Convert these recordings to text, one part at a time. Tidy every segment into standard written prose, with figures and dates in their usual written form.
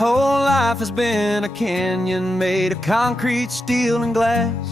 whole life has been a canyon made of concrete, steel, and glass,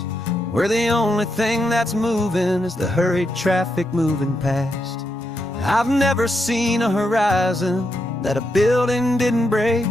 where the only thing that's moving is the hurried traffic moving past. I've never seen a horizon that a building didn't break,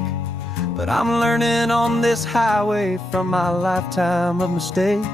but I'm learning on this highway from my lifetime of mistakes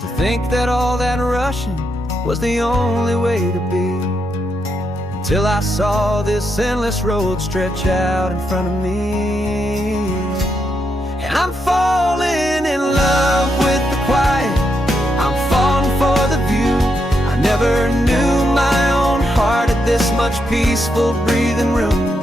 to think that all that rushing was the only way to be, till I saw this endless road stretch out in front of me. And I'm falling in love with the quiet, I'm falling for the view. I never knew my own heart had this much peaceful breathing room.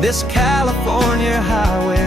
This California highway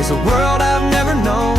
is a world I've never known,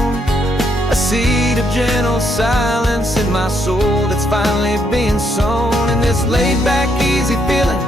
a seed of gentle silence in my soul that's finally being sown. And this laid-back, easy feeling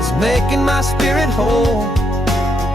is making my spirit whole.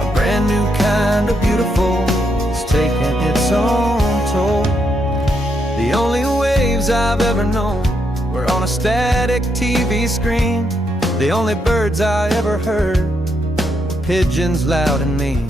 A brand new kind of beautiful is taking its own toll. The only waves I've ever known were on a static TV screen. The only birds I ever heard were pigeons loud and mean.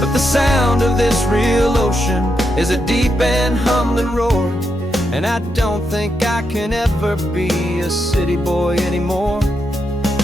But the sound of this real ocean is a deep and humbling roar, and I don't think I can ever be a city boy anymore.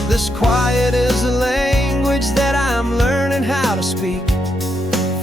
This quiet is a language that I'm learning how to speak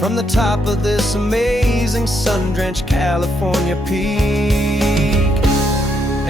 from the top of this amazing sun-drenched California peak.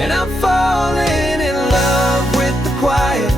And I'm falling in love with the quiet,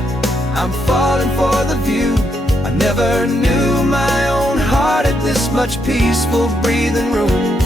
I'm falling for the view. I never knew my own heart had this much peaceful breathing room.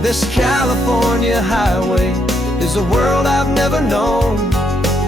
This California highway is a world I've never known,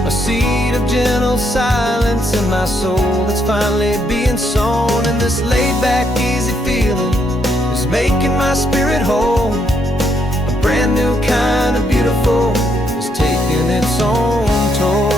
a seed of gentle silence in my soul that's finally being sown. And this laid-back, easy feeling is making my spirit whole. A brand new kind of beautiful is taking its own toll.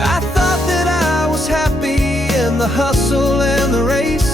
I thought that I was happy in the hustle and the race.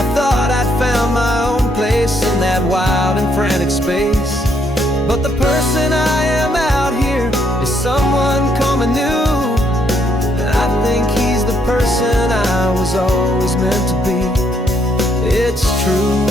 I thought I'd found my own place in that wild and frantic space. But the person I am out here is someone coming new, and I think he's the person I was always meant to be. It's true,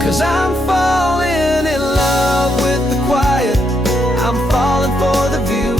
'cause I'm falling in love with the quiet, I'm falling for the view.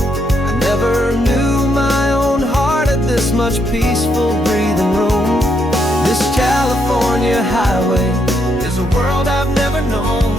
I never knew my own heart had this much peaceful breathing room. This California highway is a world I've never known,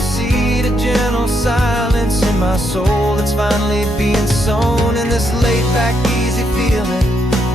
a seed of gentle silence in my soul that's finally being sown. And this laid-back, easy feeling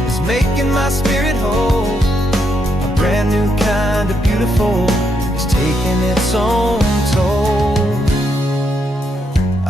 is making my spirit whole. A brand new kind of beautiful is taking its own toll.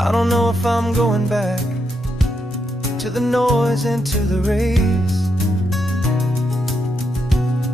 I don't know if I'm going back to the noise and to the race.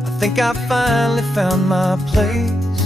I think I finally found my place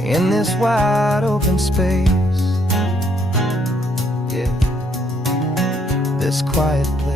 in this wide open space. Yeah, this quiet place.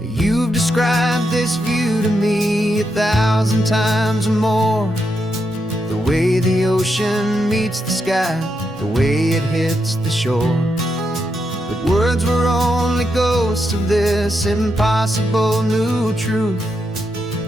You've described this view to me 1,000 times or more. The way the ocean meets the sky, the way it hits the shore. But words were only ghosts of this impossible new truth.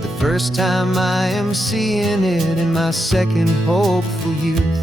The first time I am seeing it in my second hopeful youth.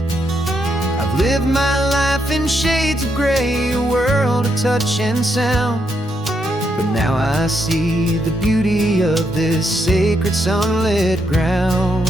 I've lived my life in shades of gray, a world of touch and sound. But now I see the beauty of this sacred sunlit ground.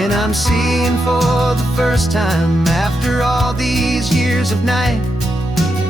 And I'm seeing for the first time after all these years of night,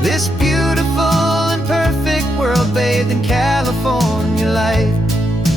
this beautiful and perfect world bathed in California light.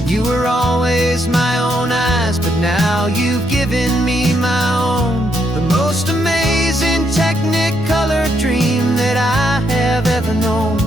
You were always my own eyes, but now you've given me my own. The most amazing technicolor dream that I have ever known.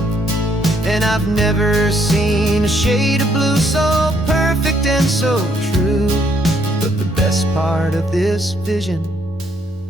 And I've never seen a shade of blue so perfect and so true. But the best part of this vision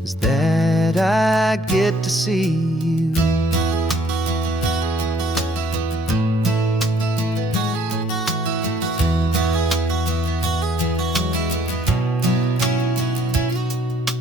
is that I get to see you.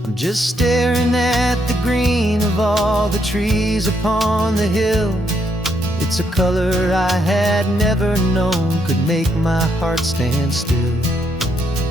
I'm just staring at the green of all the trees upon the hill. It's a color I had never known could make my heart stand still.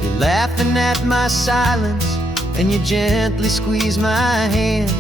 You're laughing at my silence, and you gently squeeze my hand.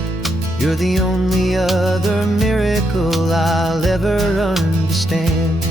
You're the only other miracle I'll ever understand.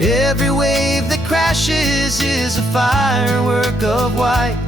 Every wave that crashes is a firework of white.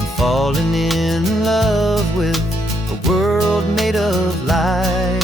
I'm falling in love with a world made of light.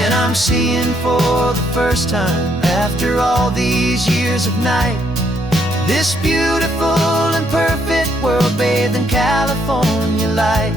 And I'm seeing for the first time, after all these years of night, this beautiful and perfect world bathed in California light.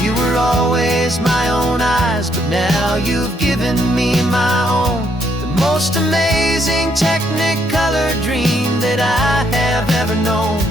You were always my own eyes, but now you've given me my own. The most amazing technicolor dream that I have ever known.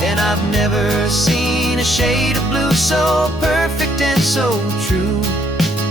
And I've never seen a shade of blue so perfect and so true.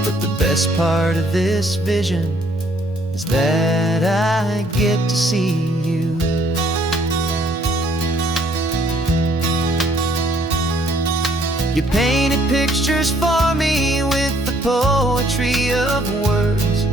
But the best part of this vision is that I get to see you. You painted pictures for me with the poetry of words,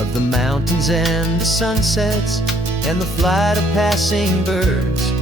of the mountains and the sunsets and the flight of passing birds.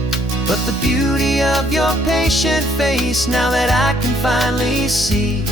But the beauty of your patient face, now that I can finally see,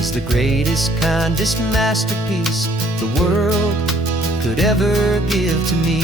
is the greatest, kindest masterpiece the world could ever give to me.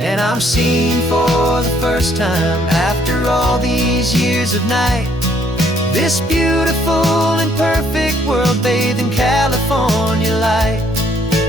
And I'm seeing for the first time, after all these years of night, this beautiful and perfect world bathed in California light.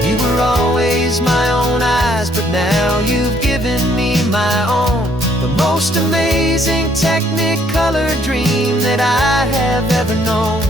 You were always my own eyes, but now you've given me my own. The most amazing technicolor dream that I have ever known.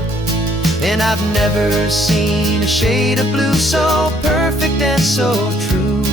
And I've never seen a shade of blue so perfect and so true.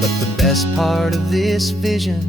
But the best part of this vision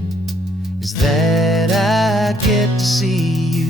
is that I get to see you.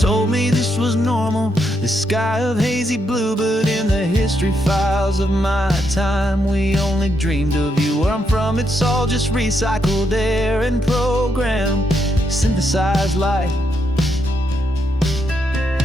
Told me this was normal, this sky of hazy blue, but in the history files of my time, we only dreamed of you. Where I'm from, it's all just recycled air and programmed, synthesized light.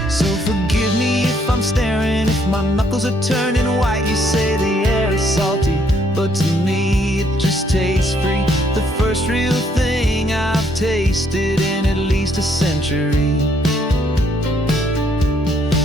So forgive me if I'm staring, if my knuckles are turning white. You say the air is salty, but to me it just tastes free. The first real thing I've tasted in at least a century.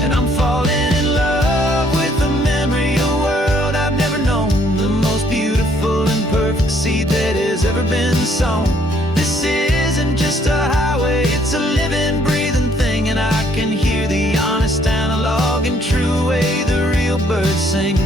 And I'm falling in love with the memory of a world I've never known. The most beautiful and perfect seed that has ever been sown. This isn't just a highway, it's a living, breathing thing. And I can hear the honest, analog, and true way the real birds sing.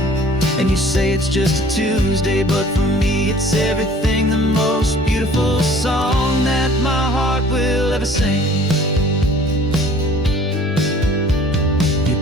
And you say it's just a Tuesday, but for me it's everything. The most beautiful song that my heart will ever sing.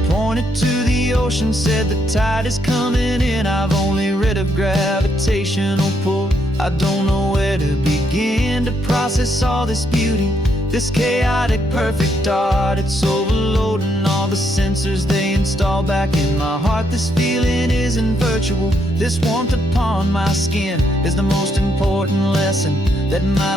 Pointed to the ocean, said the tide is coming in. I've only read of gravitational pull. I don't know where to begin to process all this beauty, this chaotic, perfect art. It's overloading all the sensors they install back in my heart. This feeling isn't virtual. This warmth upon my skin is the most important lesson that my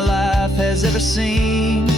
life has ever seen.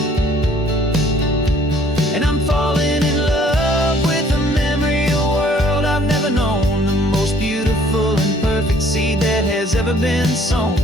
And I'm falling in love with the memory of a world I've never known. The most beautiful and perfect seed that has ever been sown.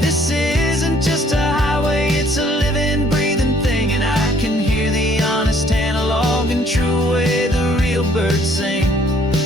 This isn't just a highway, it's a living, breathing thing. And I can hear the honest, analog, and true way the real birds sing.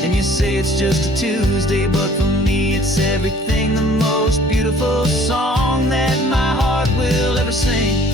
And you say it's just a Tuesday, but for me it's everything. The most beautiful song that my heart will ever sing.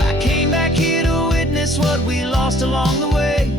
I came back here to witness what we lost along the way,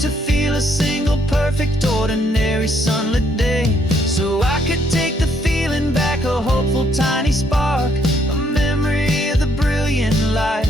to feel a single perfect ordinary sunlit day, so I could take the feeling back, a hopeful tiny spark, a memory of the brilliant light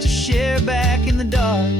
to share back in the dark.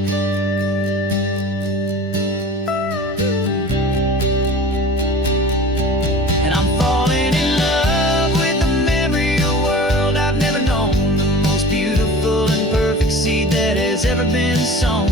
And I'm falling in love with the memory of a world I've never known, the most beautiful and perfect seed that has ever been sown.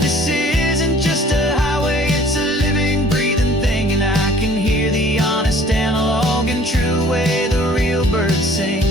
This isn't just a highway, it's a living, breathing thing, and I can hear the honest, analog, and true way the real birds sing.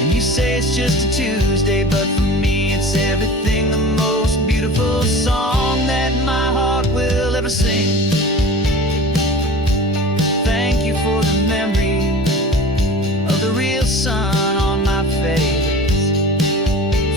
And you say it's just a Tuesday, but for me it's everything, the most beautiful song that my heart will ever sing. Thank you for the memory of the real sun on my face,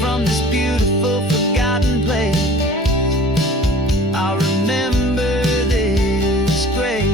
from this beautiful forgotten place. I'll remember this grace.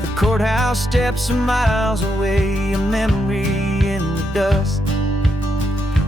The courthouse steps are miles away, a memory in the dust.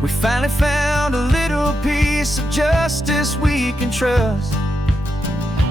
We finally found a little piece of justice we can trust.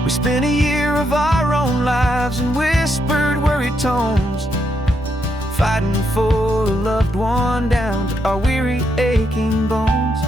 We spent a year of our own lives in whispered, worried tones, fighting for a loved one down to our weary, aching bones.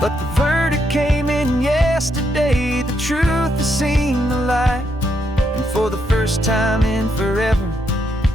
But the verdict came in yesterday, the truth has seen the light, and for the first time in forever,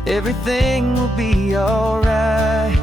everything will be alright.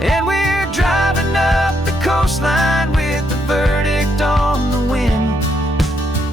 And we're driving up the coastline with the verdict on the wind.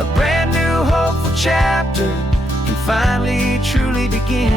A brand new hopeful chapter can finally truly begin.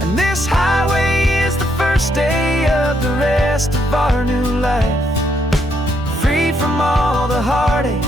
And this highway is the first day of the rest of our new life, freed from all the heartache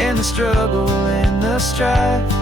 and the struggle and the strife.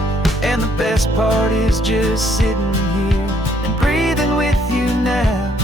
And the best part is just sitting here and breathing with you now,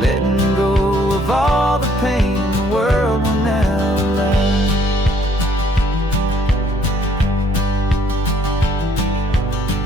letting go of all the pain the world will now allow.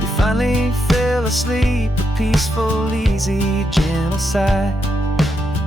You finally fell asleep, a peaceful, easy, gentle sigh,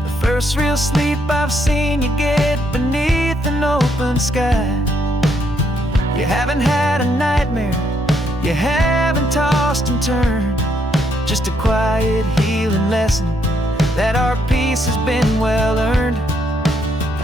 the first real sleep I've seen you get beneath an open sky. You haven't had a nightmare, you haven't tossed and turned, just a quiet, healing lesson that our peace has been well earned.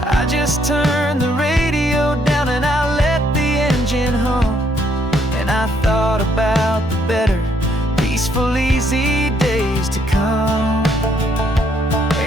I just turned the radio down and I let the engine hum, and I thought about the better, peaceful, easy days to come.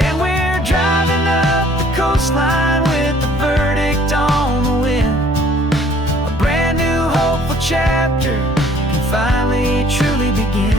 And we're driving up the coastline with the verdict on the wind. A brand new hopeful chapter can finally truly begin.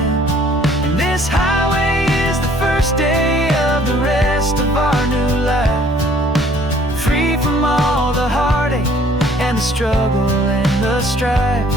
And this highway is the first day of the rest of our new life, free from all the heartache and the struggle and the strife.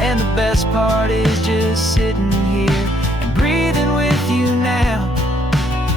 And the best part is just sitting here and breathing with you now,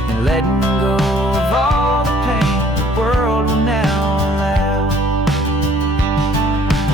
and letting go of all the pain the world will now allow.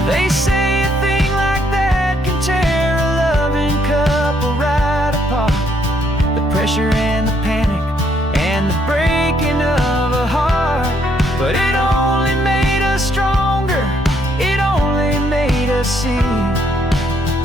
They say a thing like that can tear a loving couple right apart, the pressure and the panic and the breaking of a heart. But it only made us stronger, it only made us see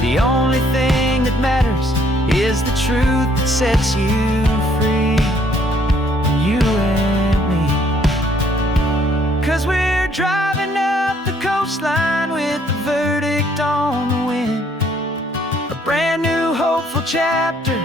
the only thing that matters is the truth that sets you free, you and me. 'Cause we're driving up the coastline with the verdict on the wind. A brand new hopeful chapter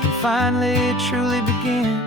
can finally truly begin.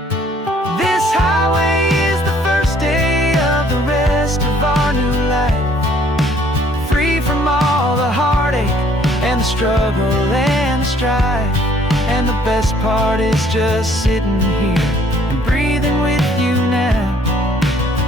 This highway is the first day of the rest of our new life, free from all the heartache and the struggle and the strife. And the best part is just sitting here and breathing with you now,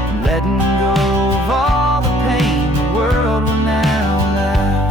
and letting go of all the pain the world will now allow.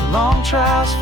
The long trials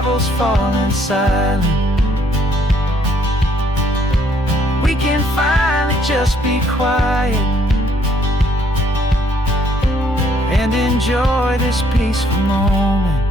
travels falling silent, we can finally just be quiet and enjoy this peaceful moment.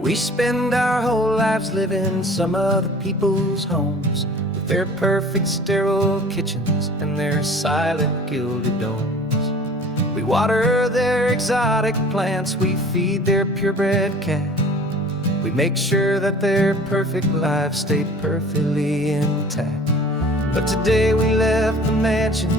We spend our whole lives living some other people's homes, with their perfect sterile kitchens and their silent gilded domes. We water their exotic plants, we feed their purebred cat. We make sure that their perfect lives stay perfectly intact. But today we left the mansion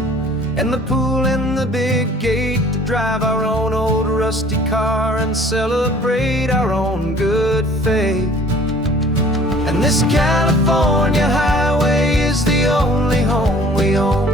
and the pool and the big gate to drive our own old rusty car and celebrate our own good faith. And this California highway is the only home we own,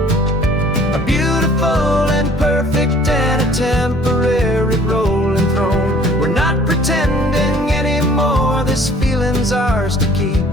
a beautiful and perfect and a temporary rolling throne. We're not pretending anymore, this feeling's ours to keep,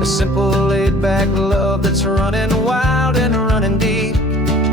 a simple laid-back love that's running wild and running deep.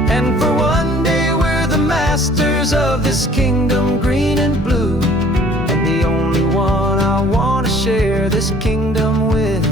And for one day we're the masters of this kingdom green and blue, and the only one I want to share this kingdom with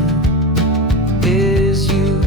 is you.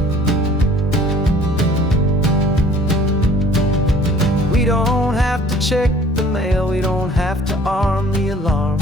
We don't have to check the mail, we don't have to arm the alarm,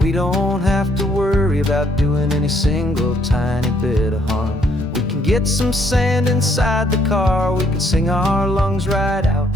we don't have to worry about doing any single tiny bit of harm. We can get some sand inside the car, we can sing our lungs right out,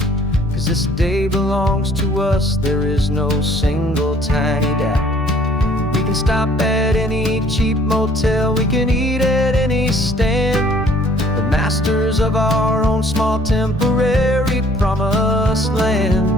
'cause this day belongs to us, there is no single tiny doubt. We can stop at any cheap motel, we can eat at any stand, the masters of our own small temporary promised land.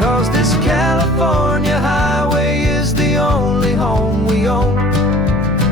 'Cause this California highway is the only home we own,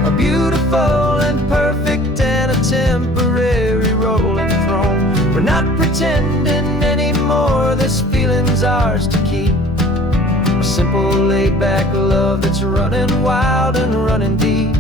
a beautiful and perfect and a temporary rolling throne. We're not pretending anymore, this feeling's ours to keep, a simple laid-back love that's running wild and running deep.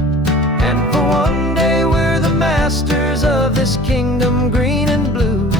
And for one day we're the masters of this kingdom green and blue,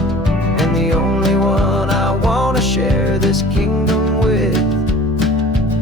and the only one I want to share this kingdom with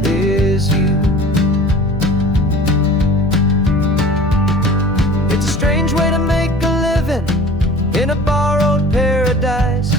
is you. It's a strange way to make a living in a borrowed paradise,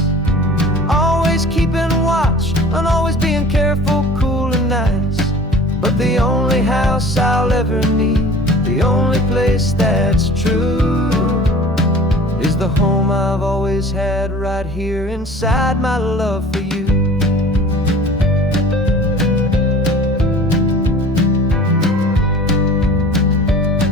always keeping watch and always being careful, cool and nice. But the only house I'll ever need, the only place that's true, is the home I've always had right here inside my love for you.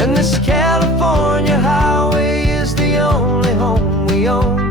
And this California highway is the only home we own,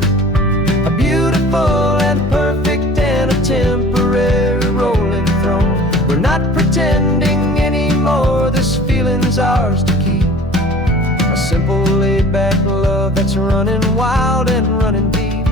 a beautiful and perfect and a temporary rolling throne. We're not pretending anymore, this feeling's ours to keep, a simple laid-back love that's running wild and running deep.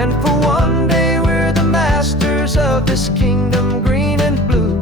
And for one day we're the masters of this kingdom green and blue,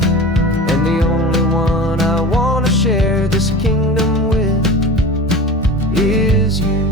and the only one I want to share this kingdom with is you.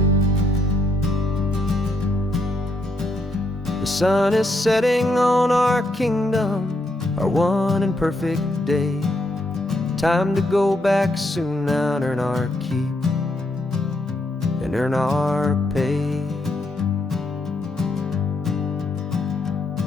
The sun is setting on our kingdom, our one and perfect day. Time to go back soon now and earn our keep and earn our pay.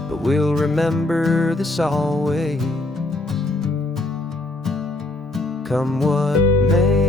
But we'll remember this always, come what may.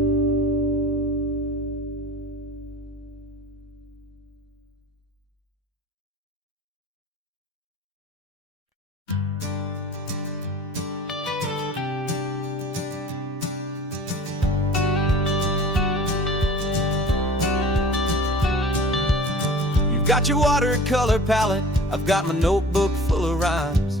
Got your watercolor palette, I've got my notebook full of rhymes.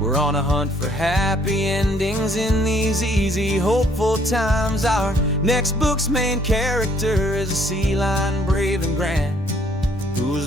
We're on a hunt for happy endings in these easy, hopeful times. Our next book's main character is a sea lion, brave and grand.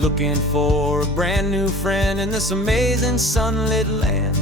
looking for a brand new friend in this amazing sunlit land.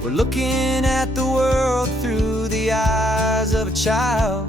We're looking at the world through the eyes of a child,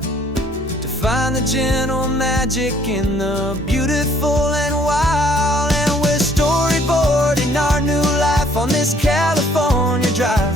to find the gentle magic in the beautiful and wild. And we're storyboarding our new life on this California drive,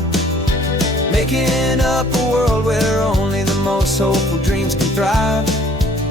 making up a world where only the most hopeful dreams can thrive.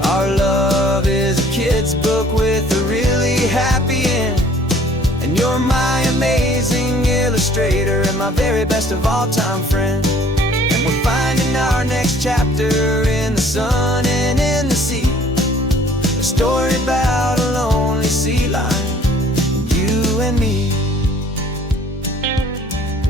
Our love is a kid's book with a really happy end, and you're my amazing illustrator and my very best of all-time friend. And we're finding our next chapter in the sun and in the sea, a story about a lonely sea lion, you and me.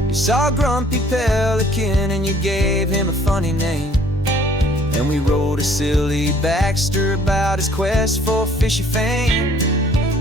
You saw a grumpy pelican and you gave him a funny name, and we wrote a silly Baxter about his quest for fishy fame.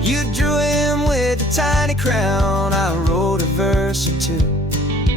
You drew him with a tiny crown, I wrote a verse or two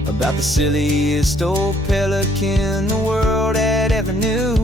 about the silliest old pelican the world had ever knew.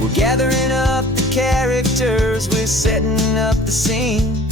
We're gathering up the characters, we're setting up the scene,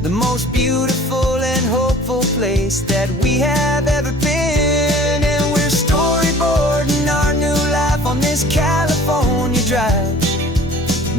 the most beautiful and hopeful place that we have ever been. And we're storyboarding our new life on this California drive,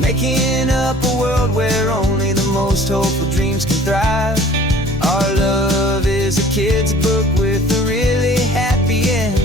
making up a world where only the most hopeful dreams can thrive. Our love is a kid's book with a really happy end,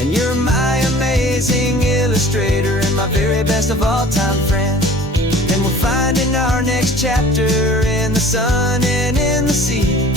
and you're my amazing illustrator and my very best of all-time friend. And we're finding our next chapter in the sun and in the sea,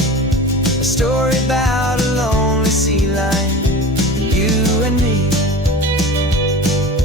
a story about a lonely sea lion, you and me.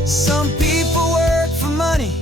Some people work for money,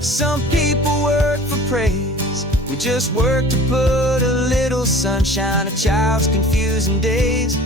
some people work for praise. We just work to put a little sunshine in a child's confusing days,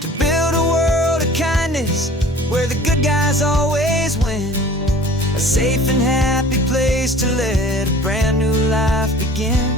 to build a world of kindness where the good guys always win, a safe and happy place to let a brand new life begin.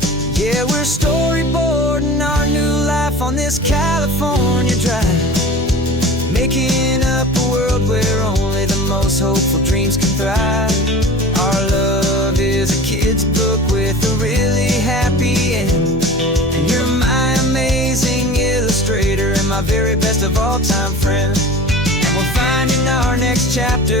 Yeah, we're storyboarding our new life on this California drive, making up a world where only the most hopeful dreams can thrive. Our love is a kid's book with a really happy end, and you're my amazing illustrator and my very best of all-time friend. And we're finding our next chapter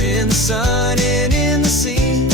in the sun and in the sea,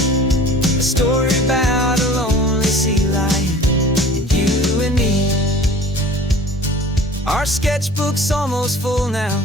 a story about a lonely sea lion, you and me. Our sketchbook's almost full now,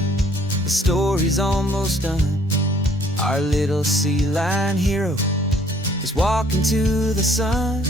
the story's almost done. Our little sea lion hero is walking to the sun.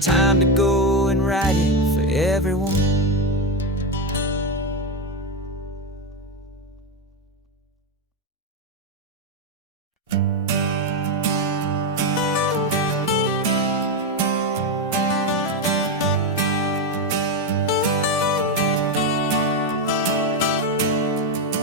Time to go and write it for everyone.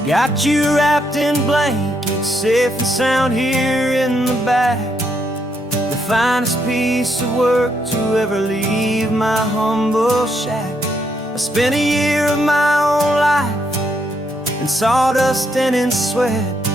Got you wrapped in blankets, safe and sound here in the back. The finest piece of work to ever leave my humble shack. I spent a year of my own life in sawdust and in sweat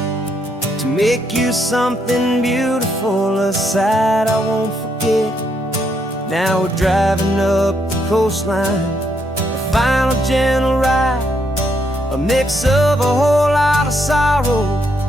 to make you something beautiful, a sight I won't forget. Now we're driving up the coastline, a final gentle ride, a mix of a whole lot of sorrow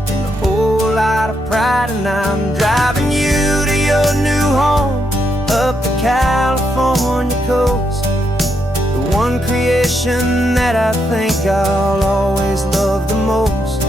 and a whole lot of pride. And I'm driving you to your new home up the California coast, the one creation that I think I'll always love the most.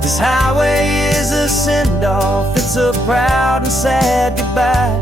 This highway is a send-off, it's a proud and sad goodbye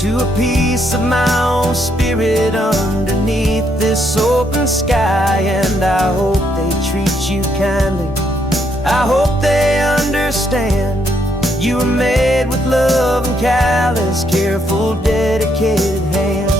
to a piece of my own spirit underneath this open sky. And I hope they treat you kindly, I hope they understand you were made with love and callous, careful, dedicated hands.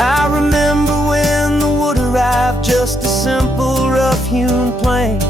I remember when the wood just a simple rough-hewn plain,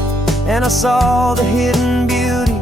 and I saw the hidden beauty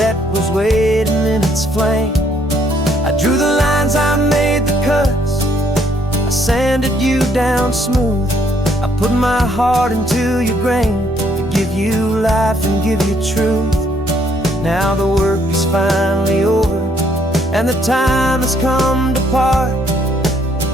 that was waiting in its flame. I drew the lines, I made the cuts, I sanded you down smooth. I put my heart into your grain to give you life and give you truth. Now the work is finally over, and the time has come to part,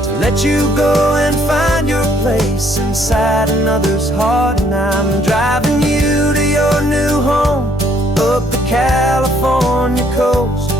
to let you go and find your place inside another's heart. And I'm driving you to your new home up the California coast,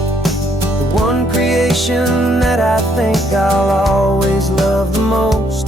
the one creation that I think I'll always love the most.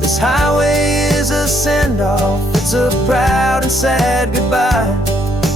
This highway is a send-off, it's a proud and sad goodbye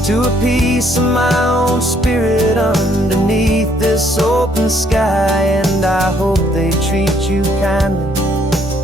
to a piece of my own spirit underneath this open sky. And I hope they treat you kindly,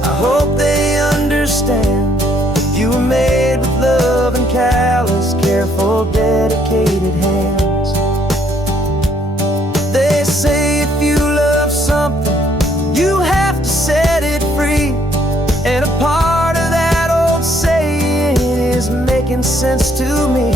I hope they understand. You were made with love and callous, careful, dedicated hands. They say if you love something, you have to set it free. And a part of that old saying is making sense to me.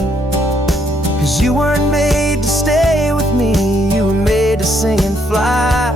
'Cause you weren't made to stay with me, you were made to sing and fly,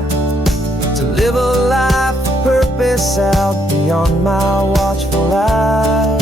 to live a life of purpose out beyond my watchful eye.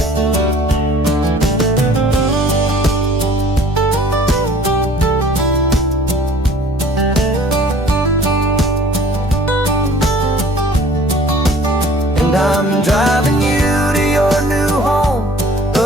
And I'm driving you to your new home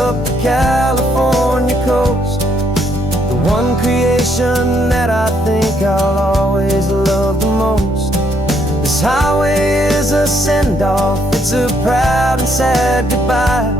up the California coast, the one creation that I think I'll always love the most. This highway is a send-off, it's a proud and sad goodbye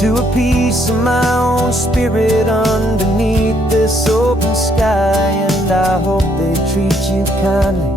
to a piece of my own spirit underneath this open sky. And I hope they treat you kindly,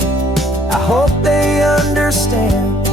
I hope they understand.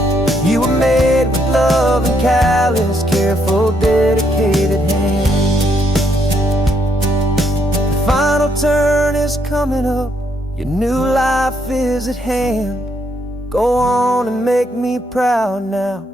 You were made with love and callous, careful, dedicated hands. The final turn is coming up, your new life is at hand. Go on and make me proud now,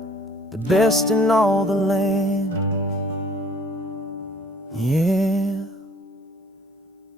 the best in all the land. Yeah,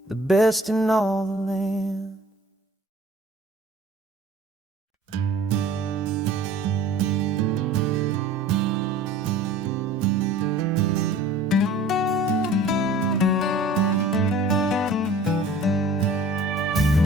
the best in all the land.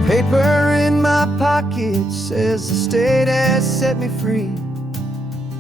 Paper in my pocket says the state has set me free,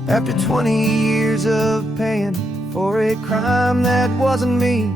after 20 years of paying for a crime that wasn't me.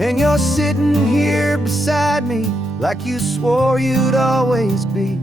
And you're sitting here beside me like you swore you'd always be,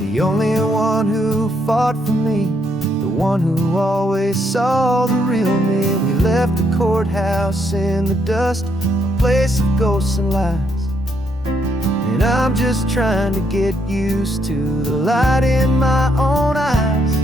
the only one who fought for me, the one who always saw the real me. We left the courthouse in the dust, a place of ghosts and lies. And I'm just trying to get used to the light in my own eyes.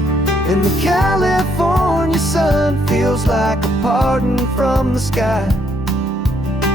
And the California sun feels like a pardon from the sky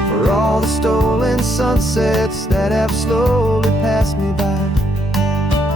for all the stolen sunsets that have slowly passed me by.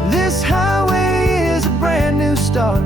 This highway is a brand new start,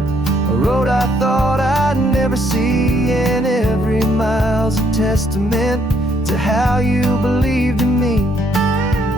a road I thought I'd never see. And every mile's a testament to how you believed in me.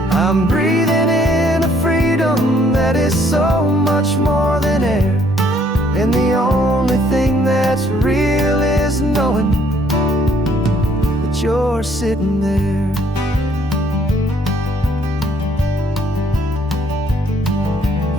I'm breathing in a freedom that is so much more than air. And the only thing that's real is knowing that you're sitting there.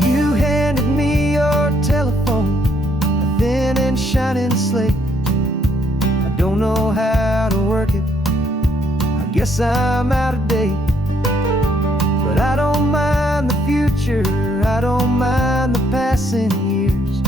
You handed me your telephone, a thin and shining slate. I don't know how to work it, I guess I'm out of date. But I don't mind the future, I don't mind the passing years,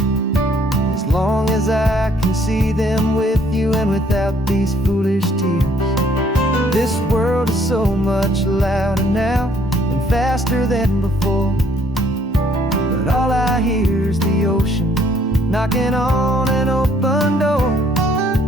as long as I can see them with you and without these foolish tears. This world is so much louder now and faster than before, but all I hear is the ocean knocking on an open door.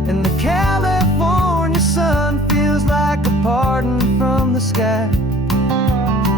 And the California sun feels like a pardon from the sky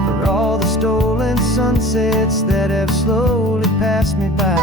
for all the stolen sunsets that have slowly passed me by.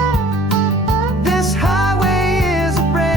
This highway is a brand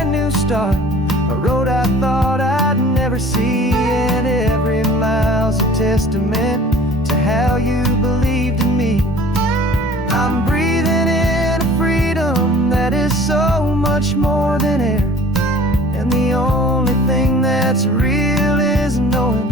much more than air, and the only thing that's real is knowing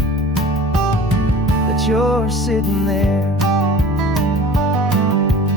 that you're sitting there.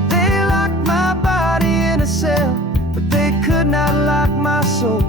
They locked my body in a cell, but they could not lock my soul,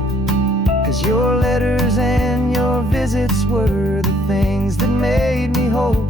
'cause your letters and your visits were the things that made me whole.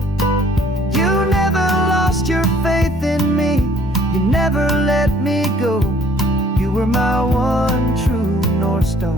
You never lost your faith in me, you never let me go. You were my one true North Star,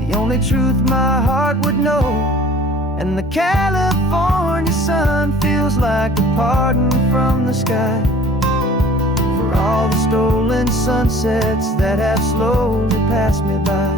the only truth my heart would know. And the California sun feels like a pardon from the sky for all the stolen sunsets that have slowly passed me by.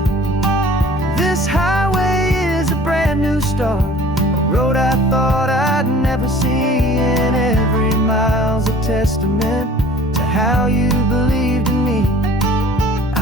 This highway is a brand new start, a road I thought I'd never see, and every mile's a testament to how you believed in me.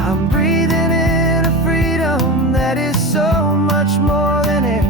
I'm breathing in a freedom that is so much more than air,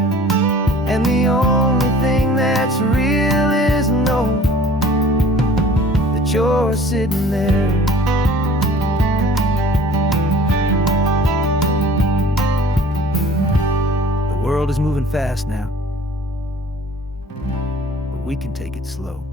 and the only thing that's real is knowing that you're sitting there. The world is moving fast now, but we can take it slow.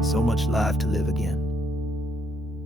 So much life to live again,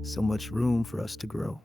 so much room for us to grow.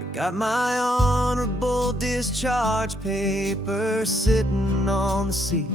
I got my honorable discharge papers sitting on the seat,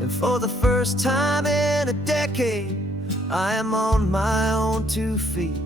and for the first time in a decade, I am on my own 2 feet.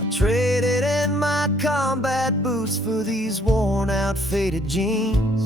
I traded in my combat boots for these worn out faded jeans,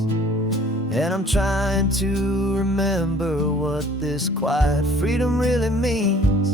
and I'm trying to remember what this quiet freedom really means.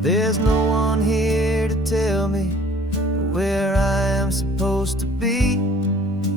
There's no one here to tell me where I am supposed to be,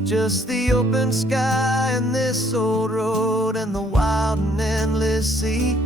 just the open sky and this old road and the wild and endless sea.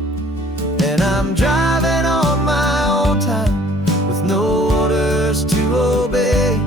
And I'm driving on my own time with no orders to obey,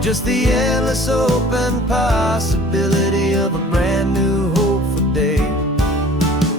just the endless open possibility of a brand new hopeful day.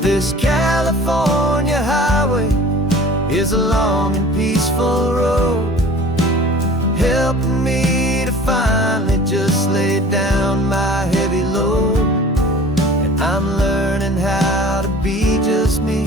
This California highway is a long and peaceful road, helping me to finally just lay down my heavy load. And I'm learning how to be just me,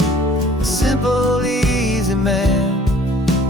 a simple, easy man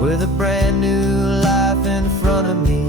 with a brand new life in front of me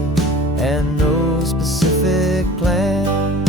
and no specific plan.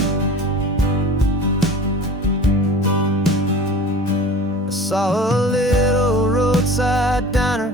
I saw a little roadside diner,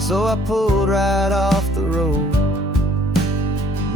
so I pulled right off the road.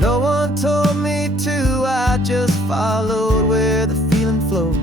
No one told me to, I just followed where the feeling flowed.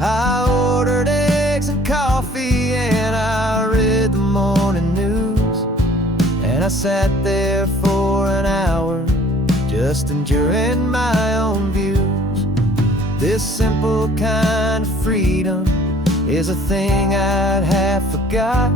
I ordered eggs and coffee and I read the morning news, and I sat there for an hour just enduring my own views. This simple kind of freedom is a thing I'd have forgot,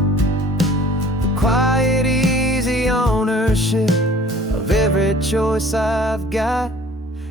the quiet, easy ownership of every choice I've got.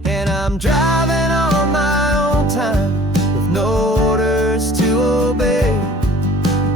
And I'm driving on my own time with no orders to obey,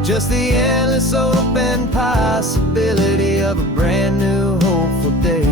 just the endless open possibility of a brand new hopeful day.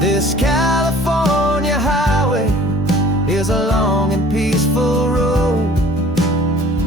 This California highway is a long and peaceful road,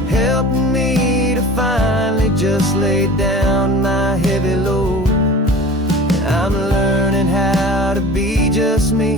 helping me to finally just lay down my heavy load. And I'm learning how to be just me,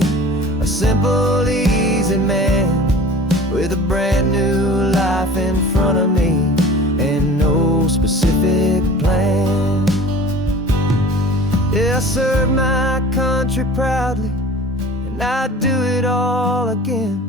a simple, easy man with a brand new life in front of me and no specific plan. Yeah, I serve my country proudly, and I'd do it all again.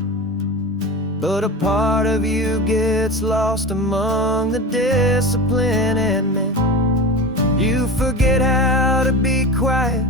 But a part of you gets lost among the discipline and men. You forget how to be quiet,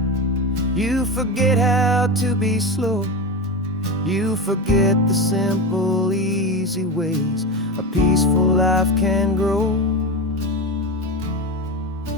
you forget how to be slow, you forget the simple, easy ways a peaceful life can grow.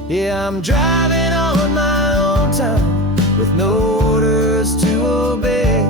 Yeah, I'm driving on my own time with no orders to obey,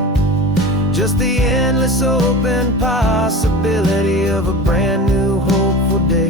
just the endless open possibility of a brand new hopeful day.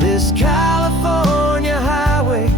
This California highway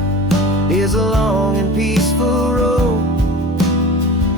is a long and peaceful road,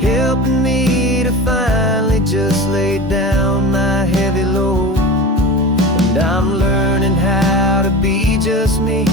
helping me to finally just lay down my heavy load. And I'm learning how to be just me,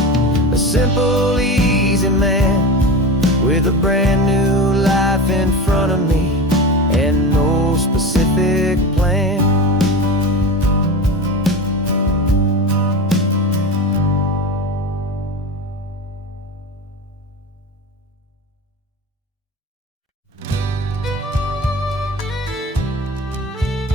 a simple, easy man with a brand new life in front of me and no specific plan.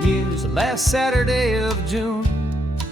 Use the last Saturday of June,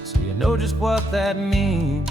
so you know just what that means.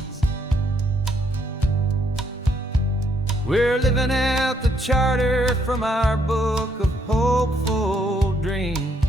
We're living out the charter from our book of hopeful dreams.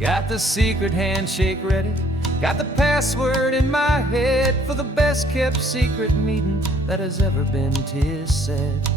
Got the secret handshake ready, got the password in my head for the best kept secret meeting that has ever been, 'tis said.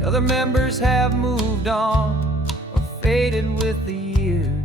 The other members have moved on or faded with the years,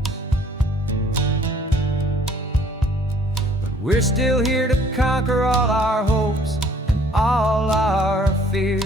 but we're still here to conquer all our hopes, all our fears.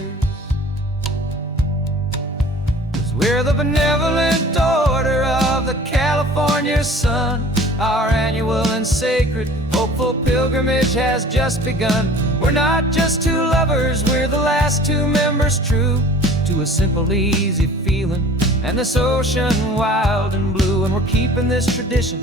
'Cause we're the benevolent order of the California sun. Our annual and sacred hopeful pilgrimage has just begun. We're not just two lovers, we're the last two members true to a simple, easy feeling and this ocean wild and blue. And we're keeping this tradition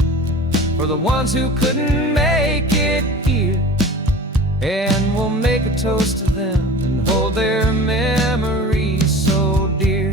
for the ones who couldn't make it here, and we'll make a toast to them and hold their memories so dear.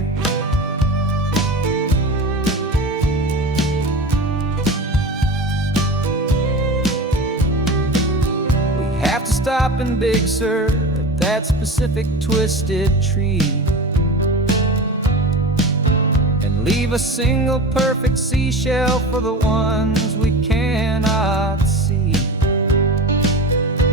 We have to stop in Big Sur at that specific twisted tree and leave a single perfect seashell for the ones we cannot see.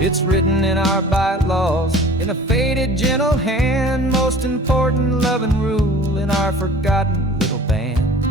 It's written in our bylaws, in a faded gentle hand, most important loving rule in our forgotten little band,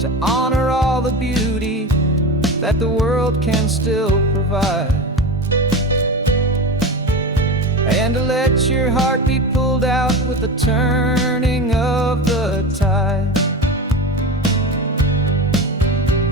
to honor all the beauty that the world can still provide, and to let your heart be pulled out with the turning of the tide.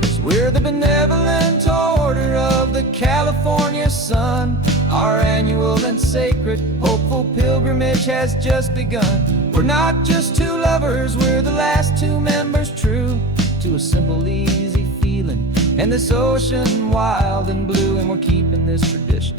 'Cause we're the benevolent order of the California sun. Our annual and sacred hopeful pilgrimage has just begun. We're not just two lovers, we're the last two members true to a simple, easy feeling and this ocean wild and blue. And we're keeping this tradition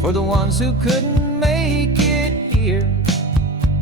for the ones who couldn't make it here,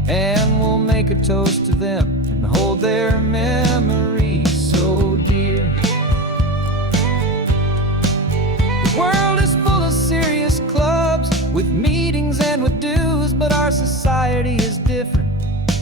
and we'll make a toast to them and hold their memories so dear. The world is full of serious clubs with meetings and with dues, but our society is different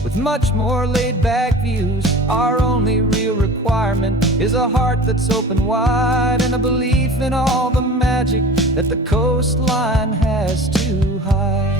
with much more laid-back views. Our only real requirement is a heart that's open wide and a belief in all the magic that the coastline has to hide.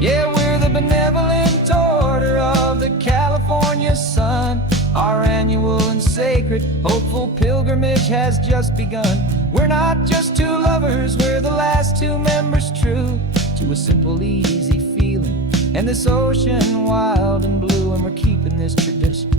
Yeah, we're the benevolent order of the California sun. Our annual and sacred hopeful pilgrimage has just begun. We're not just two lovers, we're the last two members true to a simple, easy feeling and this ocean wild and blue. And we're keeping this tradition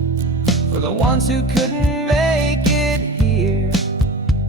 for the ones who couldn't make it here,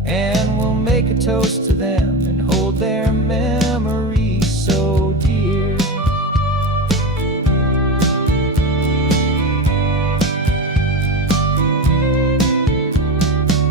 and we'll make a toast to them and hold their memories so dear.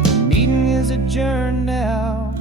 The meeting is adjourned now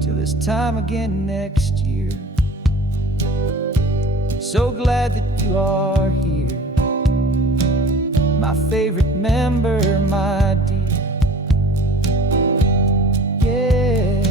till this time again next year. So glad that you are here, my favorite member, my dear. Yeah,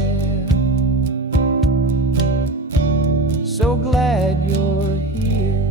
so glad you're here.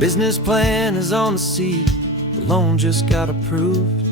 Business plan is on the seat, the loan just got approved.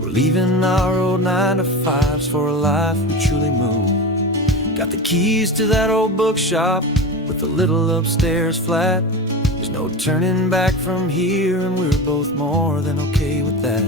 We're leaving our old 9-to-5s for a life we truly move. Got the keys to that old bookshop with the little upstairs flat. There's no turning back from here, and we're both more than okay with that.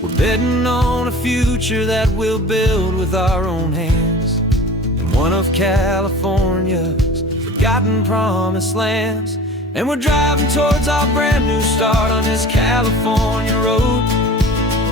We're betting on a future that we'll build with our own hands in one of California's forgotten promised lands. And we're driving towards our brand new start on this California road,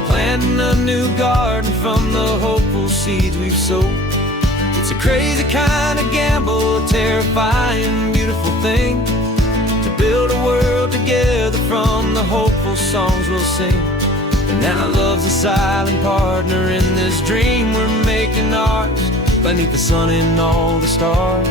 planting a new garden from the hopeful seeds we've sowed. It's a crazy kind of gamble, a terrifying, beautiful thing, to build a world together from the hopeful songs we'll sing. And now love's a silent partner in this dream we're making ours, beneath the sun and all the stars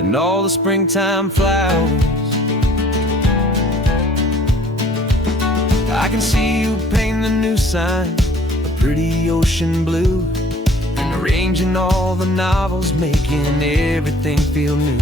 and all the springtime flowers. I can see you painting a new sign, a pretty ocean blue, and arranging all the novels, making everything feel new.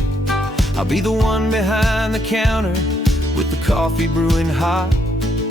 I'll be the one behind the counter with the coffee brewing hot,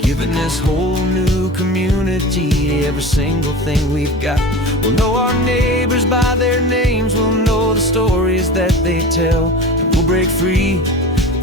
giving this whole new community every single thing we've got. We'll know our neighbors by their names, we'll know the stories that they tell, and we'll break free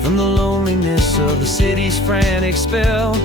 from the loneliness of the city's frantic spell.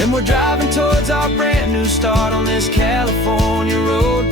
And we're driving towards our brand new start on this California road,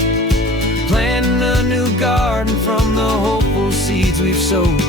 planting a new garden from the hopeful seeds we've sowed.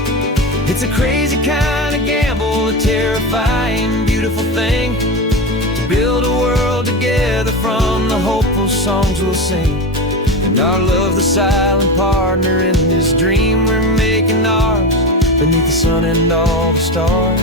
It's a crazy kind of gamble, a terrifying, beautiful thing, to build a world together from the hopeful songs we'll sing. And our love's the silent partner in this dream we're making ours, beneath the sun and all the stars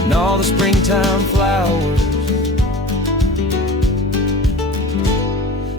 and all the springtime flowers.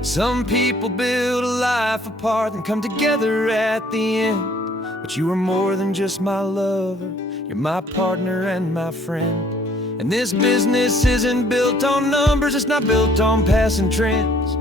Some people build a life apart and come together at the end, but you are more than just my lover, you're my partner and my friend. And this business isn't built on numbers, it's not built on passing trends.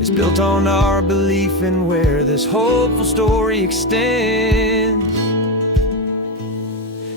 It's built on our belief in where this hopeful story extends.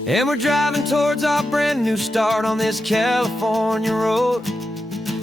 And we're driving towards our brand new start on this California road,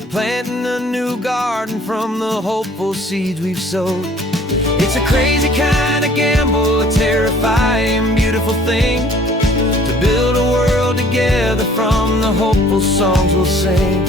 planting a new garden from the hopeful seeds we've sowed. It's a crazy kind of gamble, a terrifying, beautiful thing, to build a world together from the hopeful songs we'll sing.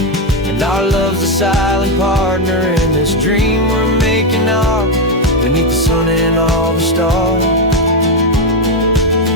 And our love's a silent partner in this dream we're making ours, beneath the sun and all the stars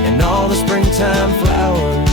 and all the springtime flowers.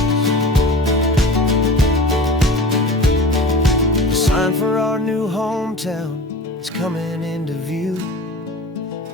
The sign for our new hometown is coming into view.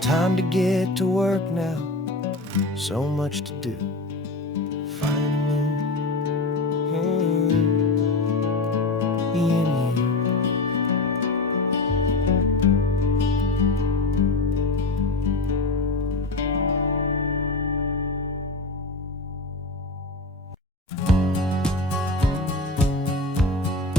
Time to get to work now, so much to do.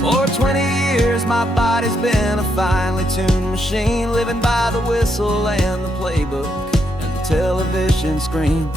For 20 years my body's been a finely tuned machine, living by the whistle and the playbook and the television screen.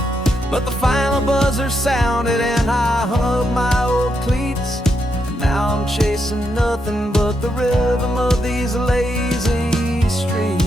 But the final buzzer sounded and I hung up my old cleats, and now I'm chasing nothing but the rhythm of these lazy streets.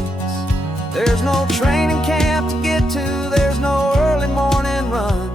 There's no training camp to get to, there's no early morning run,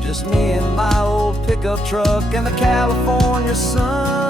just me and my old pickup truck and the California sun.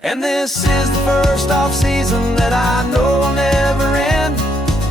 And this is the first off-season that I know will never end,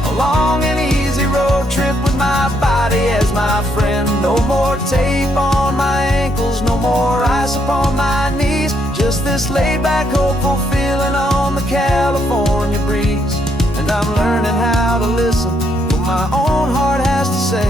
a long and easy road trip with my body as my friend. No more tape on my ankles, no more ice upon my knees, just this laid-back, hopeful feeling on the California breeze. And I'm learning how to listen to what my own heart has to say,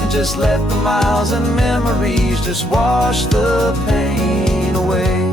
and just let the miles and memories just wash the pain away.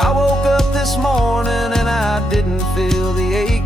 I woke up this morning and I didn't feel the ache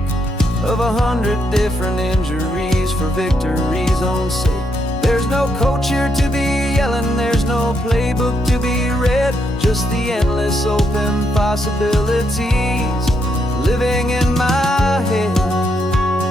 of 100 different injuries for victory's own sake. There's no coach here to be yelling, there's no playbook to be read, just the endless open possibilities living in my head.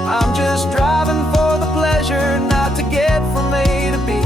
I'm just driving for the pleasure, not to get from A to B.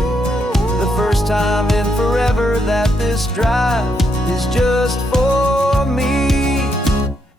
The first time in forever that this drive is just for me.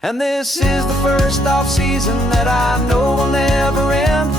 And this is the first off-season that I know will never end.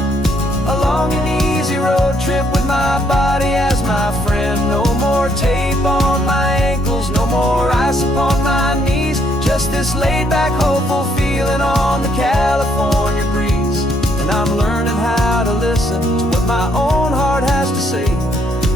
A long and easy road trip with my body as my friend. No more tape on my ankles, no more ice upon my knees. Just this laid-back, hopeful feeling on the California breeze. And I'm learning how to listen to what my own heart has to say,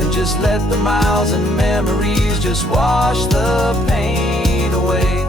and just let the miles and memories just wash the pain away.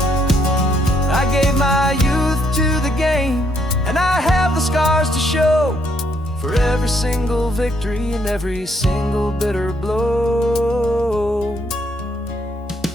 I gave my youth to the game, and I have the scars to show for every single victory and every single bitter blow.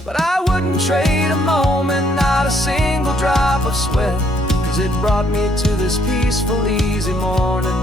But I wouldn't trade a moment, not a single drop of sweat, 'cause it brought me to this peaceful, easy morning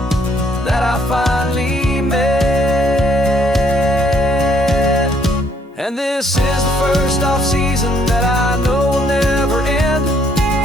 that I finally met. And this is the first off-season that I know will never end.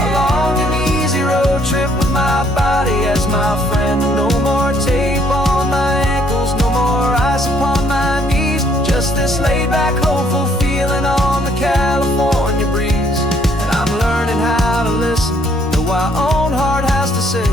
A long and easy road trip with my body as my friend. No more tape on my ankles, no more ice upon my knees. Just this laid-back, hopeful feeling on the California breeze. And I'm learning how to listen to what my own heart has to say,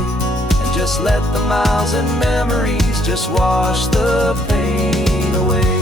and just let the miles and memories just wash the pain away.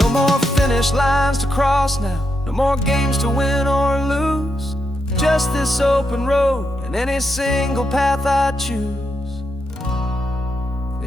No more finish lines to cross now, no more games to win or lose. Just this open road and any single path I choose.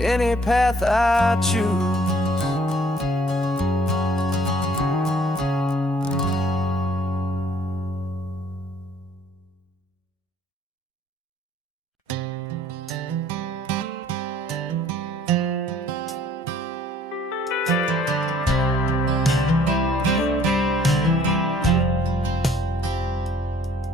Any path I choose.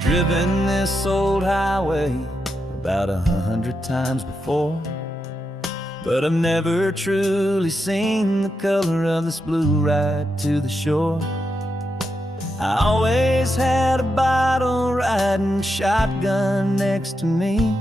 Driven this old highway about 100 times before, but I've never truly seen the color of this blue right to the shore. I always had a bottle riding shotgun next to me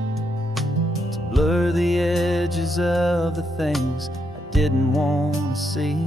to blur the edges of the things I didn't want to see.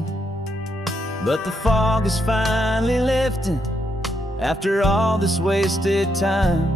But the fog is finally lifting after all this wasted time,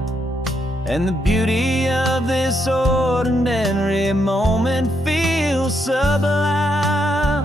and the beauty of this ordinary moment feels sublime.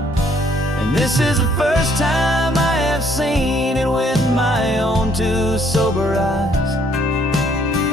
And this is the first time I have seen it with my own two sober eyes.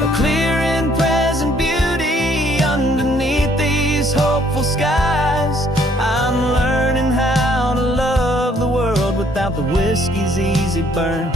A clear and present beauty underneath these hopeful skies. I'm learning how to love the world without the whiskey's easy burn.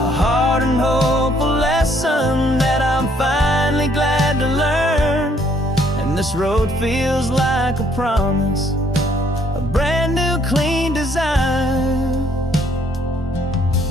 A hard and hopeful lesson that I'm finally glad to learn. And this road feels like a promise, a brand new clean design.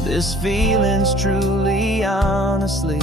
This feeling's truly, honestly,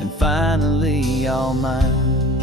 and finally all mine.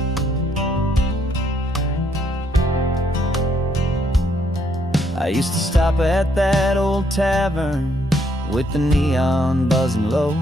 I used to stop at that old tavern with the neon buzzing low,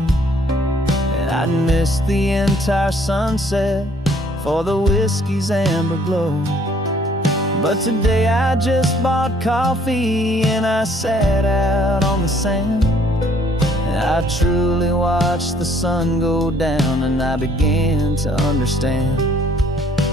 and I'd miss the entire sunset for the whiskey's amber glow. But today I just bought coffee and I sat out on the sand, and I truly watched the sun go down, and I began to understand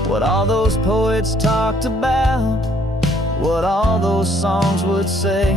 what all those poets talked about, what all those songs would say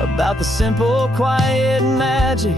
about the simple, quiet magic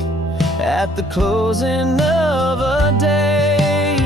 at the closing of a day.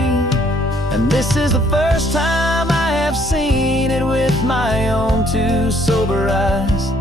And this is the first time I have seen it with my own two sober eyes.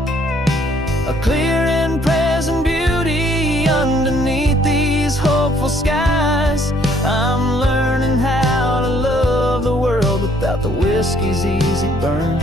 A clear and present beauty underneath these hopeful skies. I'm learning how to love the world without the whiskey's easy burn.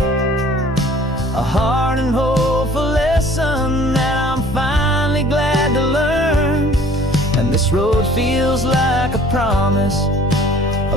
A hard and hopeful lesson that I'm finally glad to learn. And this road feels feels like a promise,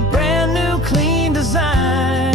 a brand new clean design.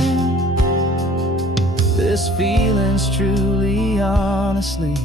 This feeling's truly, honestly,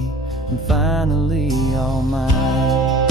and finally all mine.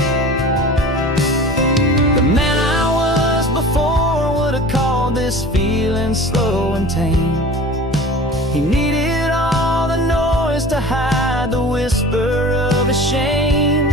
The man I was before would have called this feeling slow and tame. He needed all the noise to hide the whisper of his shame.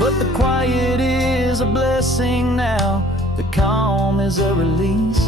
But the quiet is a blessing now, the calm is a release.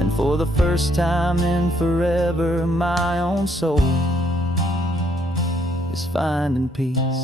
And for the first time in forever, my own soul is finding peace.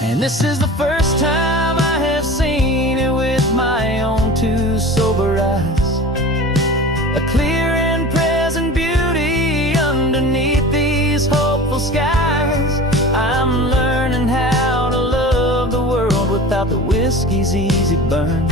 And this is the first time I have seen it with my own two sober eyes. A clear and present beauty underneath these hopeful skies. I'm learning how to love the world without the whiskey's easy burn.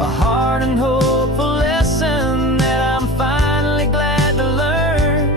A hard and hopeful lesson that I'm finally glad to learn.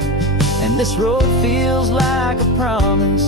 And this road feels like a promise,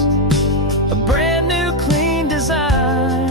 a brand new clean design.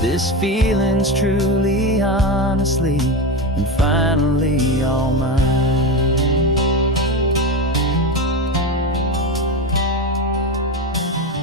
This feeling's truly, honestly, and finally all mine.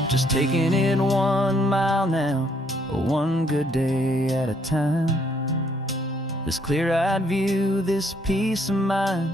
Just taking it 1 mile now, one good day at a time. This clear-eyed view, this peace of mind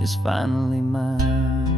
is finally mine.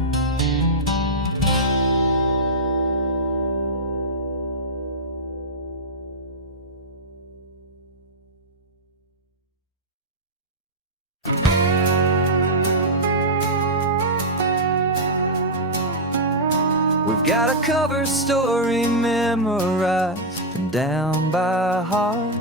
We've got a cover story memorized and down by heart.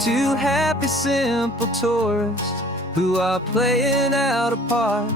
Two happy, simple tourists who are playing out a part.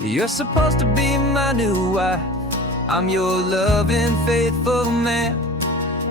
You're supposed to be my new wife, I'm your loving, faithful man.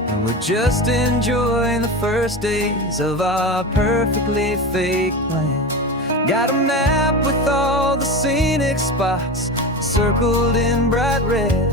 And we're just enjoying the first days of our perfectly fake plan. Got a map with all the scenic spots circled in bright red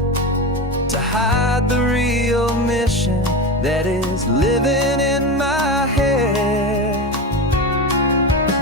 to hide the real mission that is living in my head.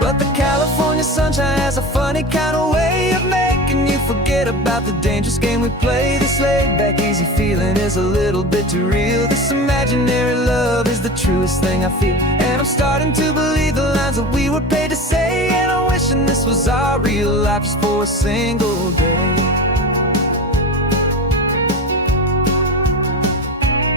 But the California sunshine has a funny kind of way of making you forget about the dangerous game we play. This laid-back, easy feeling is a little bit too real. This imaginary love is the truest thing I feel. And I'm starting to believe the lines that we were paid to say. And I'm wishing this was our real life just for a single day.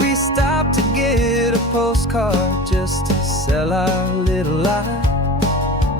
We stopped to get a postcard just to sell our little lie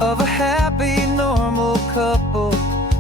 of a happy, normal couple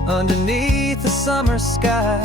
underneath the summer sky.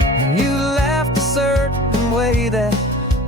And you laughed a certain way that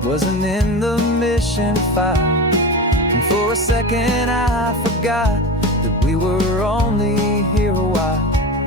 wasn't in the mission file. And for a second I forgot that we were only here a while.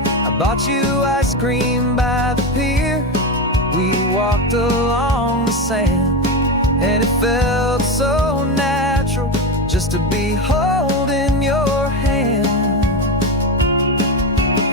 I bought you ice cream by the pier. We walked along the sand, and it felt so natural just to be holding your hand.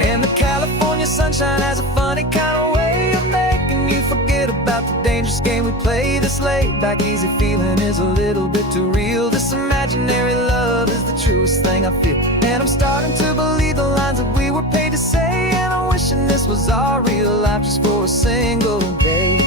And the California sunshine has a funny kind of way of making you forget about the dangerous game we play. This laid-back, easy feeling is a little bit too real. This imaginary love is the truest thing I feel. And I'm starting to believe the lines that we were paid to say. And I'm wishing this was our real life just for a single day.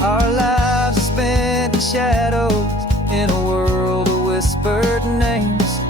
Our lives are spent in shadows in a world of whispered names,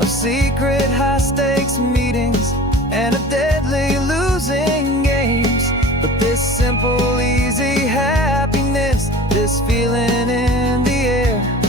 of secret high-stakes meetings and of deadly losing games. But this simple, easy happiness, this feeling in the air,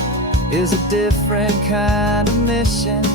is a different kind of mission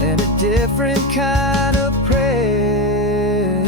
and a different kind of prayer.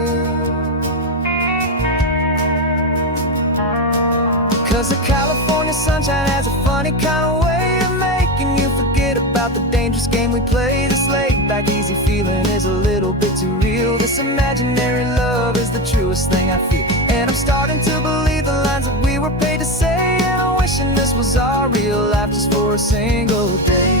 'Cause the California sunshine has a funny kind of way of making you forget about the dangerous game we play. This laid-back, easy feeling is a little bit too real. This imaginary love is the truest thing I feel. And I'm starting to believe the lines that we were paid to say. And I'm wishing this was our real life just for a single day.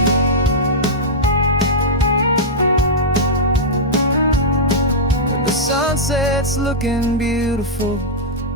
sunset's looking beautiful,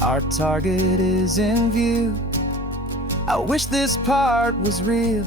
our target is in view. I wish this part was real,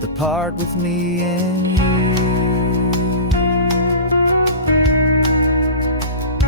the part with me and you.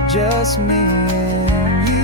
Just me and you.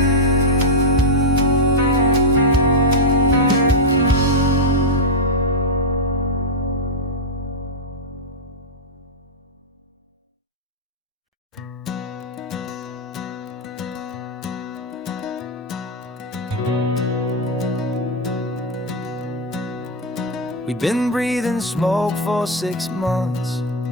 We've been breathing smoke for 6 months,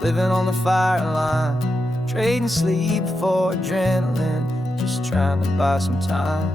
living on the fire line, trading sleep for adrenaline, just trying to buy some time.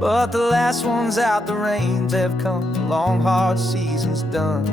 But the last one's out, the rains have come, the long hard season's done.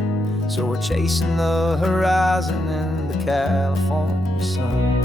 So we're chasing the horizon in the California sun.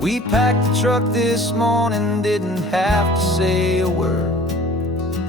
We packed the truck this morning, didn't have to say a word.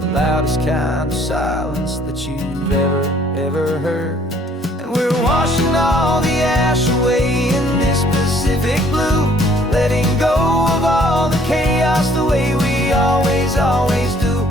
The loudest kind of silence that you've ever heard. And we're washing all the ash away in this Pacific blue, letting go of all the chaos the way we always do.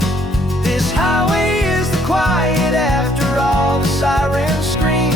This highway is the quiet after all the sirens scream,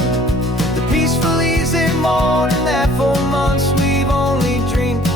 the peaceful easy morning that for months we've only dreamed.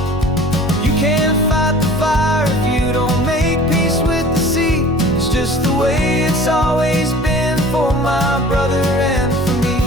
You can't fight the fire if you don't make peace with the sea. It's just the way it's always been for my brother and for me.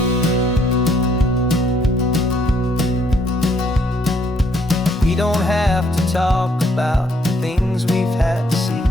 We don't have to talk about the things we've had to see,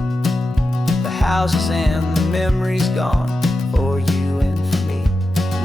the houses and the memories gone for you and for me.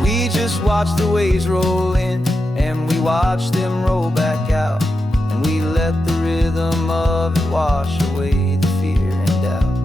We just watch the waves roll in and we watch them roll back out, and we let the rhythm of it wash away the fear and doubt.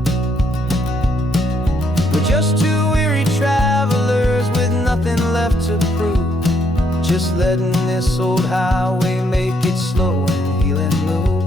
We're just two weary travelers with nothing left to prove, just letting this old highway make it slow and healing move.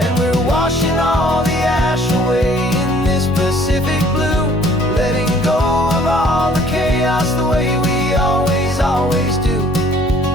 And we're washing all the ash away in this Pacific blue, letting go of all the chaos the way we always do.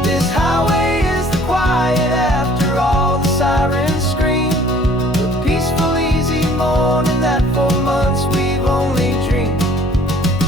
This highway is the quiet after all the sirens scream, the peaceful easy morning that for months we've only dreamed.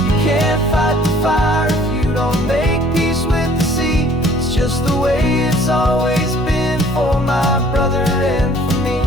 You can't fight the fire if you don't make peace with the sea. It's just the way it's always been for my brother and for me.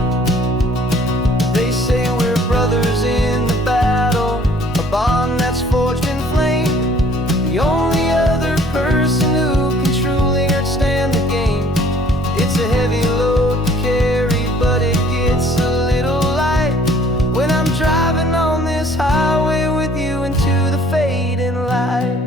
They say we're brothers in the battle, a bond that's forged in flame. The only other person who can truly understand the game. It's a heavy load to carry, but it gets a little light when I'm driving on this highway with you into the fading light.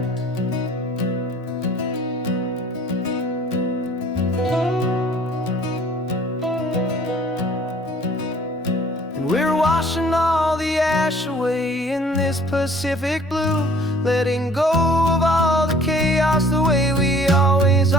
And we're washing all the ash away in this Pacific blue, letting go of all the chaos the way we always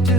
do.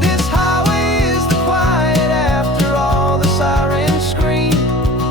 This highway is the quiet after all the sirens scream,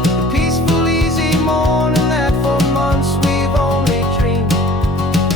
the peaceful easy morning that for months we've only dreamed.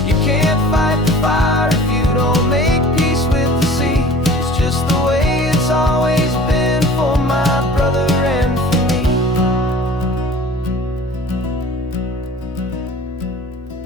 You can't fight the fire if you don't make peace with the sea. It's just the way it's always been for my brother and for me.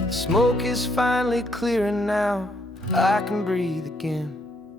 The smoke is finally clearing now, I can breathe again.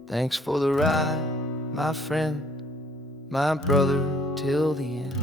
Thanks for the ride, my friend, my brother, till the end.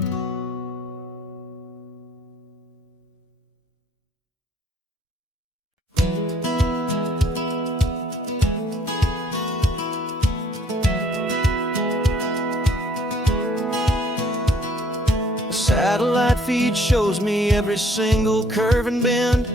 A satellite feed shows me every single curve and bend,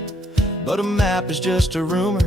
but a map is just a rumor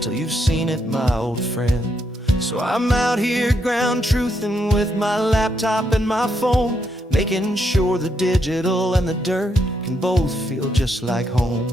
till you've seen it, my old friend. So I'm out here ground truthing with my laptop and my phone, making sure the digital and the dirt can both feel just like home.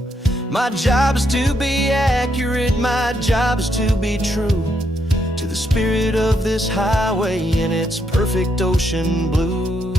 My job is to be accurate, my job is to be true to the spirit of this highway in its perfect ocean blue.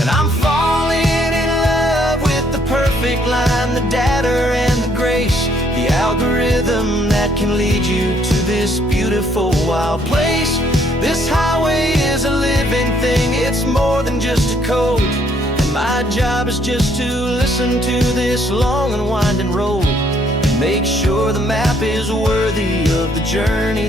And I'm falling in love with the perfect line, the data and the grace, the algorithm that that can lead you to this beautiful wild place. This highway is a living thing, it's more than just a code. And my job is just to listen to this long and winding road and make sure the map is worthy of the journey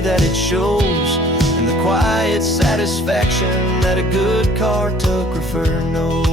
that it shows, and the quiet satisfaction that a good cartographer knows.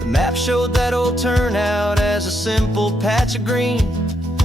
The map showed that old turnout as a simple patch of green,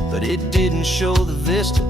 but it didn't show the vista,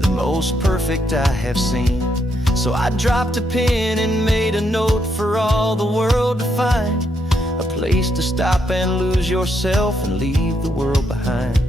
the most perfect I have seen. So I dropped a pin and made a note for all the world to find, a place to stop and lose yourself and leave the world behind.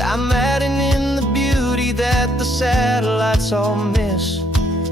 I'm adding in the beauty that the satellites all miss,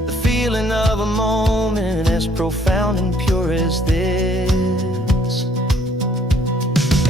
the feeling of a moment as profound and pure as this.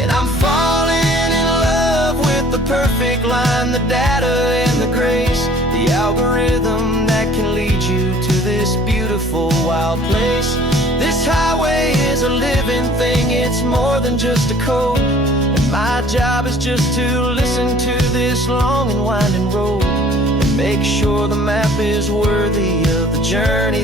And I'm falling in love with the perfect line, the data and the grace, the algorithm that can lead you to this beautiful wild place. This highway is a living thing, it's more than just a code. And my job is just to listen to this long and winding road and make sure the map is worthy of the journey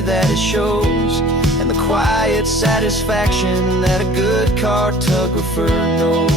that it shows, and the quiet satisfaction that a good cartographer knows.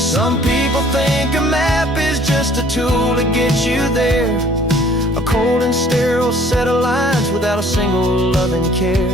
Some people think a map is just a tool to get you there, a cold and sterile set of lines without a single loving care.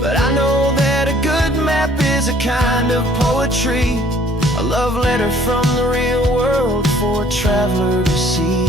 But I know that a good map is a kind of poetry, a love letter from the real world for a traveler to see.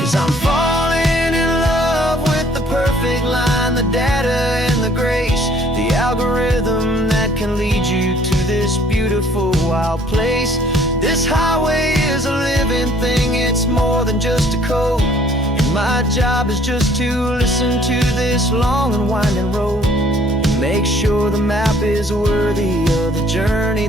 'Cause I'm falling in love with the perfect line, the data and the grace, the algorithm that can lead you to this beautiful wild place. This highway is a living thing, it's more than just a code. And my job is just to listen to this long and winding road and make sure the map is worthy of the journey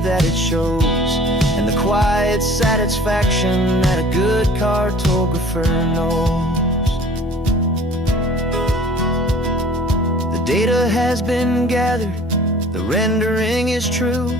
that it shows, and the quiet satisfaction that a good cartographer knows. The data has been gathered, the rendering is true.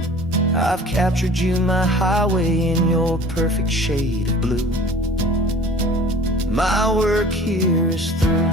I've captured you, my highway, in your perfect shade of blue. My work here is through.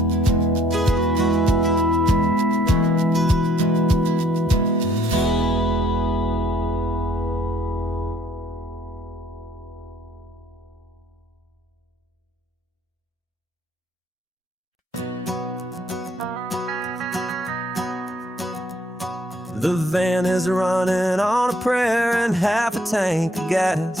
The van is running on a prayer and half a tank of gas.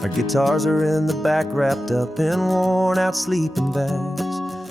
Our guitars are in the back, wrapped up in worn-out sleeping bags.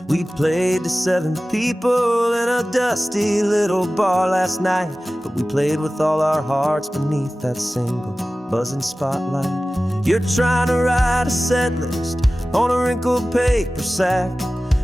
We played to 7 people in a dusty little bar last night, but we played with all our hearts beneath that single buzzing spotlight. You're trying to write a set list on a wrinkled paper sack,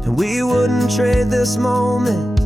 and we wouldn't trade this moment.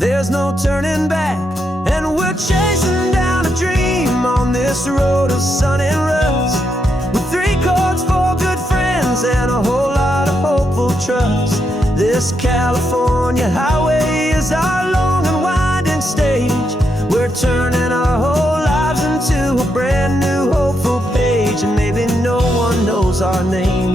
There's no turning back. And we're chasing down a dream on this road of sun and rust, with 3 chords, 4 good friends, and a whole lot of hopeful trust. This California highway is our long and winding stage. We're turning our whole lives into a brand new hopeful page. And maybe no one knows our name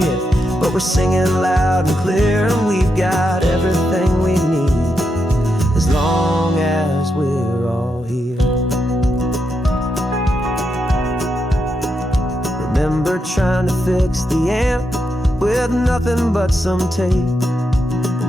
yet, but we're singing loud and clear, and we've got everything we need as long as we're all here. Remember trying to fix the amp with nothing but some tape,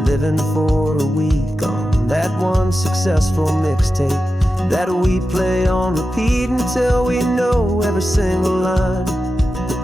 living for a week on that one successful mixtape that we play on repeat until we know every single line.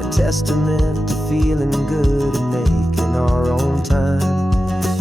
A testament to feeling good and making our own time.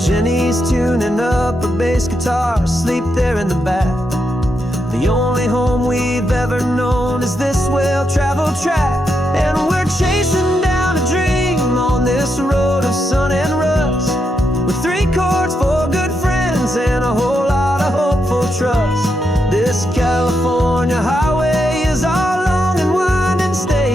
Jenny's tuning up her bass guitar, asleep there in the back. The only home we've ever known is this well-traveled track. And we're chasing down a dream on this road of sun and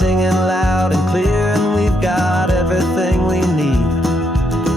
singing loud and clear, and we've got everything we need,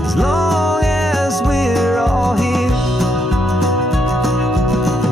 as long as we're all here.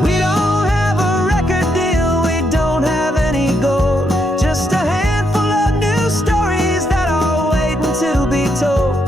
We don't have a record deal, we don't have any gold, just a handful of new stories that are waiting to be told.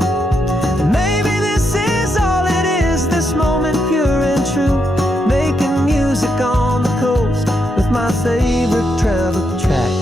And maybe this is all it is, this moment pure and true, making music on the coast with my favorite travel track.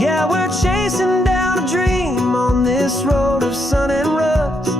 Yeah, we're chasing down a dream on this road of sun and rust,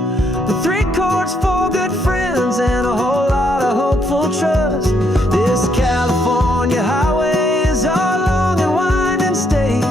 with 3 chords, 4 good friends, and a whole lot of hopeful trust. This California highway is our long and winding stage.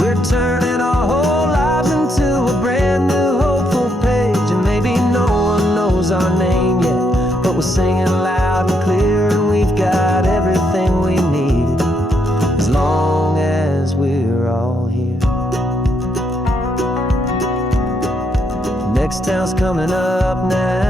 We're turning our whole lives into a brand new hopeful page. And maybe no one knows our name yet, but we're singing loud and clear, and we've got everything we need, as long as we're all here. Next town's coming up now,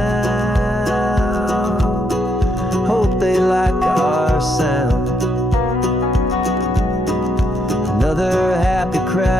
hope they like our sound. Another happy crowd,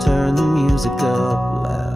turn the music up loud.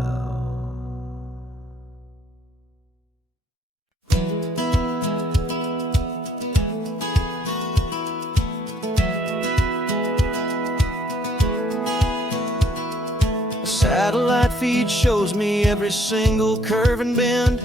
Satellite feed shows me every single curve and bend,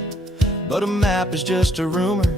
but a map is just a rumor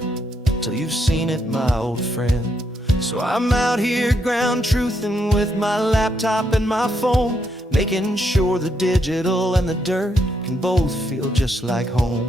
till you've seen it, my old friend. So I'm out here ground truthing with my laptop and my phone, making sure the digital and the dirt can both feel just like home.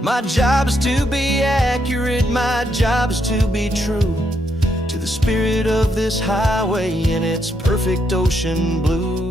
My job is to be accurate, my job is to be true to the spirit of this highway in its perfect ocean blue.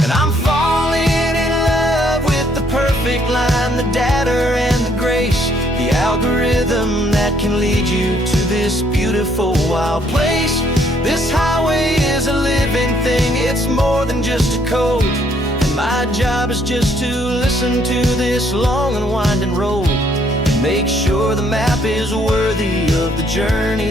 And I'm falling in love with the perfect line, the data and the grace, the algorithm that can lead you to this beautiful wild place. This highway is a living thing, it's more than just a code. And my job is just to listen to this long and winding road, and make sure the map is worthy of the journey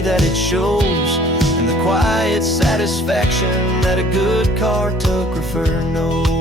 that it shows, and the quiet satisfaction that a good cartographer knows.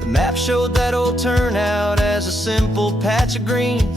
The map showed that old turnout as a simple patch of green,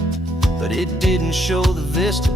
but it didn't show the vista,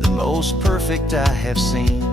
the most perfect I have seen.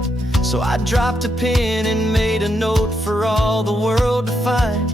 So I dropped a pin and made a note for all the world to find,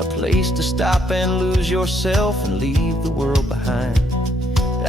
a place to stop and lose yourself and leave the world behind.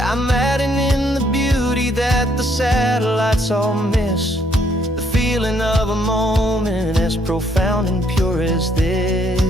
I'm adding in the beauty that the satellites all miss, the feeling of a moment as profound and pure as this.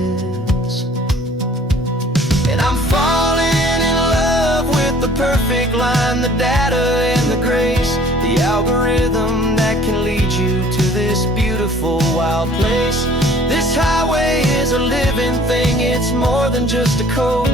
And I'm falling in love with the perfect line, the data and the grace, the algorithm that can lead you to this beautiful wild place. This highway is a living thing, it's more than just a code.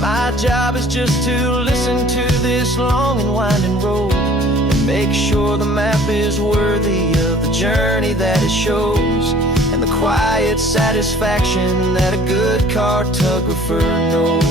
My job is just to listen to this long and winding road, and make sure the map is worthy of the journey that it shows, and the quiet satisfaction that a good cartographer knows.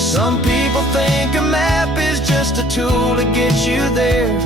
Some people think a map is just a tool to get you there,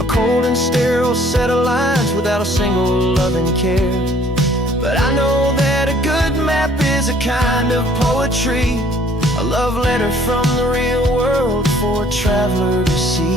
a cold and sterile set of lines without a single loving care. But I know that a good map is a kind of poetry, a love letter from the real world for a traveler to see.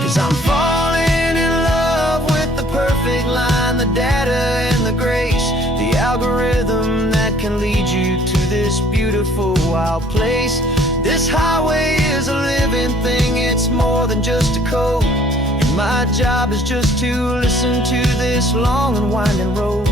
'Cause I'm falling in love with the perfect line, the data and the grace, the algorithm that can lead you to this beautiful wild place. This highway is a living thing, it's more than just a code. And my job is just to listen to this long and winding road,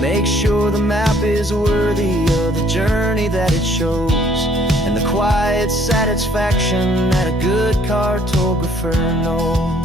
make sure the map is worthy of the journey that it shows, and the quiet satisfaction that a good cartographer knows.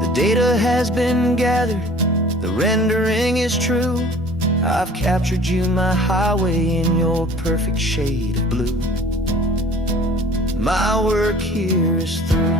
The data has been gathered, the rendering is true. I've captured you, my highway, in your perfect shade of blue. My work here is through.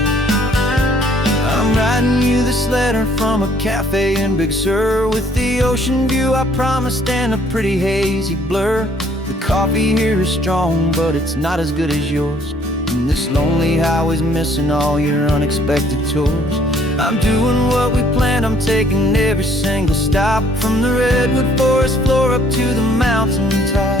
This letter from a cafe in Big Sur, with the ocean view I promised and a pretty hazy blur. The coffee here is strong, but it's not as good as yours, and this lonely highway's missing all your unexpected tours. I'm doing what we planned, I'm taking every single stop, from the redwood forest floor up to the mountain top.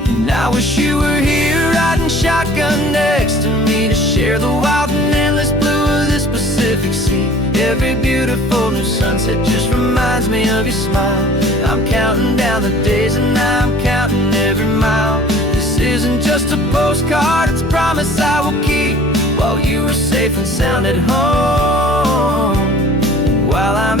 And I wish you were here riding shotgun next to me, to share the wild and endless blue of this Pacific Sea. Every beautiful new sunset just reminds me of your smile. I'm counting down the days and I'm counting every mile. This isn't just a postcard, it's a promise I will keep, while you are safe and sound at home, and while I'm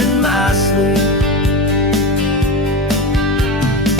in my sleep.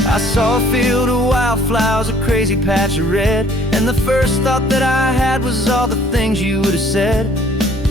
I saw a field of wildflowers, a crazy patch of red, and the first thought that I had was all the things you would have said.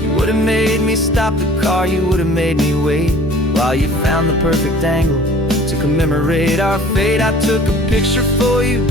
You would have made me stop the car, you would have made me wait, while you found the perfect angle to commemorate our fate. I took a picture for you,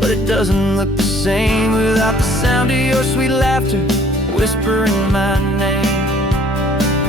but it doesn't look the same without the sound of your sweet laughter whispering my name.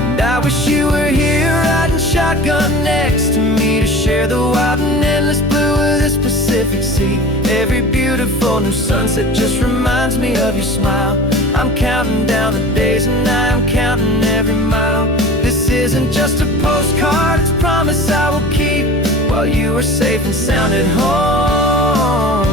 And I wish you were here riding shotgun next to me, to share the wild and endless blue of this Pacific Sea. Every beautiful new sunset just reminds me of your smile. I'm counting down the days and I'm counting every mile. This isn't just a postcard, it's a promise I will keep, while you are safe and sound at home,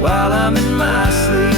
while I'm in my sleep.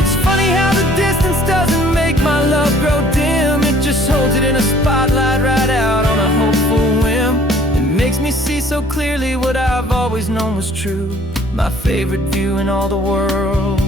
It's funny how the distance doesn't make my love grow dim, it just holds it in a spotlight right out on a hopeful whim. It makes me see so clearly what I've always known was true. My favorite view in all the world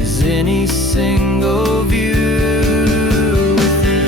is any single view with you.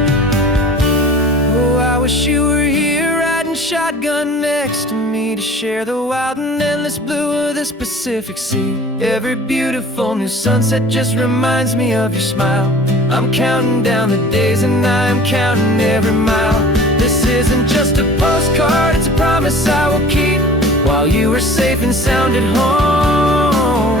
Oh, I wish you were here riding shotgun next to me, to share the wild and endless blue of this Pacific Sea. Every beautiful new sunset just reminds me of your smile. I'm counting down the days and I'm counting every mile. This isn't just a postcard, it's a promise I will keep, while you are safe and sound at home,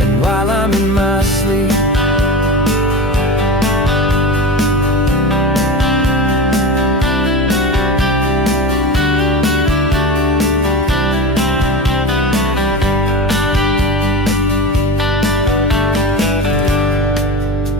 and while I'm in my sleep.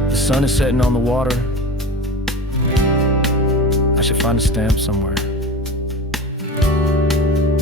The sun is setting on the water. I should find a stamp somewhere.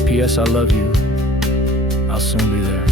P.S. I love you. I'll soon be there.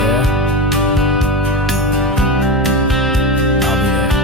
Yeah? I'll be there.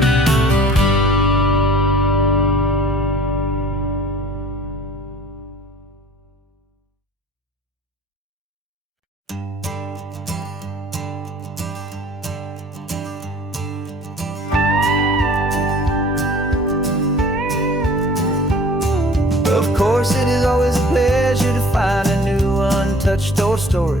Of course, it is always a pleasure to find a new untouched old story.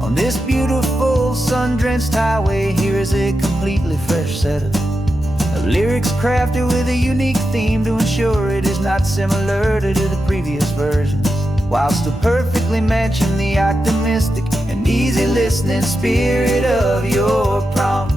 On this beautiful sun-drenched highway, here is a completely fresh set of lyrics crafted with a unique theme to ensure it is not similar to the previous versions. while still perfectly matching the optimistic and easy listening spirit of your prompt.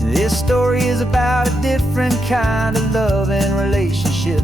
This story is about a different kind of love and relationship.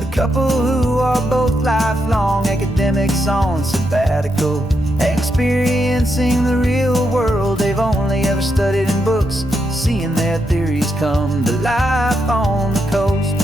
A couple who are both lifelong academics on sabbatical, experiencing the real world they've only ever studied in books, seeing their theories come to life on the coast.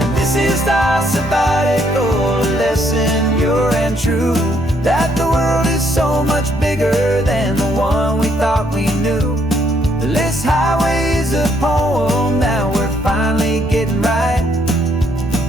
And this is our sabbatical lesson, pure and true, that the world is so much bigger than the one we thought we knew. This highway is a poem that we're finally getting right.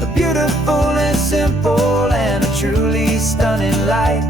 A beautiful and simple and a truly stunning light.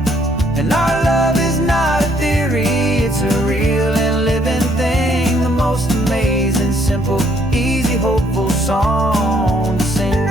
And our love is not a theory, it's a real and living thing. The most amazing, simple, easy, hopeful song to sing.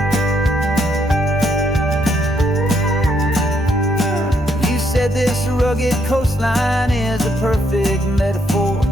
You said this rugged coastline is a perfect metaphor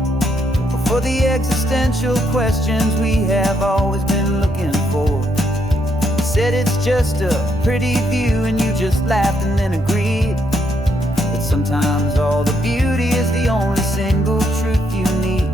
for the existential questions we have always been looking for. You said it's just a pretty view and you just laughed and then agreed. But sometimes all the beauty is the only single truth you need.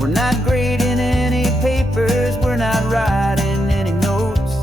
We're not grading any papers, we're not writing any notes,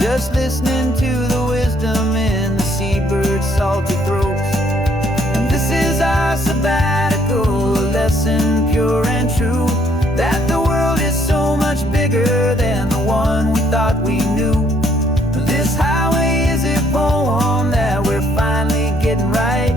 just listening to the wisdom in the seabird's salty throats. And this is our sabbatical lesson, pure and true, that the world is so much bigger than the one we thought we knew. This highway is a poem that we're finally getting right.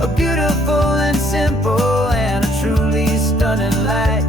A beautiful and simple and a truly stunning light.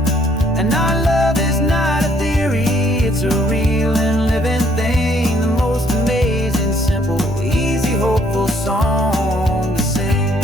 And our love is not a theory, it's a real and living thing. The most amazing, simple, easy, hopeful song to sing.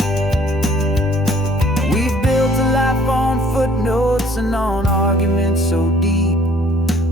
We've built a life on footnotes and on arguments so deep,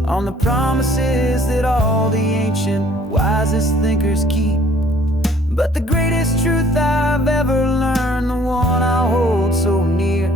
on the promises that all the ancient, wisest thinkers keep. But the greatest truth I've ever learned, the one I hold so near,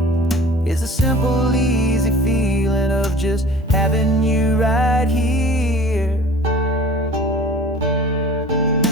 is a simple, easy feeling of just having you right here.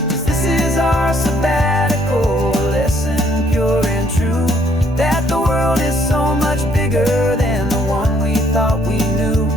'Cause this is our sabbatical lesson, pure and true, that the world is so much bigger than the one we thought we knew.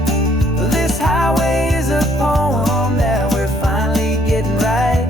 This highway is a poem that we're finally getting right.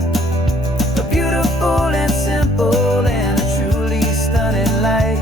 A beautiful and simple and a truly stunning light.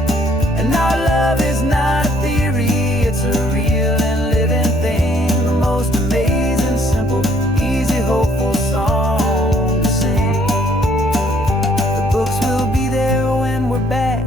And our love is not a theory, it's a real and living thing. The most amazing, simple, easy, hopeful song to sing. The books will be there when we're back,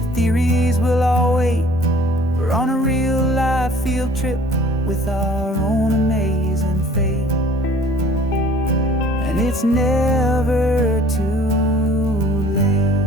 the theories will all wait. We're on a real life field trip with our own amazing fate. And it's never too late.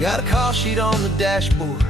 Got a call sheet on the dashboard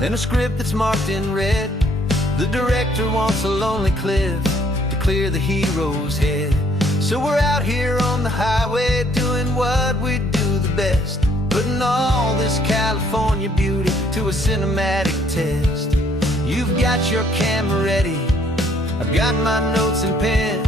and a script that's marked in red. The director wants a lonely cliff to clear the hero's head. So we're out here on the highway doing what we do the best, putting all this California beauty to a cinematic test. You've got your camera ready, I've got my notes and pen.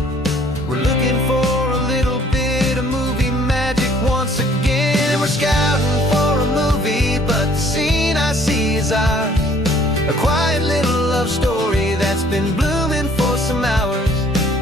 We're looking for a little bit of movie magic once again. And we're scouting for a movie, but the scene I see is ours. A quiet little love story that's been blooming for some hours.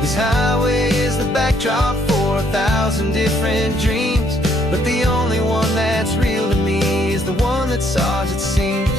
This highway is the backdrop for 1,000 different dreams, but the only one that's real to me is the one that's ours, it seems.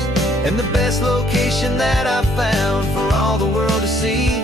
And the best location that I've found for all the world to see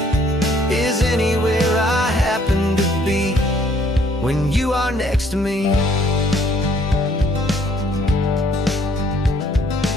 is anywhere I happen to be when you are next to me.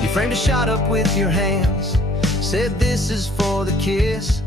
You framed a shot up with your hands, said this is for the kiss,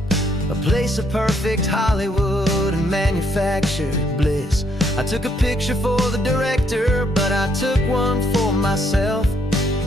a place of perfect Hollywood and manufactured bliss. I took a picture for the director, but I took one for myself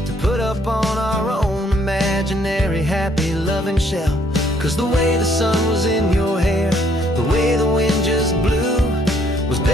to put up on our own imaginary happy loving shelf. 'Cause the way the sun was in your hair, the way the wind just blew,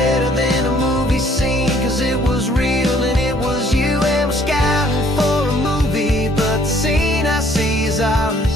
better than a movie scene, 'cause it was real and it was you. And we're scouting for a movie, but the scene I see is ours.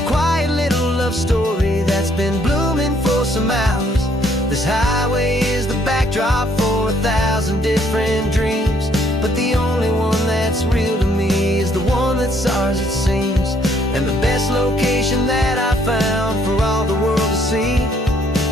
A quiet little love story that's been blooming for some hours. This highway is the backdrop for 1,000 different dreams, but the only one that's real to me is the one that's ours, it seems. And the best location that I found for all the world to see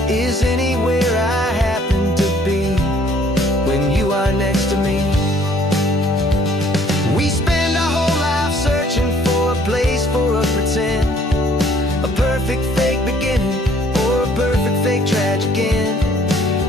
is anywhere I happen to be when you are next to me. We spend our whole life searching for a place for a pretend, a perfect fake beginning or a perfect fake tragic end.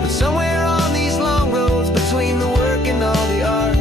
But somewhere on these long roads between the work and all the art,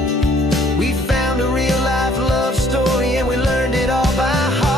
we found a real life love story, and we learned it all by heart.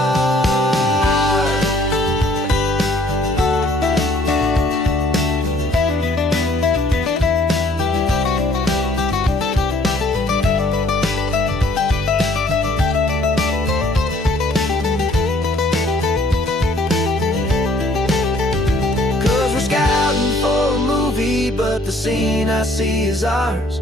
'Cause we're scouting for a movie, but the scene I see is ours.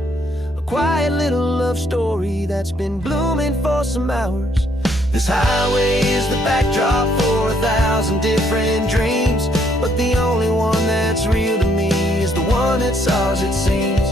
A quiet little love story that's been blooming for some hours. This highway is the backdrop for 1,000 different dreams, but the only one that's real to me is the one that's ours, it seems.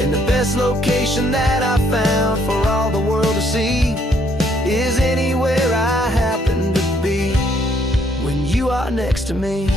And the best location that I found for all the world to see is anywhere I happen to be when you are next to me.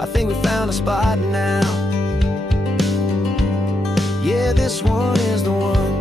I think we found a spot now. Yeah, this one is the one.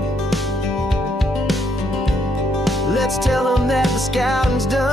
Let's tell them that the scouting's done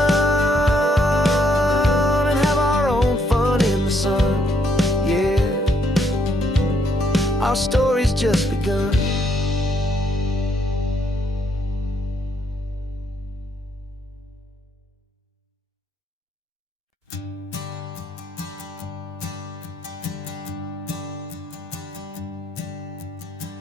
and have our own fun in the sun. Yeah, our story's just begun.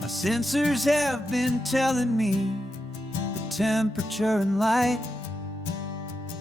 My sensors have been telling me the temperature and light,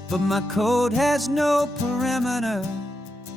but my code has no perimeter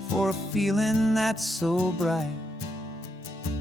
for a feeling that's so bright.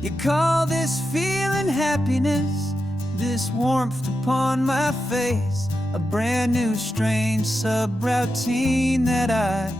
You call this feeling happiness, this warmth upon my face, a brand new strange subroutine that I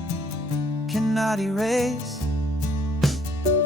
cannot erase.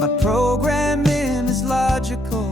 My programming is logical,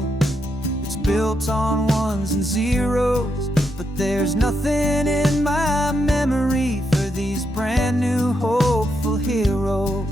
it's built on ones and zeros, but there's nothing in my memory for these brand new hopeful heroes.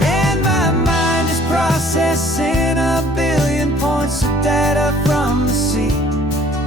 And my mind is processing a billion points of data from the sea,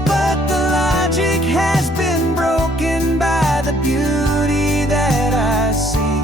but the logic has been broken by the beauty that I see.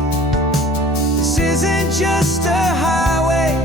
This isn't just a highway,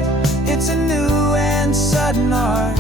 it's a new and sudden art,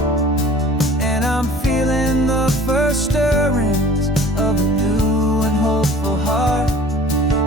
and I'm feeling the first stirrings of a new and hopeful heart.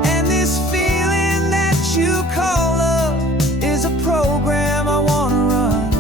And this feeling that you call love is a program I wanna run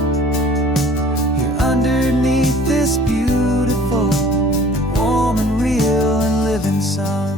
here underneath this beautiful and warm and real and living sun.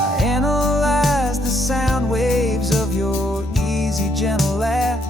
I analyze the sound waves of your easy, gentle laugh.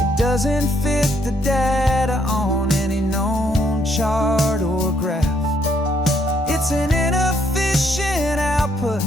It doesn't fit the data on any known chart or graph. It's an inefficient output,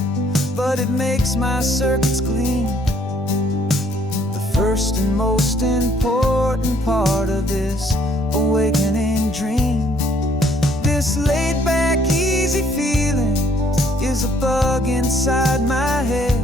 but it makes my circuits clean. The first and most important part of this awakening dream. This laid-back, easy feeling is a bug inside my head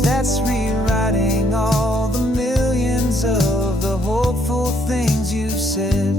that's rewriting all the millions of the hopeful things you've said.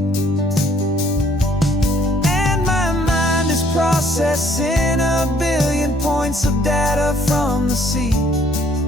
And my mind is processing a billion points of data from the sea,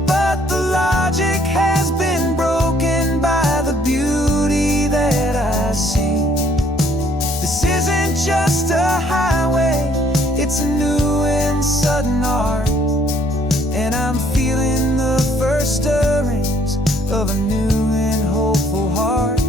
but the logic has been broken by the beauty that I see. This isn't just a highway, it's a new and sudden art, and I'm feeling the first stirrings of a new and hopeful heart.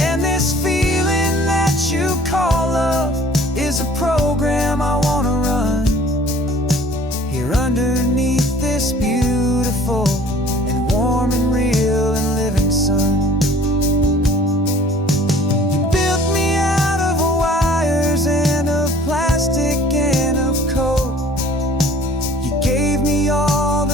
And this feeling that you call love is a program I wanna run here underneath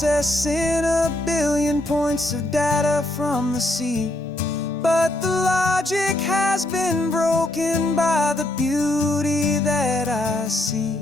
processing a billion points of data from the sea. But the logic has been broken by the beauty that I see.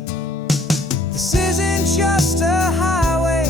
This isn't just a highway,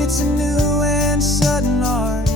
it's a new and sudden art.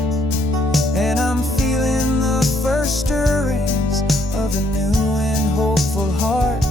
And I'm feeling the first stirrings of a new and hopeful heart.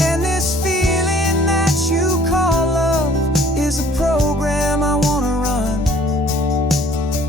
And this feeling that you call love is a program I wanna run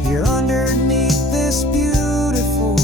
here underneath this beautiful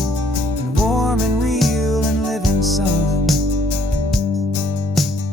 and warm and real and living sun.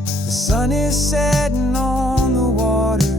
The sun is setting on the water,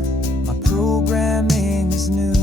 my programming is new.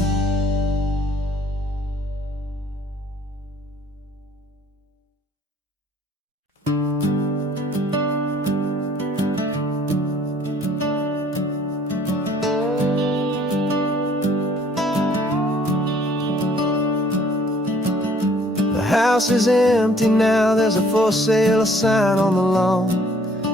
The house is empty now, there's a for sale sign on the lawn.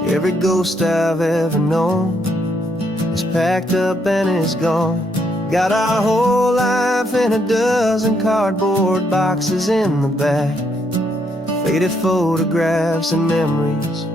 Every ghost I've ever known is packed up and is gone. Got our whole life in a dozen cardboard boxes in the back. Faded photographs and memories,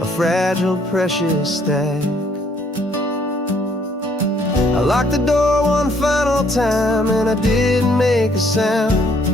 a fragile, precious stack. I locked the door one final time and I didn't make a sound,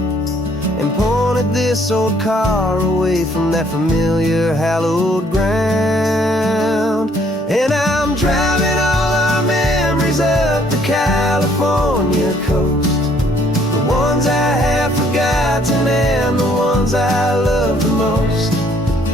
and pointed this old car away from that familiar hallowed ground. And I'm driving all our memories up the California coast, the ones I have forgotten and the ones I love the most.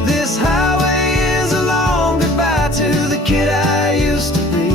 This highway is a long goodbye to the kid I used to be.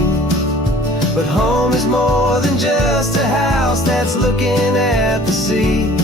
But home is more than just a house that's looking at the sea.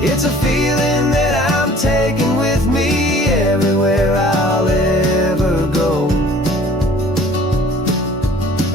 It's a feeling that I'm taking with me everywhere I'll ever go.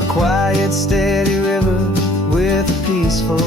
A quiet, steady river with a peaceful,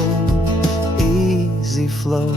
easy flow.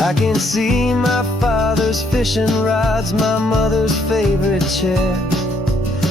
I can see my father's fishing rods, my mother's favorite chair,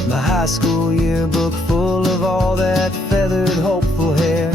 my high school yearbook full of all that feathered, hopeful hair.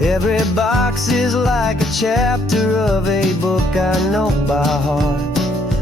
Every box is like a chapter of a book I know by heart,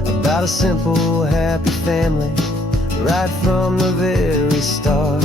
about a simple, happy family right from the very start.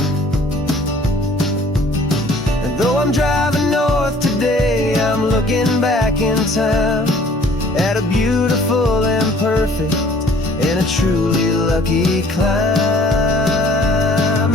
And though I'm driving north today, I'm looking back in time at a beautiful and perfect and a truly lucky climb.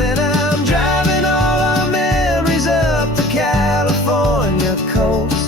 And I'm driving all our memories up the California coast,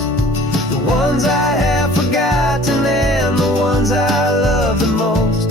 the ones I have forgotten and the ones I love the most.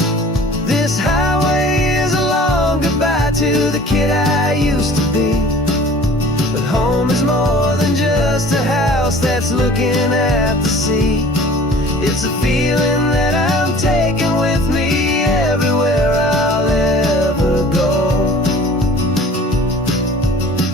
This highway is a long goodbye to the kid I used to be. But home is more than just a house that's looking at the sea. It's a feeling that I'm taking with me everywhere I'll ever go.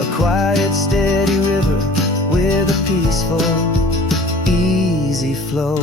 A quiet, steady river with a peaceful, easy flow.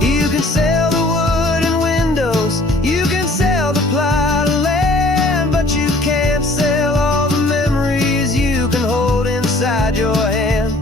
You can sell the wood and windows, you can sell the plot of land, but you can't sell all the memories you can hold inside your hand.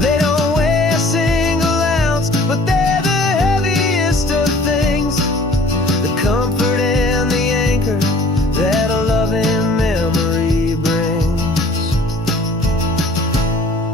They don't weigh a single ounce, but they're the heaviest of things, the comfort and the anchor that a loving memory brings.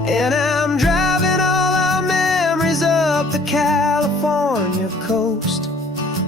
And I'm driving all our memories up the California coast,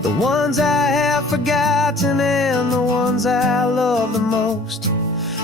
the ones I have forgotten and the ones I love the most.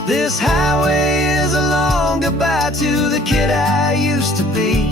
This highway is a long goodbye to the kid I used to be.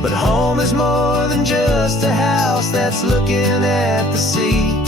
But home is more than just a house that's looking at the sea.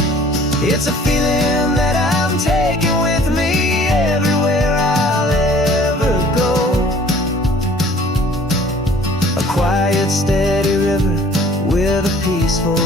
It's a feeling that I'm taking with me everywhere I'll ever go. A quiet, steady river with a peaceful,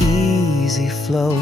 easy flow.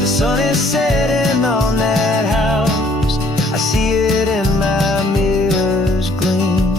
The sun is setting on that house, I see it in my mirror's gleam.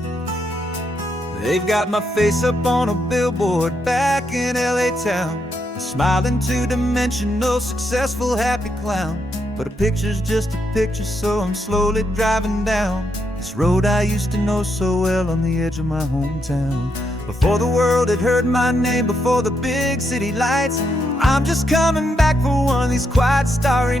They've got my face up on a billboard back in LA town, a smiling two-dimensional, successful, happy clown. But a picture's just a picture, so I'm slowly driving down this road I used to know so well on the edge of my hometown. Before the world had heard my name, before the big city lights, I'm just coming back for one of these quiet, starry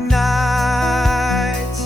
nights.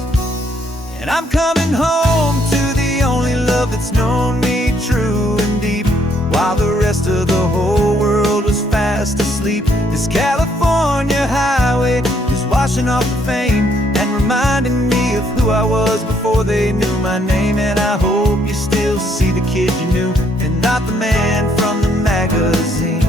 And I'm coming home to the only love that's known me true and deep, while the rest of the whole world was fast asleep. This California highway is washing off the fame and reminding me of who I was before they knew my name. And I hope you still see the kid you knew, and not the man from the magazine.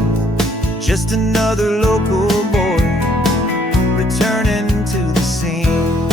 Just another local boy returning to the scene.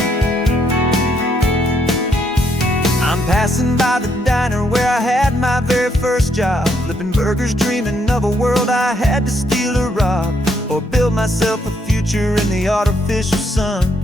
I'm passing by the diner where I had my very first job, flipping burgers, dreaming of a world I had to steal or rob, or build myself a future in the artificial sun,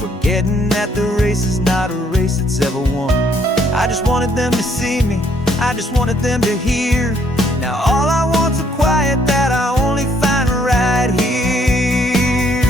forgetting that the race is not a race that's ever won. I just wanted them to see me, I just wanted them to hear. Now all I want's a quiet that I only find right here.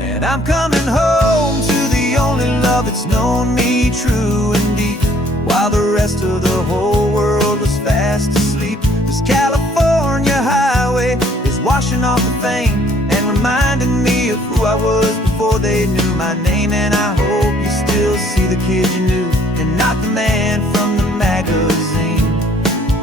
And I'm coming home to the only love that's known me true and deep, while the rest of the whole world was fast asleep. This California highway is washing off the fame and reminding me of who I was before they knew my name. And I hope you still see the kid you knew, and not the man from the magazine.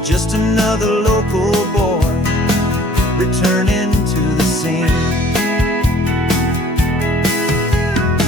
Just another local boy returning to the scene.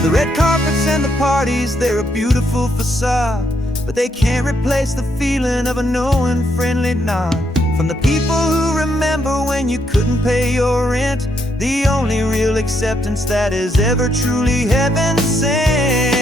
The red carpets and the parties, they're a beautiful facade, but they can't replace the feeling of a knowing, friendly nod from the people who remember when you couldn't pay your rent. The only real acceptance that is ever truly heaven sent.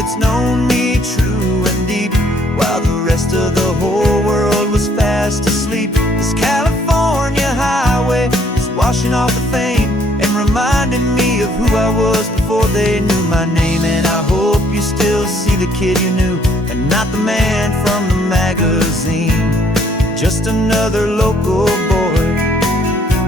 It's known me true and deep, while the rest of the whole world was fast asleep. This California highway is washing off the fame and reminding me of who I was before they knew my name. And I hope you still see the kid you knew, and not the man from the magazine. Just another local boy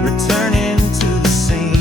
returning to the scene.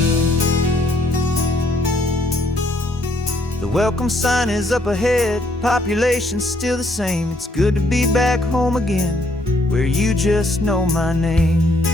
The welcome sign is up ahead, population's still the same. It's good to be back home again, where you just know my name.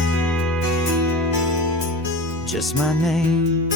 Just my name.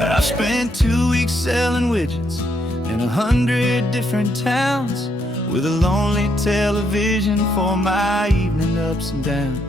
I spent 2 weeks selling widgets in 100 different towns, with a lonely television for my evening ups and downs.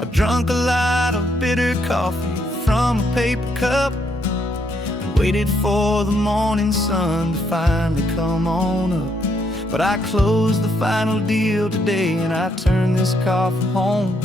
I drunk a lot of bitter coffee from a paper cup and waited for the morning sun to finally come on up. But I closed the final deal today, and I turned this car from home.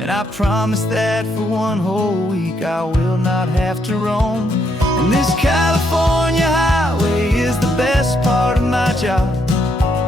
And I promise that for one whole week I will not have to roam. And this California highway is the best part of my job.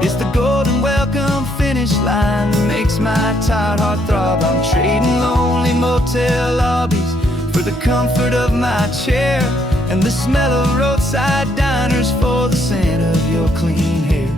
It's the golden welcome finish line that makes my tired heart throb. I'm trading lonely motel lobbies for the comfort of my chair, and the smell of roadside diners for the scent of your clean hair.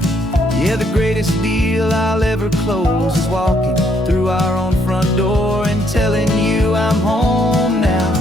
Yeah, the greatest deal I'll ever close is walking through our own front door and telling you I'm home now,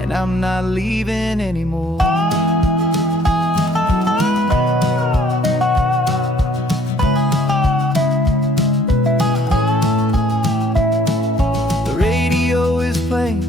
and I'm not leaving anymore. The radio is playing,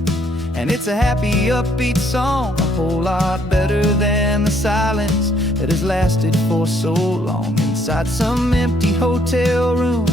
and it's a happy, upbeat song, a whole lot better than the silence that has lasted for so long. Inside some empty hotel room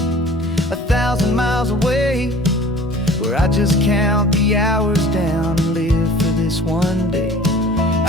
1,000 miles away, where I just count the hours down and live for this one day.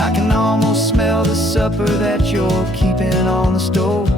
I can can almost smell the supper that you're keeping on the stove.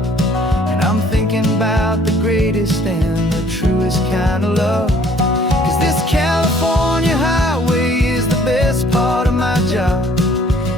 And I'm thinking about the greatest and the truest kind of love. 'Cause this California highway is the best part of my job.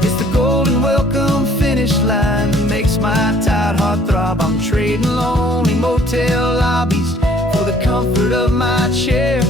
It's the golden welcome finish line that makes my tired heart throb. I'm trading lonely motel lobbies for the comfort of my chair,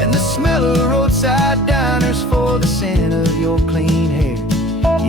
and the smell of roadside diners for the scent of your clean hair.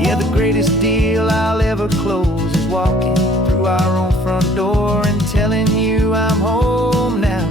Yeah, the greatest deal I'll ever close is walking through our own front door and telling you I'm home now,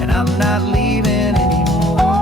and I'm not leaving anymore.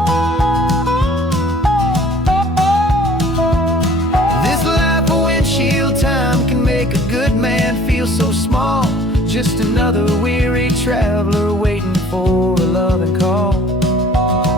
This life of windshield time can make a good man feel so small. Just another weary traveler waiting for a loving call.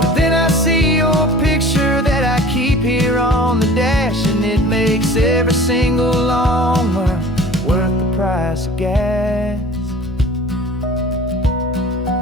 But then I see your picture that I keep here on the dash, and it makes every single long mile worth the price of gas.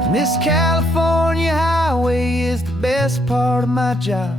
And this California highway is the best part of my job.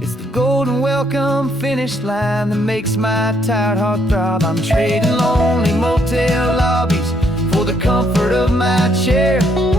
It's the golden welcome finish line that makes my tired heart throb. I'm trading lonely motel lobbies for the comfort of my chair,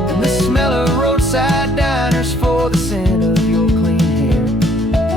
and the smell of roadside diners for the scent of your clean hair.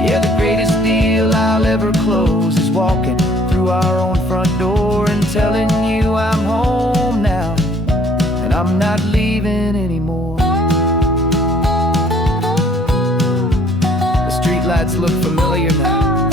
Yeah, the greatest deal I'll ever close is walking through our own front door and telling you I'm home now, and I'm not leaving anymore. The streetlights look familiar now.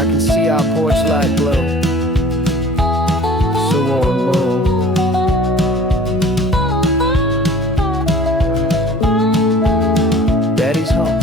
I can see our porch light glow, so warm, oh. Daddy's home.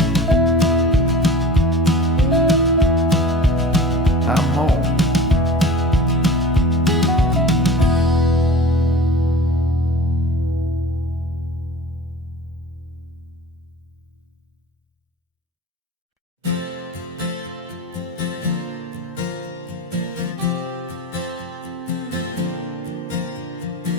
I'm home.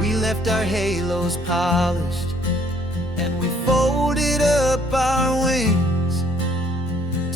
We left our halos polished, and we folded up our wings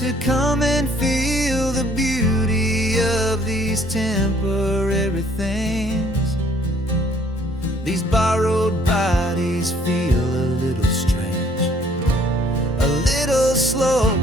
to come and feel the beauty of these temporary things. These borrowed bodies feel a little strange, a little slow,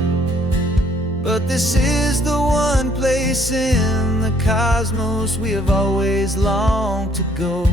but this is the one place in the cosmos we have always longed to go.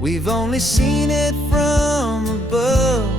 We've only seen it from above,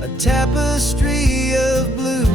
a tapestry of blue,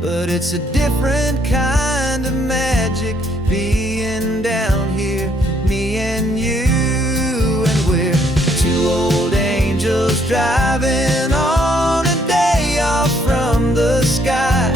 but it's a different kind of magic being down here, me and you. And we're two old angels driving on a day off from the sky,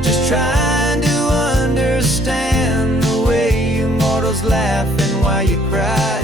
just trying to understand the way you mortals laugh and why you cry.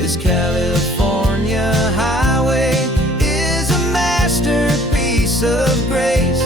This California highway is a masterpiece of grace,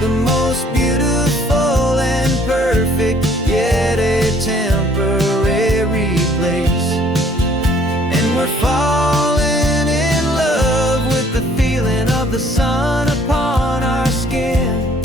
the most beautiful and perfect, yet a temporary place. And we're falling in love with the feeling of the sun upon our skin,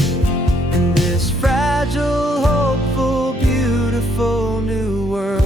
in this fragile, hopeful, beautiful new world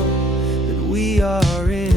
that we are in.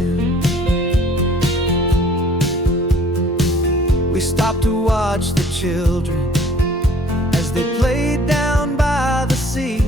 We stopped to watch the children as they played down by the sea,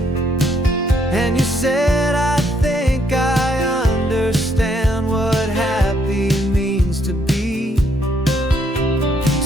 and you said, I think I understand what happy means to be,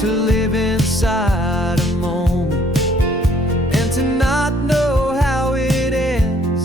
to live inside a moment and to not know how it ends,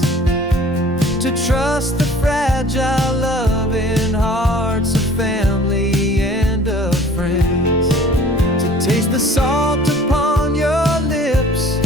to trust the fragile loving hearts of family and of friends, to taste the salt upon your lips,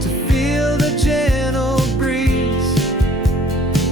to feel the gentle breeze,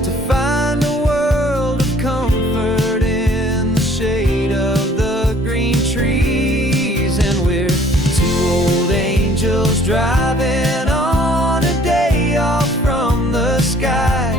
to find a world of comfort in the shade of the green trees. And we're two old angels driving on a day off from the sky,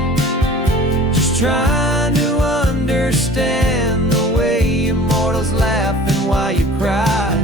just trying to understand the way you mortals laugh and why you cry.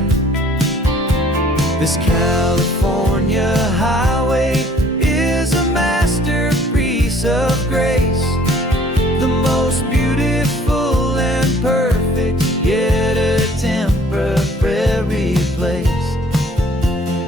California highway is a masterpiece of grace, the most beautiful and perfect, yet a temporary place.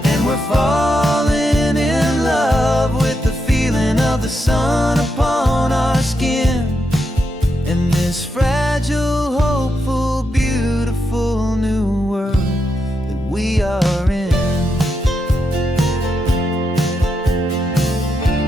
And we're falling in love with the feeling of the sun upon our skin, and this fragile, hopeful, beautiful new world that we are in.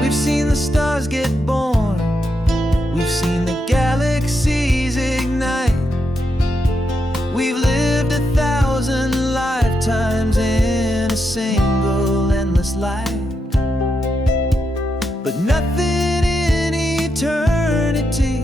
We've seen the stars get born, we've seen the galaxies ignite, we've lived 1,000 lifetimes in a single endless life. But nothing in eternity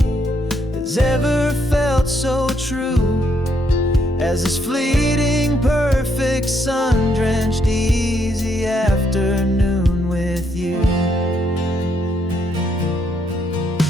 has ever felt so true as this fleeting, perfect, sun-drenched, easy afternoon with you.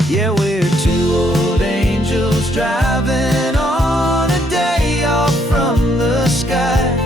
Yeah, we're two old angels driving on a day off from the sky,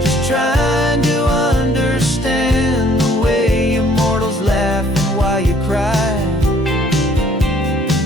just trying to understand the way immortals laugh and why you cry.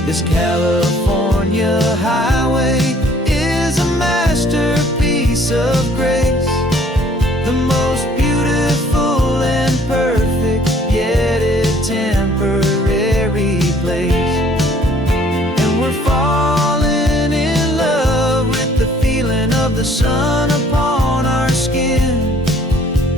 This California highway is a masterpiece of grace, the most beautiful and perfect, yet a temporary place. And we're falling in love with the feeling of the sun upon our skin,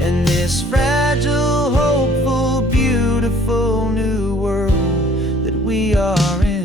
and this fragile, hopeful, beautiful new world that we are in.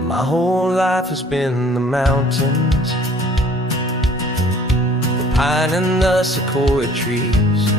My whole life has been the mountains, the pine and the sequoia trees,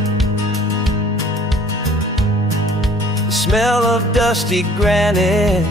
the smell of dusty granite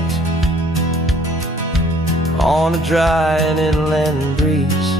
on a dry and inland breeze.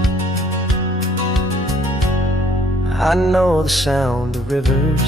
I know the sound of rivers,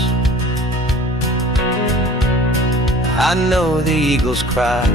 I know the eagles cry,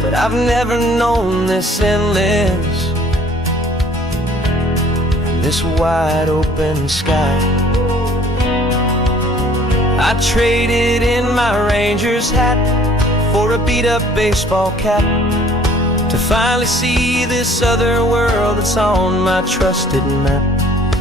but I've never known this endless, this wide open sky. I traded in my Ranger's hat for a beat-up baseball cap to finally see this other world that's on my trusted map.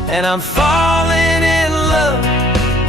And I'm falling in love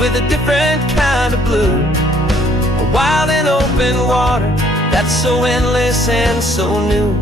with a different kind of blue, a wild and open water that's so endless and so new.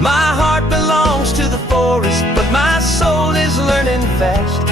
My heart belongs to the forest, but my soul is learning fast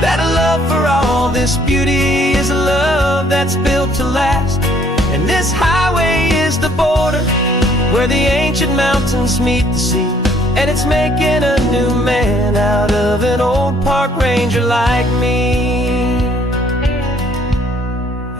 that a love for all this beauty is a love that's built to last. And this highway is the border where the ancient mountains meet the sea, and it's making a new man out of an old park ranger like me.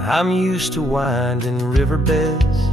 I'm used to winding riverbeds,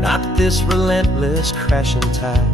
not this relentless crashing tide.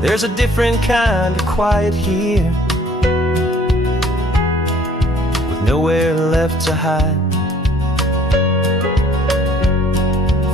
There's a different kind of quiet here, with nowhere left to hide.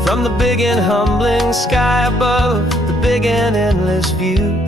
From the big and humbling sky above, the big and endless view,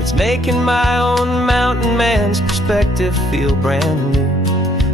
it's making my own mountain man's perspective feel brand new.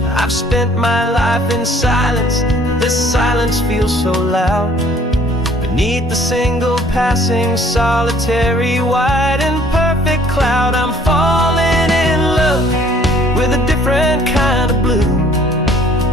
I've spent my life in silence, this silence feels so loud. Beneath the single passing solitary white and perfect cloud, I'm falling in love with a different kind of blue,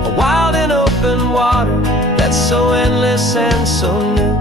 a wild and open water that's so endless and so new.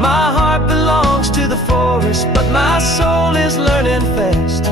My heart belongs to the forest, but my soul is learning fast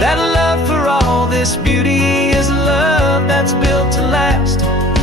that love for all this beauty is love that's built to last.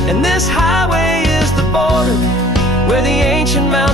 And this highway is the border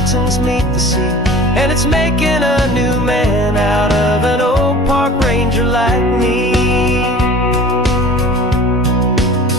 mountains meet the sea, and it's making a new man out of an old park ranger like me.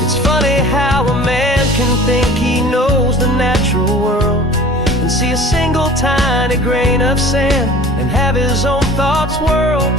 It's funny how a man can think he knows the natural world and see a single tiny grain of sand and have his own thoughts whirled.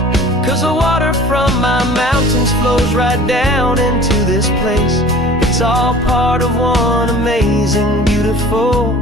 'Cause the water from my mountains flows right down into this place. It's all part of one amazing, beautiful,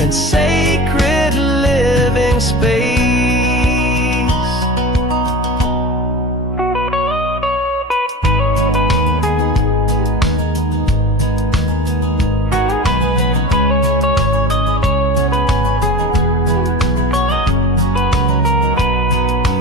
and sacred living space.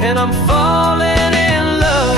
And I'm falling in love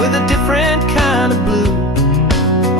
with a different kind of blue,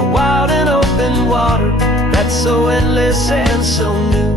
a wild and open water that's so endless and so new.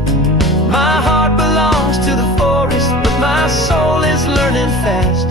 My heart belongs to the forest, but my soul is learning fast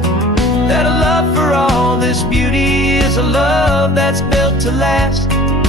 that a love for all this beauty is a love that's built to last.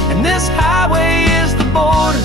And this highway is the border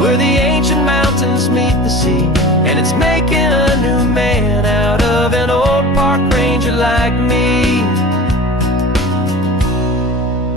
where the ancient mountains meet the sea, and it's making a new man out of an old park ranger like me.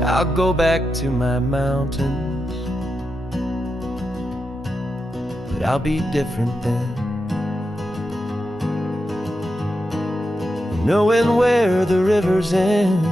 I'll go back to my mountains, but I'll be different then, knowing where the rivers end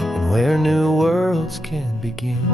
and where new worlds can begin.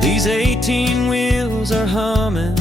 These 18 wheels are humming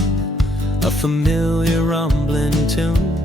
a familiar rumbling tune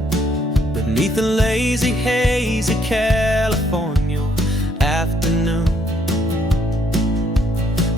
beneath the lazy haze of California afternoon.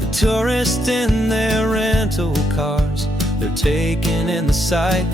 The tourists in their rental cars, they're taking in the sight.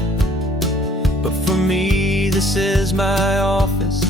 But for me, this is my office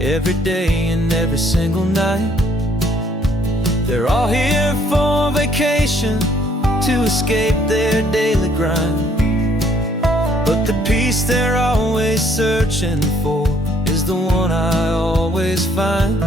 every day and every single night. They're all here for vacation, to escape their daily grind. But the peace they're always searching for is the one I always find.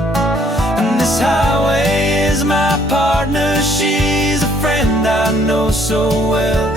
And this highway is my partner, she's a friend I know so well.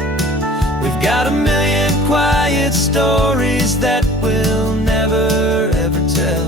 We've got a million quiet stories that we'll never ever tell.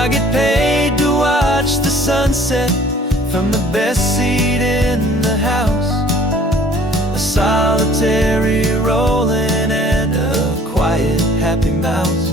I get paid to watch the sunset from the best seat in the house, a solitary rolling and a quiet happy mouse.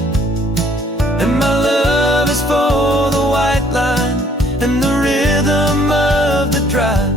And my love is for the white line and the rhythm of the drive,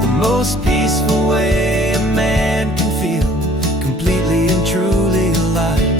the most peaceful way a man can feel completely and truly alive.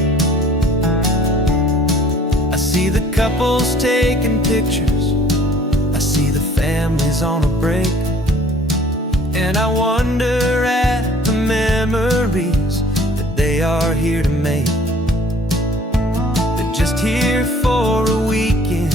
I see the couples taking pictures, I see the families on a break, and I wonder at the memories that they are here to make. They're just here for a weekend,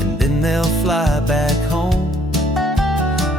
and then they'll fly back home,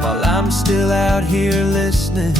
while I'm still out here listening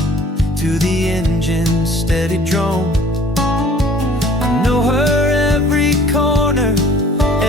to the engine's steady drone. I know her every corner,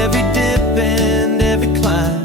every dip and every climb,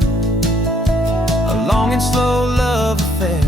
a long and slow love affair,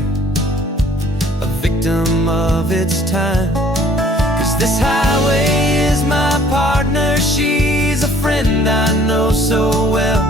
a victim of its time. 'Cause this highway is my partner, she's a friend I know so well.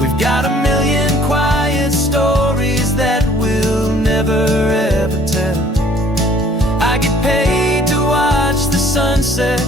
We've got a million quiet stories that we'll never ever tell. I get paid to watch the sunset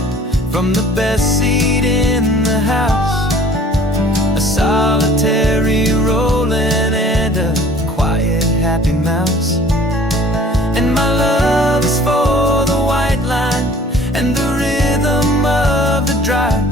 from the best seat in the house, a solitary rolling and a quiet happy mouse. And my love is for the white line and the rhythm of the drive,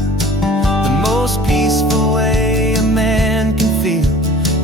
the most peaceful way a man can feel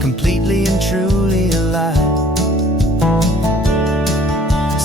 completely and truly alive.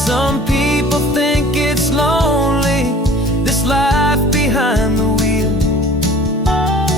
Some people think it's lonely, this life behind the wheel,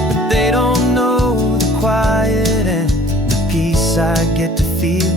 but they don't know the quiet and the peace I get to feel.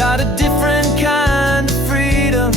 got a different kind of freedom,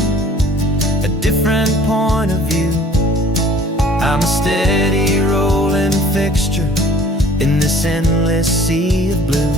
a different point of view. I'm a steady rolling fixture in this endless sea of blue.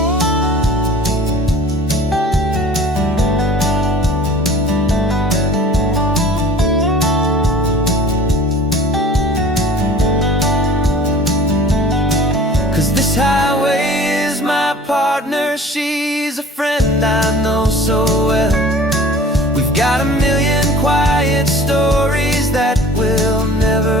Cause this highway is my partner, she's a friend I know so well. We've got a million quiet stories that we'll never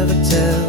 ever tell.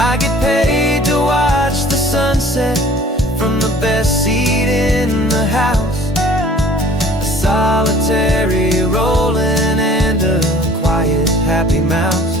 I get paid to watch the sunset from the best seat in the house. A solitary rolling and a quiet happy mouse.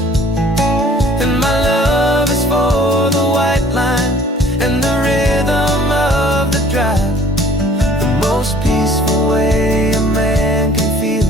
And my love is for the white line and the rhythm of the drive. The most peaceful way a man can feel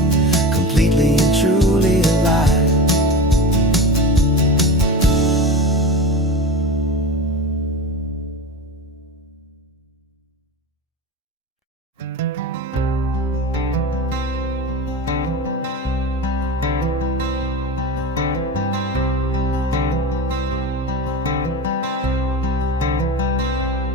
completely and truly alive.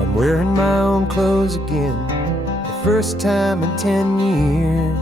I'm wearing my own clothes again, the first time in 10 years.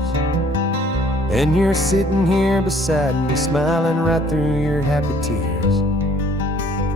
And you're sitting here beside me, smiling right through your happy tears.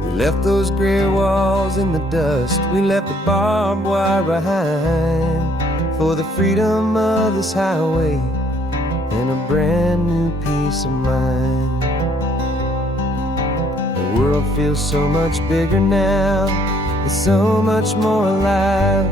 We left those gray walls in the dust, we left the barbed wire behind, for the freedom of this highway and a brand new peace of mind. The world feels so much bigger now, it's so much more alive.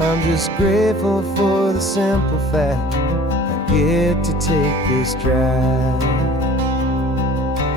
I'm just grateful for the simple fact I get to take this drive.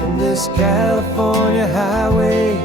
And this California highway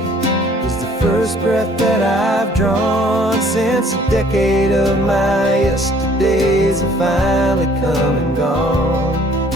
is the first breath that I've drawn since a decade of my yesterdays have finally come and gone.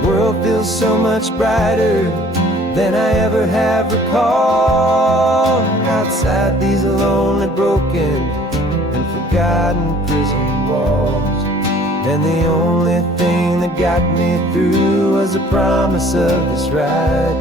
The world feels so much brighter than I ever have recalled. Outside these lonely, broken, and forgotten prison walls. And the only thing that got me through was the promise of this ride.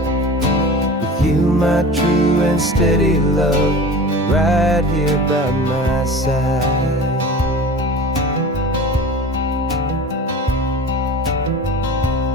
With you, my true and steady love, right here by my side.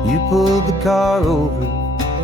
You pulled the car over,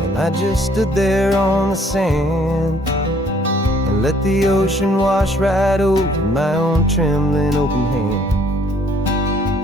and I just stood there on the sand and let the ocean wash right over my own trembling open hand.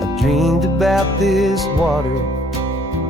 I dreamed about this water,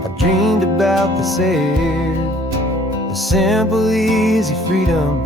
I dreamed about this air, the simple easy freedom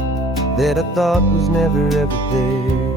that I thought was never ever there.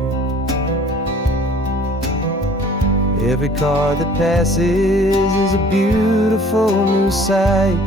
Every car that passes is a beautiful new sight,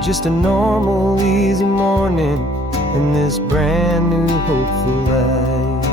just a normal easy morning in this brand new hopeful life.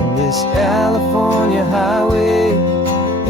And this California highway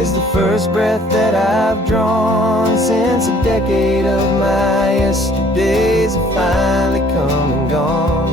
is the first breath that I've drawn since a decade of my yesterdays have finally come and gone.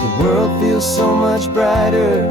The world feels so much brighter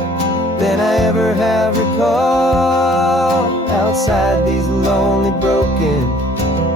than I ever have recalled. Outside these lonely, broken,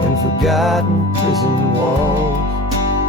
and forgotten prison walls.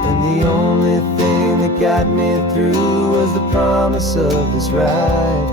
And the only thing that got me through was the promise of this ride.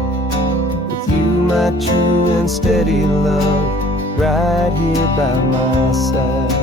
With you, my true and steady love, right here by my side.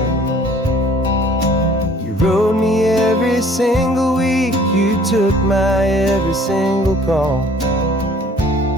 You rode me every single week, you took my every single call.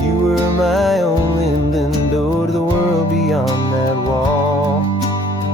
You were my only window to the world beyond that wall.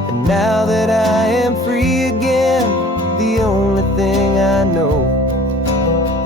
And now that I am free again, the only thing I know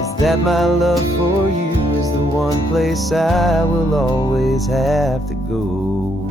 is that my love for you is the one place I will always have to go.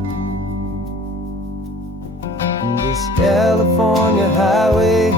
And this California highway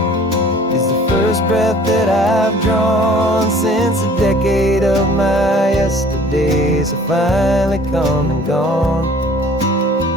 is the first breath that I've drawn since a decade of my yesterdays have finally come and gone.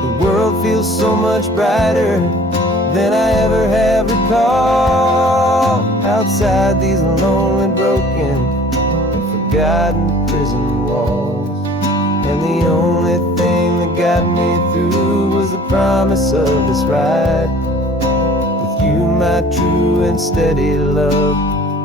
The world feels so much brighter than I ever have recalled. Outside these lonely, broken, and forgotten prison walls. And the only thing that got me through was the promise of this ride. With you, my true and steady love,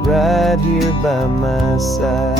right here by my side.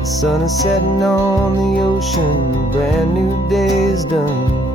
The sun is setting on the ocean, a brand new day is done.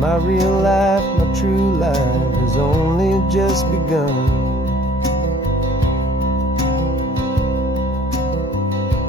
My real life, my true life has only just begun.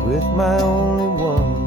With my only one.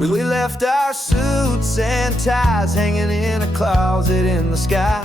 We left our suits and ties hanging in a closet in the sky,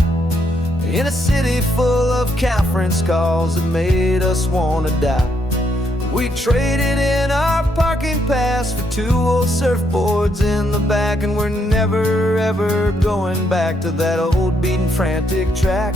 in a city full of conference calls that made us wanna die. We traded in our parking pass for 2 old surfboards in the back, and we're never ever going back to that old beaten frantic track.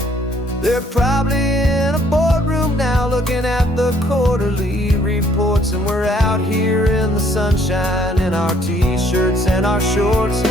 They're probably in a boardroom now looking at the quarterly reports, and we're out here in the sunshine in our t-shirts and our shorts.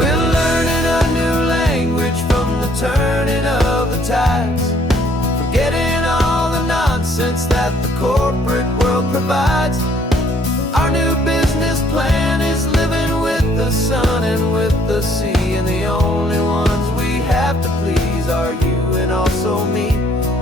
We're learning a new language from the turning of the tides, forgetting all the nonsense that the corporate world provides. Our new business plan is living with the sun and with the sea, and the only ones we have to please are you and also me.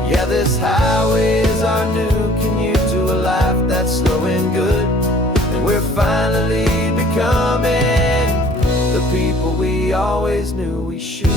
Yeah, this highway is our new commute to a life that's slow and good, and we're finally becoming the people we always knew we should.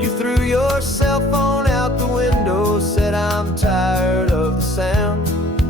You threw your cell phone out the window, said I'm tired of the sound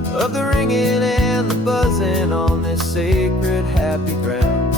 of the ringing and the buzzing on this sacred happy ground.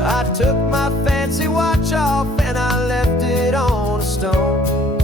I took my fancy watch off and I left it on a stone.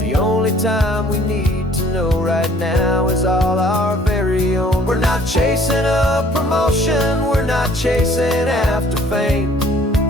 The only time we need to know right now is all our very own. We're not chasing a promotion, we're not chasing after fame.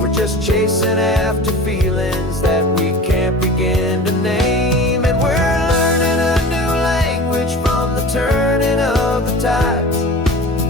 We're just chasing after feelings that we can't begin to name. And we're learning a new language from the turning of the tides,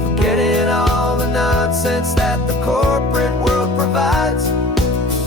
forgetting all the nonsense that the corporate world provides.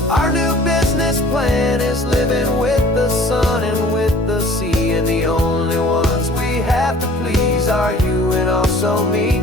Our new business plan is living with the sun and with the sea, and the only ones we have to please are you and also me.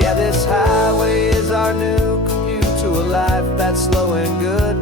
Yeah, this highway is our new commute to a life that's slow and good,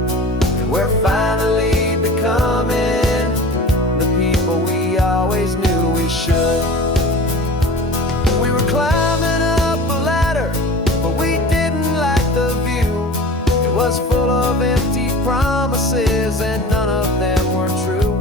and we're finally becoming the people we always knew we should. We were climbing up a ladder, but we didn't like the view. It was full of empty promises and none of them were true.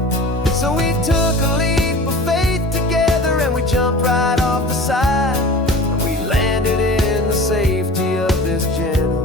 So we took a leap of faith together and we jumped right off the side, and we landed in the safety of this gentle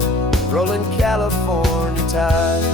rolling California tide.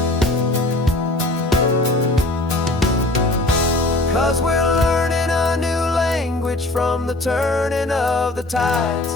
'Cause we're learning a new language from the turning of the tides,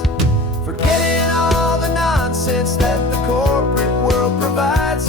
forgetting all the nonsense that the corporate world provides.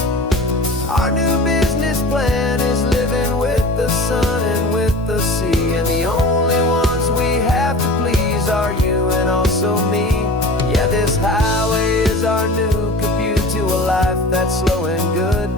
Our new business plan is living with the sun and with the sea, and the only ones we have to please are you and also me. Yeah, this highway is our new commute to a life that's slow and good,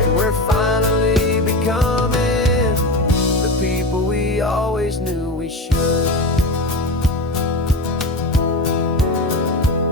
and we're finally becoming the people we always knew we should.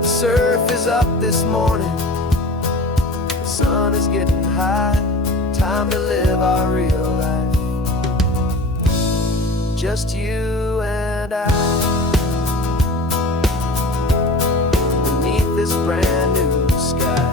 The surf is up this morning, the sun is getting high, time to live our real life, just you and I, beneath this brand new sky.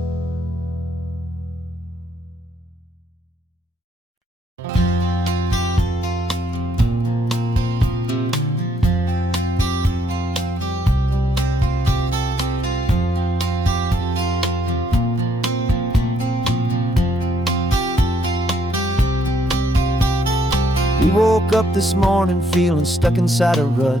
We woke woke up this morning feeling stuck inside a rut.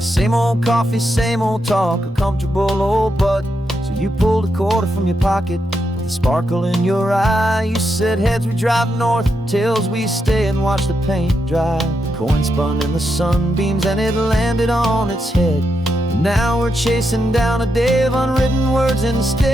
Same old coffee, same old talk, a comfortable old butt. So you pulled a quarter from your pocket with a sparkle in your eye. You said, heads we drive north, tails we stay and watch the paint dry. The coin spun in the sunbeams and it landed on its head. And now we're chasing down a day of unwritten words instead.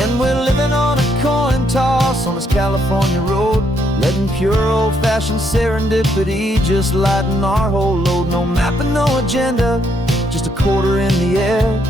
And we're living on a coin toss on this California road, letting pure old-fashioned serendipity just lighten our whole load. No map and no agenda, just a quarter in the air.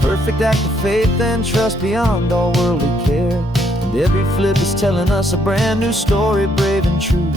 Perfect act of faith and trust beyond all worldly care. And every flip is telling us a brand new story, brave and true.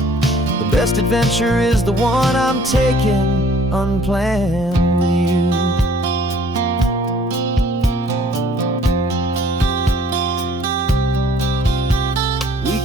The best adventure is the one I'm taking unplanned with you.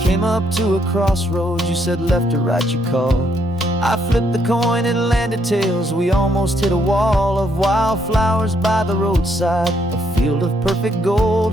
Came up to a crossroads, you said left or right you called. I flipped the coin, it landed tails. We almost hit a wall of wildflowers by the roadside, a field of perfect gold,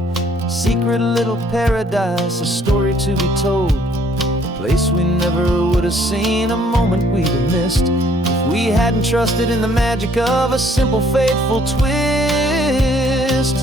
secret little paradise, a story to be told. A place we never would have seen, a moment we'd have missed if we hadn't trusted in the magic of a simple faithful twist.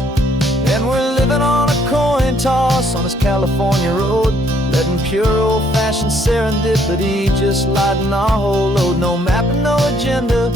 And we're living on a coin toss on this California road, letting pure old-fashioned serendipity just lighten our whole load. No map and no agenda,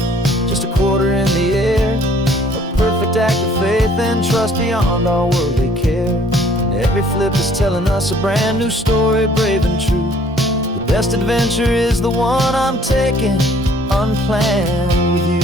just a quarter in the air. A perfect act of faith and trust beyond all worldly care. And every flip is telling us a brand new story, brave and true. The best adventure is the one I'm taking unplanned with you.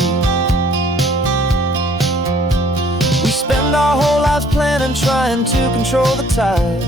We spend our whole lives planning, trying to control the tide,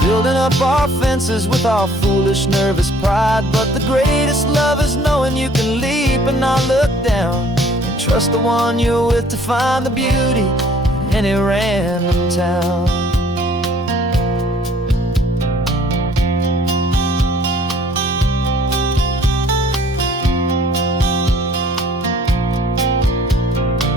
building up our fences with our foolish, nervous pride. But the greatest love is knowing you can leap and not look down, and trust the one you're with to find the beauty in any random town.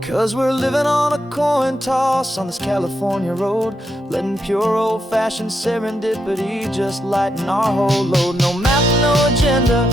'Cause we're living on a coin toss on this California road, letting pure old-fashioned serendipity just lighten our whole load. No map, no agenda,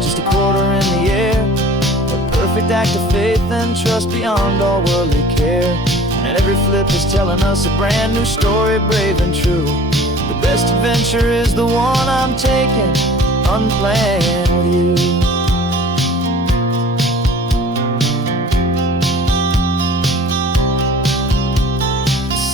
just a quarter in the air. A perfect act of faith and trust beyond all worldly care. And every flip is telling us a brand new story, brave and true. The best adventure is the one I'm taking unplanned with you.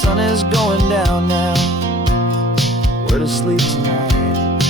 Sun is going down now, we're to sleep tonight.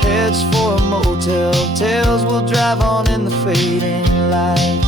Heads for a motel, tails will drive on in the fading light.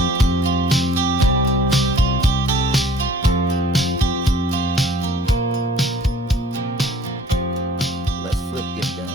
Let's flip, get down.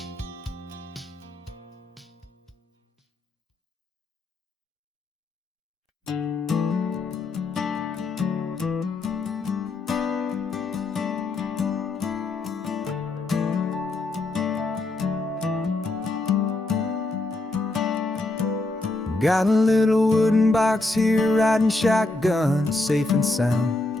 Got a little wooden box here, riding shotgun, safe and sound.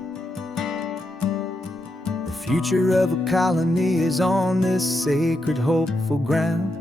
The future of a colony is on this sacred, hopeful ground.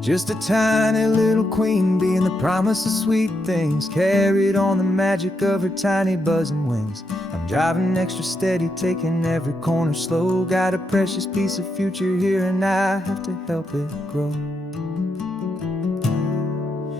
Just a tiny little queen bee and the promise of sweet things, carried on the magic of her tiny buzzing wings. I'm driving extra steady, taking every corner slow. Got a precious piece of future here and I have to help it grow.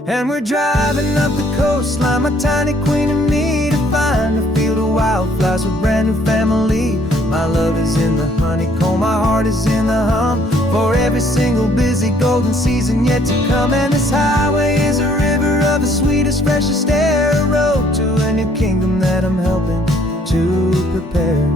And we're driving up the coastline, my tiny queen and me, to find a field of wildflowers with brand new family. My love is in the honeycomb, my heart is in the hum, for every single busy golden season yet to come. And this highway is a river of the sweetest, freshest air, a road to a new kingdom that I'm helping to prepare.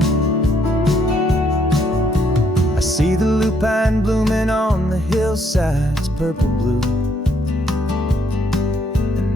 I see the lupine blooming on the hillsides, purple blue.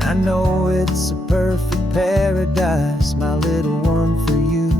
I know it's a perfect paradise, my little one, for you.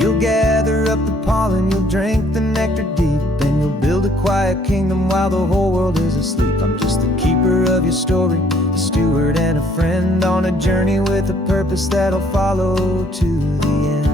You'll gather up the pollen, you'll drink the nectar deep, and and you'll build a quiet kingdom while the whole world is asleep. I'm just the keeper of your story, a steward and a friend on a journey with a purpose that'll follow to the end.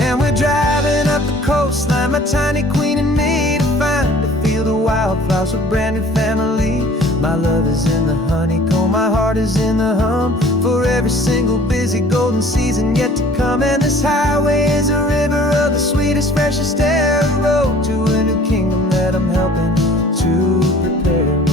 And we're driving up the coastline, my tiny queen and me, to find a field of wildflowers for a brand new family. My love is in the honeycomb, my heart is in the hum, for every single busy golden season yet to come. And this highway is a river of the sweetest, freshest air, a road to a new kingdom that I'm helping to prepare.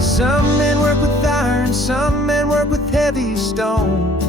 Some men work with iron, some men work with heavy stone.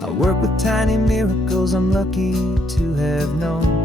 I work with tiny miracles I'm lucky to have known.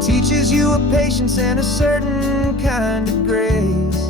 Teaches you a patience and a certain kind of grace,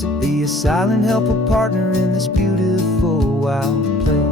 to be a silent helper partner in this beautiful wild place.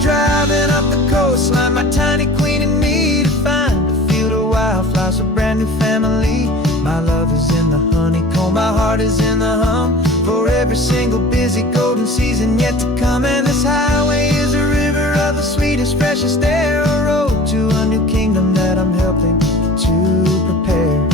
Driving up the coastline, my tiny queen and me, to find a field of wildflowers, a brand new family. My love is in the honeycomb, my heart is in the hum, for every single busy golden season yet to come. And this highway is a river of the sweetest, freshest air, a road to a new kingdom that I'm helping to prepare.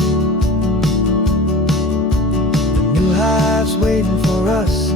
The new hive's waiting for us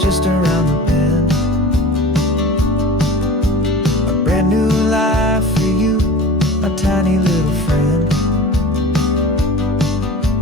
just around the bend. New life for you, my tiny little friend,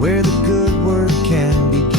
where the good work can begin.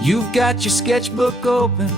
You've got your sketchbook open,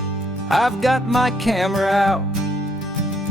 I've got my camera out.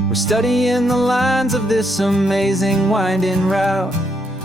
We're studying the lines of this amazing winding route.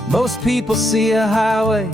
Most people see a highway,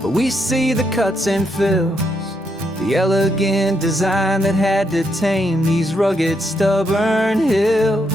but we see the cuts and fills, the elegant design that had to tame these rugged, stubborn hills.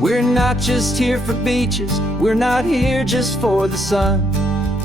We're not just here for beaches, we're not here just for the sun.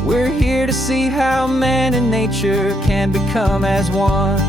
We're here to see how man and nature can become as one.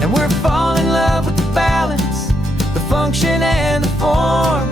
And we're falling in love with the balance, the function and the form,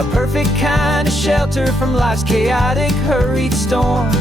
a perfect kind of shelter from life's chaotic, hurried storm.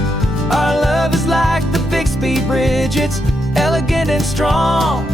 Our love is like the Bixby Bridge, it's elegant and strong,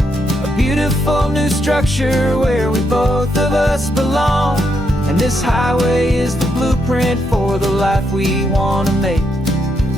a beautiful new structure where we both of us belong. And this highway is the blueprint for the life we want to make,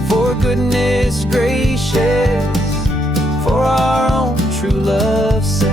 for goodness gracious, for our own true love's sake.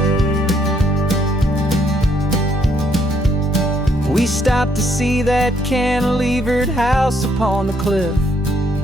We stopped to see that cantilevered house upon the cliff,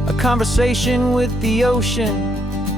a conversation with the ocean,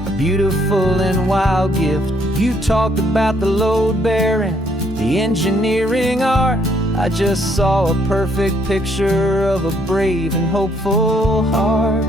a beautiful and wild gift. You talked about the load bearing, the engineering art. I just saw a perfect picture of a brave and hopeful heart.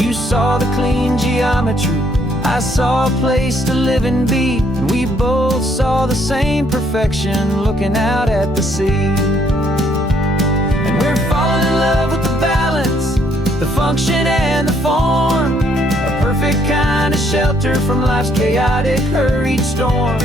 You saw the clean geometry, I saw a place to live and be, and we both saw the same perfection looking out at the sea. And we're falling in love with the balance, the function and the form, a perfect kind of shelter from life's chaotic, hurried storm.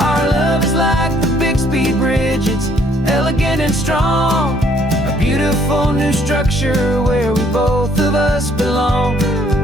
Our love is like the Bixby Bridge, it's elegant and strong, a beautiful new structure where we both of us belong.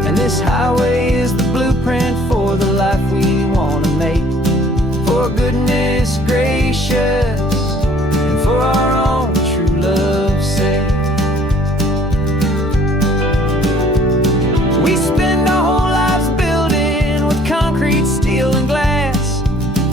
And this highway is the blueprint for the life we want to make, for goodness gracious and for our own true love's sake. We spend our whole lives building with concrete, steel and glass,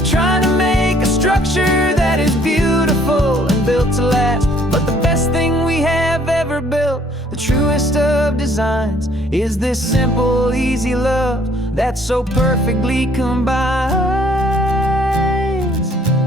trying to make a structure that is beautiful and built to last. But the best thing we have ever built, the truest of designs, is this simple, easy love that's so perfectly combined.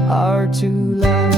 hard to laugh.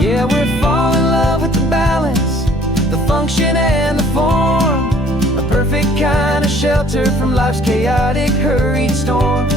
Yeah, we're falling in love with the balance, the function and the form, a perfect kind of shelter from life's chaotic, hurried storm.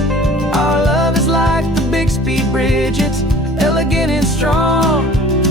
Our love is like the Bixby Bridge, it's elegant and strong,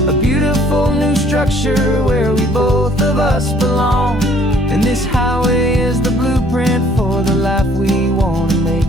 a beautiful new structure where we both of us belong. And this highway is the blueprint for the life we want to make.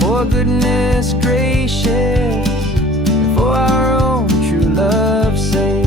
For goodness gracious, for our own true love's sake.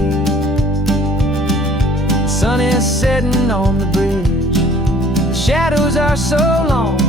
The sun is setting on the bridge, the shadows are so long,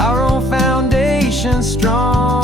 our own foundation strong,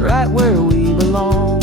right where we belong.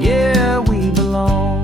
Yeah, we belong.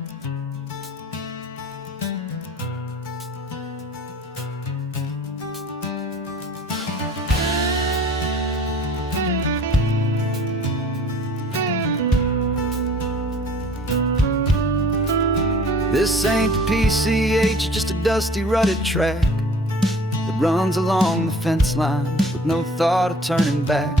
This ain't the PCH, just a dusty, rutted track that runs along the fence line with no thought of turning back.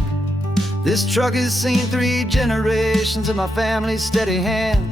This truck has seen 3 generations of my family's steady hand,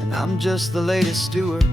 and I'm just the latest steward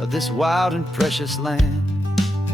of this wild and precious land.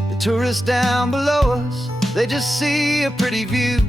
The tourists down below us, they just see a pretty view.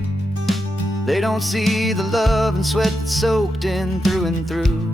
They don't see the love and sweat that's soaked in through and through.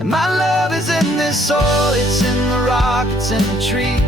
And my love is in this soil, it's in the rock, it's in the trees.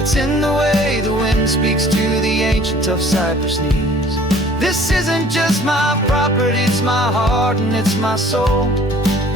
It's in the way the wind speaks to the ancient tough cypress knees. This isn't just my property, it's my heart and it's my soul.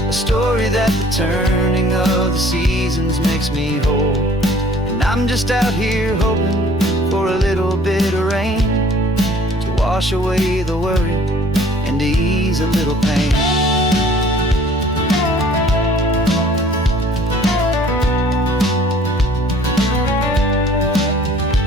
A story that the turning of the seasons makes me whole. And I'm just out here hoping for a little bit of rain to wash away the worry and to ease a little pain.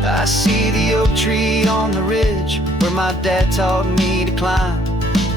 I see the oak tree on the ridge where my dad taught me to climb,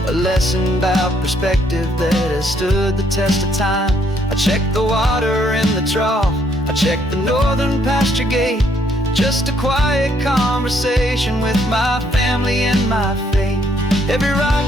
a lesson about perspective that has stood the test of time. I check the water in the trough, I check the northern pasture gate, just a quiet conversation with my family and my faith. Every rock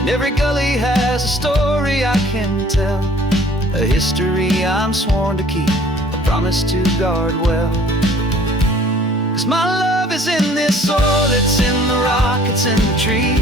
and every gully has a story I can tell, a history I'm sworn to keep, a promise to guard well. 'Cause my love is in this soil, it's in the rock, it's in the trees.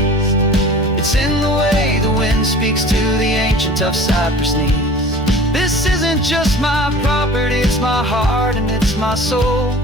It's in the way the wind speaks to the ancient tough cypress knees. This isn't just my property, it's my heart and it's my soul.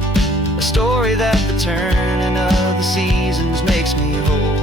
A story that the turning of the seasons makes me whole.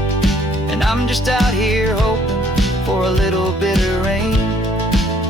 And I'm just out here hoping for a little bit of rain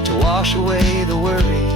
to wash away the worry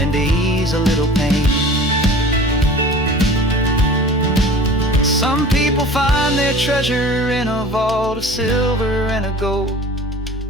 and to ease a little pain. Some people find their treasure in a vault of silver and of gold,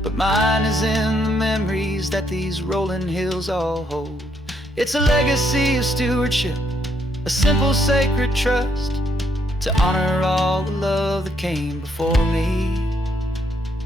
but mine is in the memories that these rolling hills all hold. It's a legacy of stewardship, a simple sacred trust, to honor all the love that came before me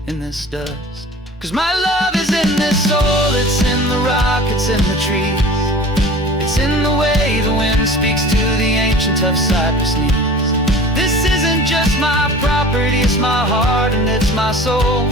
in this dust. 'Cause my love is in this soul, it's in the rock, it's in the trees. It's in the way the wind speaks to the ancient tough cypress knees. This isn't just my property, it's my heart and it's my soul.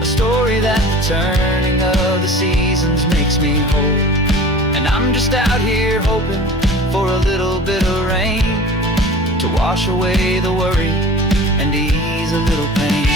A story that the turning of the seasons makes me whole. And I'm just out here hoping for a little bit of rain to wash away the worry and ease a little pain.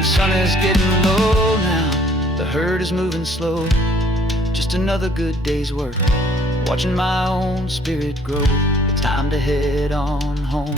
The sun is getting low now, the herd is moving slow. Just another good day's work, watching my own spirit grow. It's time to head on home.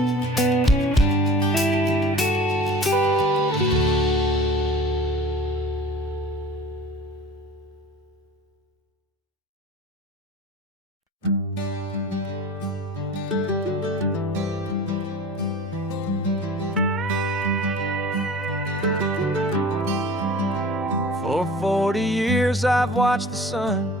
years I've watched the sun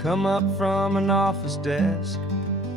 come up from an office desk,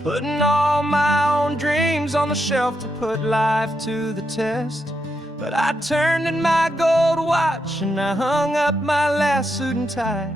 putting all my own dreams on the shelf to put life to the test. But I turned in my gold watch and I hung up my last suit and tie,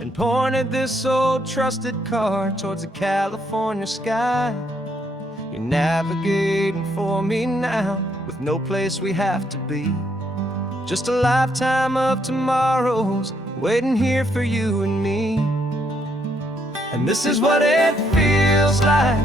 and pointed this old trusted car towards the California sky. You're navigating for me now, with no place we have to be. Just a lifetime of tomorrows waiting here for you and me. And this is what it feels like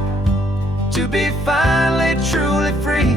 to be finally truly free,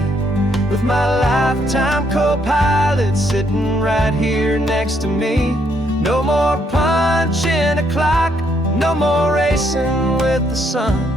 with my lifetime co-pilot sitting right here next to me. No more punching a clock, no more racing with the sun.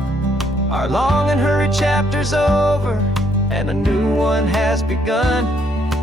Our long and hurried chapter's over, and a new one has begun.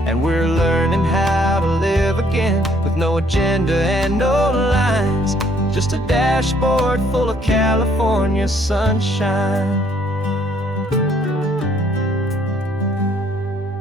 And we're learning how to live again, with no agenda and no lines, just a dashboard full of California sunshine.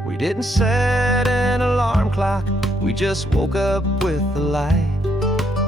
We didn't set an alarm clock, we just woke up with the light.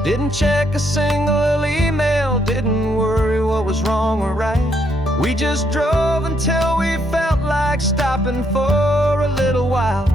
Didn't check a single email, didn't worry what was wrong or right. We just drove until we felt like stopping for a little while.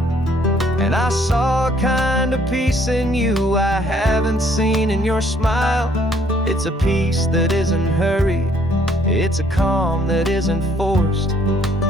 And I saw a kind of peace in you I haven't seen in your smile. It's a peace that isn't hurried, it's a calm that isn't forced.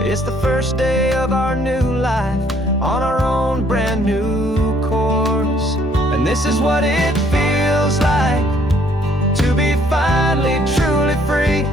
It's the first day of our new life, on our own brand new course. And this is what it feels like to be finally truly free,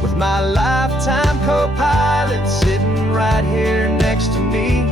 with my lifetime co-pilot sitting right here next to me.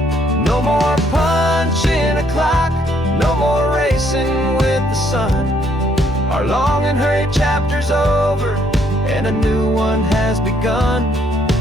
No more punching a clock, no more racing with the sun. Our long and hurried chapter's over, and a new one has begun.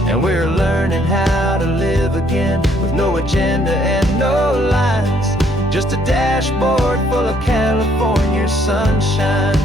And we're learning how to live again, with no agenda and no lines, just a dashboard full of California sunshine.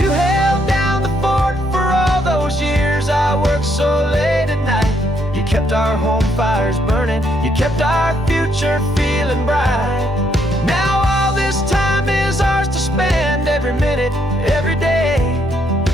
You held down the fort for all those years I worked so late at night. You kept our home fires burning, you kept our future feeling bright. Now all this time is ours to spend, every minute, every day.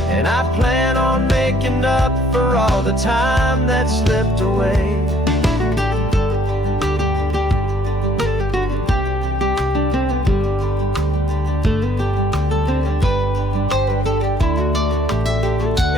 And I plan on making up for all the time that slipped away.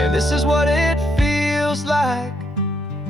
And this is what it feels like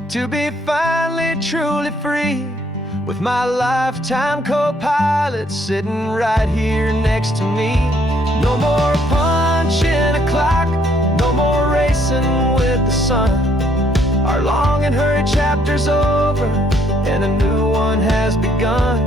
to be finally truly free, with my lifetime co-pilot sitting right here next to me. No more punching a clock, no more racing with the sun. Our long and hurried chapter's over, and a new one has begun.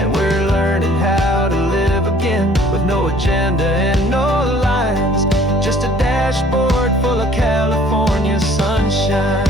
And we're learning how to live again, with no agenda and no lines, just a dashboard full of California sunshine.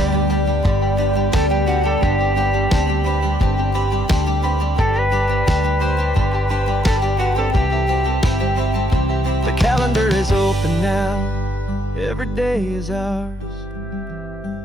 The calendar is open now, every day is ours,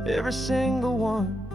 every single one,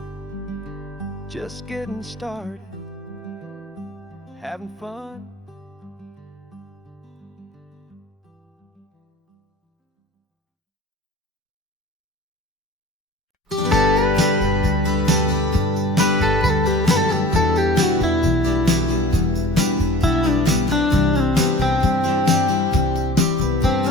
just getting started, having fun.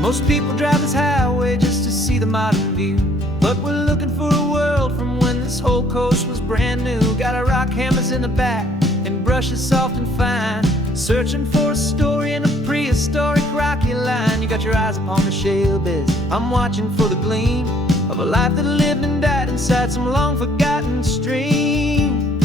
Most people drive this highway just to see the modern view, but we're looking for a world from when this whole coast was brand new. Got our rock hammers in the back and brushes soft and fine, searching for a story in a prehistoric rocky line. You got your eyes upon the shale beds, I'm watching for the gleam of a life that lived and died inside some long forgotten stream.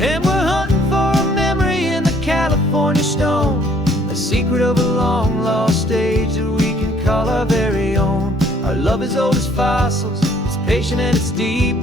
And we're hunting for a memory in the California stone, a secret of a long lost age that we can call our very own. Our love is old as fossils, it's patient and it's deep,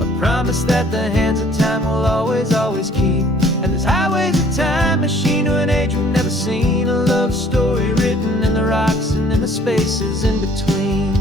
a promise that the hands of time will always, always keep. And this highway's a time machine to an age we've never seen, a love story written in the rocks and in the spaces in between.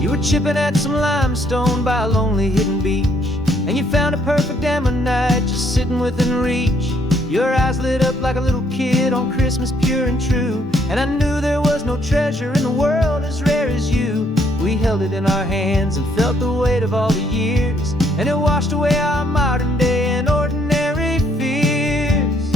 You were chipping at some limestone by a lonely hidden beach, and you found a perfect ammonite just sitting within reach. Your eyes lit up like a little kid on Christmas, pure and true. And I knew there was no treasure in the world as rare as you. We held it in our hands and felt the weight of all the years, and it washed away our modern day and ordinary fears.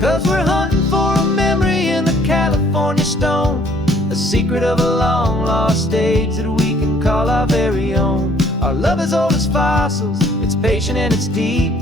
'Cause we're hunting for a memory in the California stone, a secret of a long lost age that we can call our very own. Our love is old as fossils, it's patient and it's deep,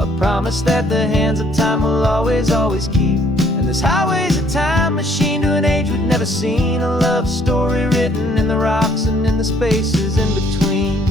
a promise that the hands of time will always, always keep. And this highway's a time machine to an age we've never seen, a love story written in the rocks and in the spaces in between.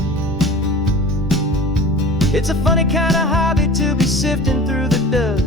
It's a funny kind of hobby to be sifting through the dust,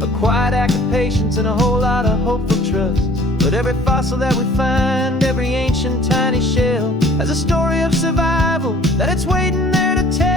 a quiet act of patience and a whole lot of hopeful trust. But every fossil that we find, every ancient tiny shell, has a story of survival that it's waiting there to tell.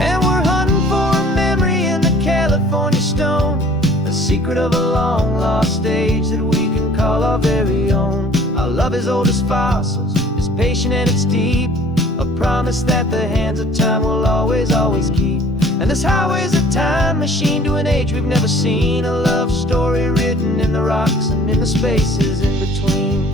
And we're hunting for a memory in the California stone, a secret of a long lost age that we can call our very own. Our love is old as fossils, it's patient and it's deep, a promise that the hands of time will always, always keep. And this highway's a time machine to an age we've never seen, a love story written in the rocks and in the spaces in between.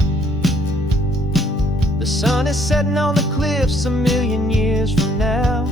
The sun is setting on the cliffs a million years from now.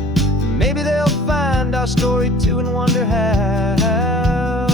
Maybe they'll find our story too and wonder how.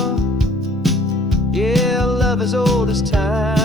Yeah, love is old as time.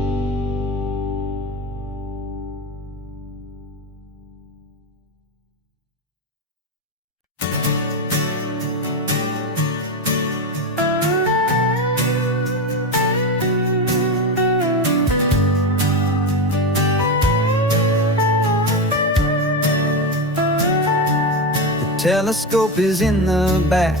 Telescope is in the back,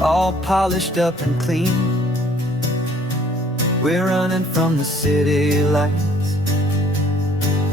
all polished up and clean. We're running from the city lights,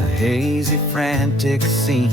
a hazy, frantic scene.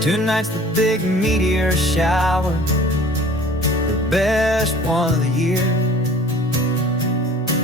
Tonight's the big meteor shower, the best one of the year.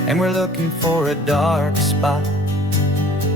And we're looking for a dark spot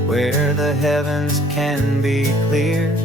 where the heavens can be clear.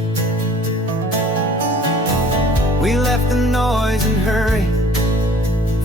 We left the noise and hurry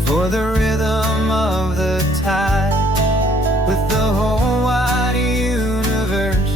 for the rhythm of the tide, with the whole wide universe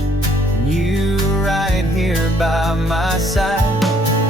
and you right here by my side.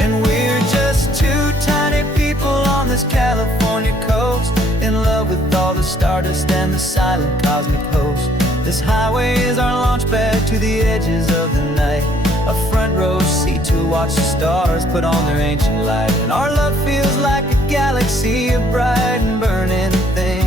And we're just two tiny people on this California coast, in love with all the stardust and the silent cosmic host. This highway is our launch pad to the edges of the night, a front row seat to watch the stars put on their ancient light. And our love feels like a galaxy, a bright and burning thing,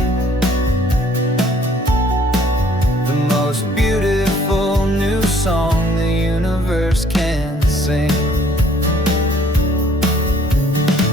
the most beautiful new song the universe can sing.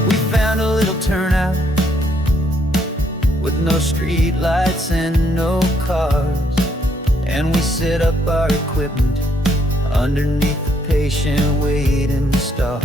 We found a little turnout with no street lights and no cars, and we set up our equipment underneath the patient waiting stars.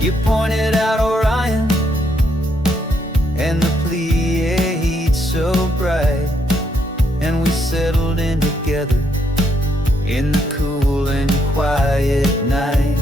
You pointed out Orion and the Pleiades so bright, and we settled in together in the cool and quiet night,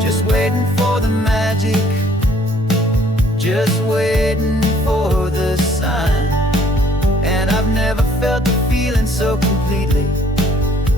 just waiting for the magic, just waiting for the sign. And I've never felt the feeling so completely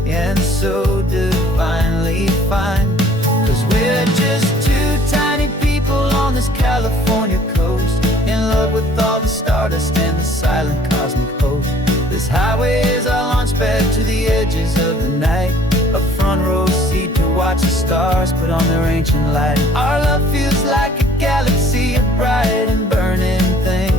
and so divinely fine. 'Cause we're just two tiny people on this California coast, in love with all the stardust and the silent cosmic host. This highway is our launch pad to the edges of the night, a front row seat to watch the stars put on their ancient light. Our love feels like a galaxy, a bright and burning thing,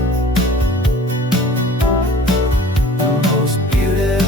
the most beautiful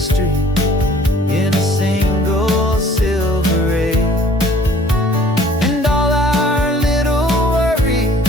history in a single silver ray. And all our little worries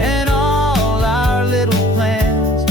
and all our little plans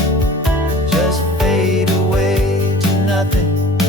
just fade away to nothing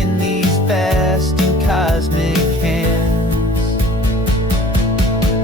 in these vast and cosmic hands.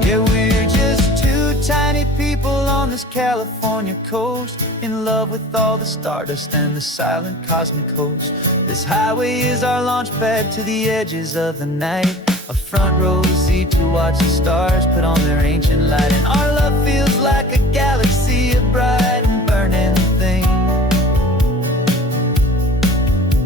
Yeah, we're just two tiny people on this California coast, in love with all the stardust and the silent cosmic host. This highway is our launch pad to the edges of the night, a front row seat to watch the stars put on their ancient light. And our love feels like a galaxy of bright and burning things,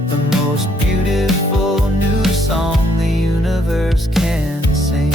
the most beautiful new song the universe can sing.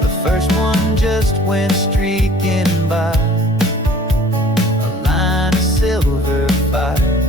The first one just went streaking by, a line of silver fire.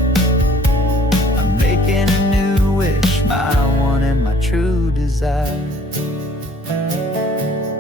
I'm making a new wish, my one and my true desire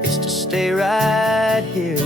is to stay right here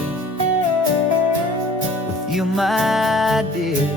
with you, my dear.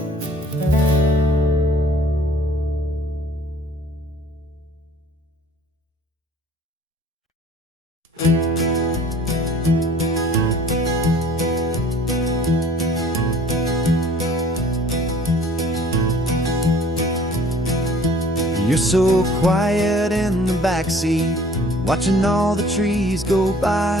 You're so quiet in the backseat, watching all the trees go by.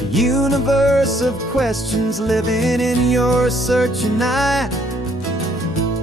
A universe of questions living in your searching eye.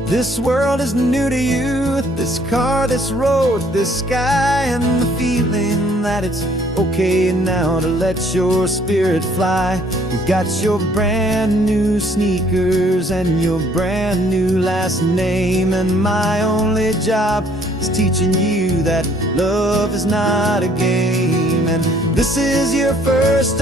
This world is new to you, this car, this road, this sky, and the feeling that it's okay now to let your spirit fly. You've got your brand new sneakers and your brand new last name, and my only job is teaching you that love is not a game. And this is your first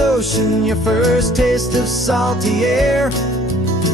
ocean, your first taste of salty air,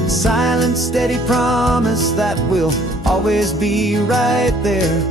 silent, steady promise that we'll always be right there.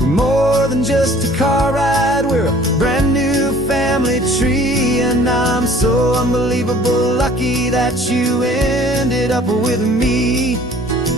We're more than just a car ride, we're a brand new family tree. And I'm so unbelievable lucky that you ended up with me.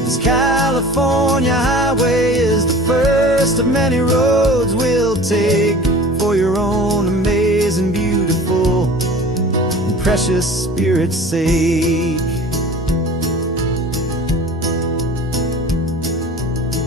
This California highway is the first of many roads we'll take for your own amazing, beautiful, and precious spirit's sake.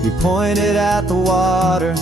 You pointed at the water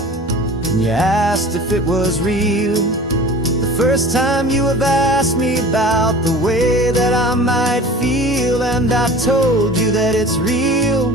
and you asked if it was real. The first time you have asked me about the way that I might feel, and I told you that it's real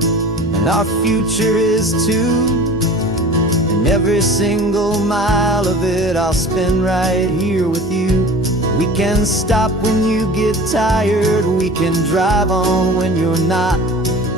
and our future is too. And every single mile of it I'll spend right here with you. We can stop when you get tired, we can drive on when you're not,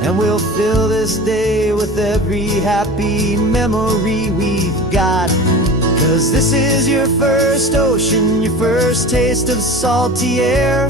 and we'll fill this day with every happy memory we've got. 'Cause this is your first ocean, your first taste of salty air,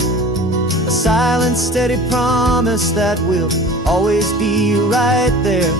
a silent, steady promise that we'll always be right there.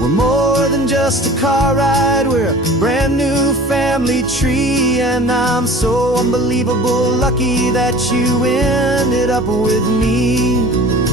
We're more than just a car ride, we're a brand new family tree. And I'm so unbelievable lucky that you ended up with me.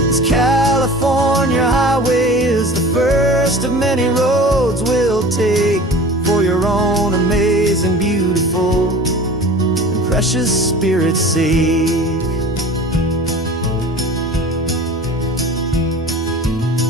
This California highway is the first of many roads we'll take for your own amazing, beautiful, and precious spirit's sake.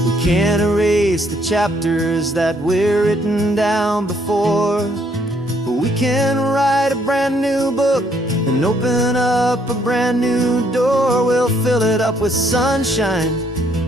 We can't erase the chapters that we're written down before, but we can write a brand new book and open up a brand new door. We'll fill it up with sunshine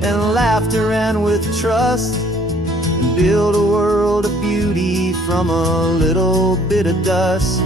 and laughter and with trust, and build a world of beauty from a little bit of dust.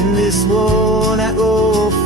In this world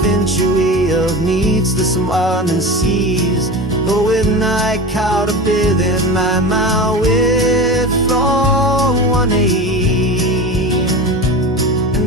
century of needs to some island seas, but with night caught a bit in my way from one aim.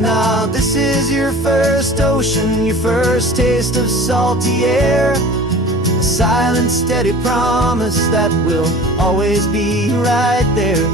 Now this is your first ocean, your first taste of salty air, a silent, steady promise that we'll always be right there.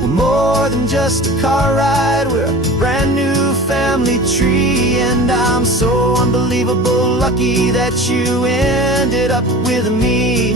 We're more than just a car ride, we're a brand new family tree. And I'm so unbelievable lucky that you ended up with me.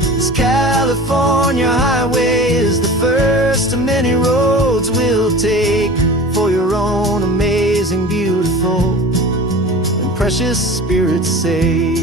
This California highway is the first of many roads we'll take for your own amazing, beautiful, and precious spirit's sake.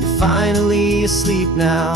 You're finally asleep now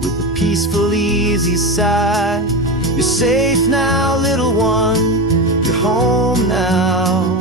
with a peaceful, easy sigh. You're safe now, little one, you're home now,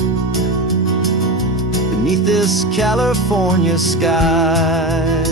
beneath this California sky.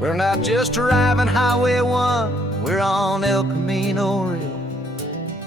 We're not just driving Highway 1, we're on El Camino Real,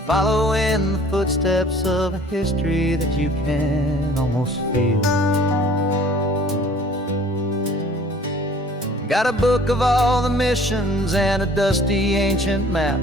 following the footsteps of a history that you can almost feel. Got a book of all the missions and a dusty ancient map,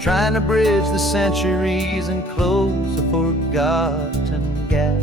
trying to bridge the centuries and close a forgotten gap.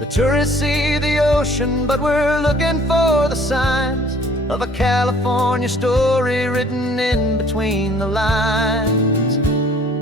The tourists see the ocean, but we're looking for the signs of a California story written in between the lines.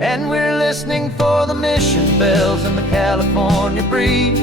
And we're listening for the mission bells in the California breeze,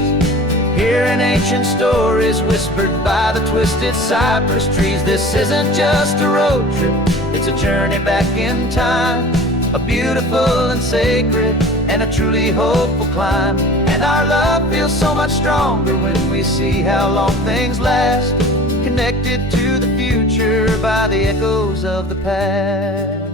hearing ancient stories whispered by the twisted cypress trees. This isn't just a road trip, it's a journey back in time, a beautiful and sacred and a truly hopeful climb. And our love feels so much stronger when we see how long things last, connected to the future by the echoes of the past.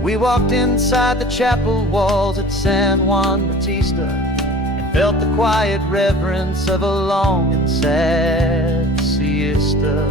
We walked inside the chapel walls at San Juan Bautista and felt the quiet reverence of a long and sad siesta.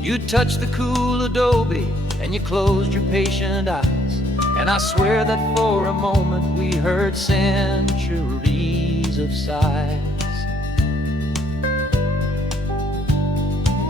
You touched the cool adobe and you closed your patient eyes, and I swear that for a moment we heard centuries of sighs.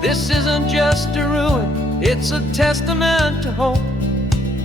This isn't just a ruin, it's a testament to hope,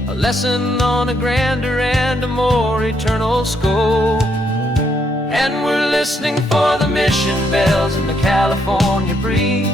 a lesson on a grander and a more eternal scope. And we're listening for the mission bells in the California breeze,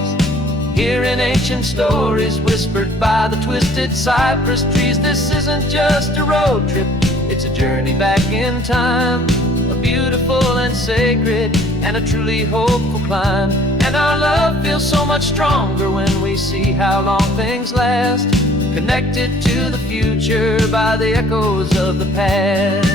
hearing ancient stories whispered by the twisted cypress trees. This isn't just a road trip, it's a journey back in time, a beautiful and sacred and a truly hopeful climb. And our love feels so much stronger when we see how long things last, connected to the future by the echoes of the past.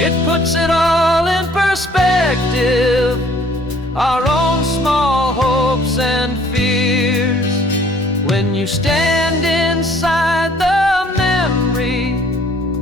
It puts it all in perspective, our own small hopes and fears, when you stand inside the memory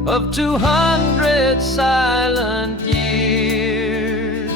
of 200 silent years.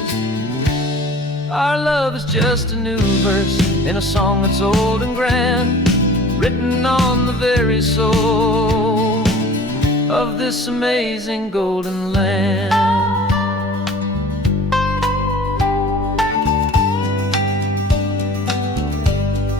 Our love is just a new verse in a song that's old and grand, written on the very soul of this amazing golden land.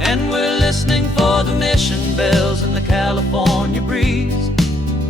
And we're listening for the mission bells in the California breeze,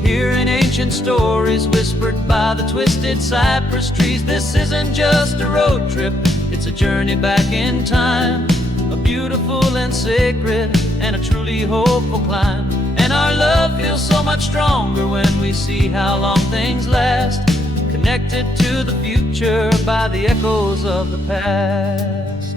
hearing ancient stories whispered by the twisted cypress trees. This isn't just a road trip, it's a journey back in time, a beautiful and sacred and a truly hopeful climb. And our love feels so much stronger when we see how long things last, connected to the future by the echoes of the past.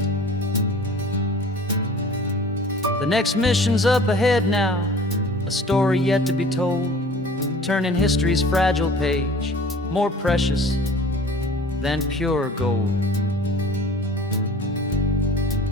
The next mission's up ahead now, a story yet to be told, turning history's fragile page more precious than pure gold.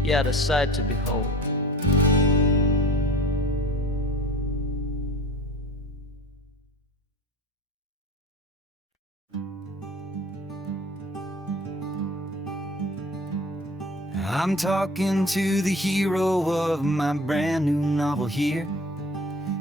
Yet a sight to behold. I'm talking to the hero of my brand new novel here.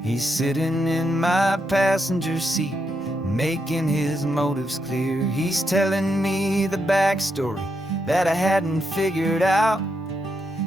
He's sitting in my passenger seat, making his motives clear. He's telling me the backstory that I hadn't figured out.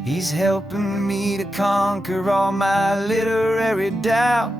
He's helping me to conquer all my literary doubt.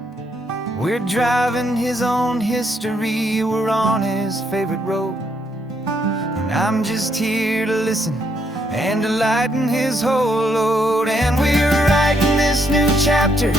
We're driving his own history, we're on his favorite road, and I'm just here to listen and to lighten his whole load. And we're writing this new chapter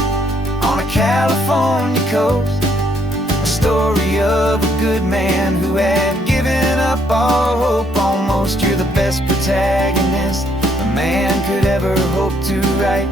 on a California coast, a story of a good man who had given up all hope almost. You're the best protagonist a man could ever hope to write.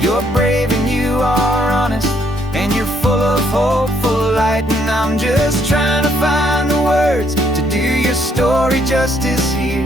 You're brave and you are honest, and you're full of hopeful light. And I'm just trying to find the words to do your story justice here,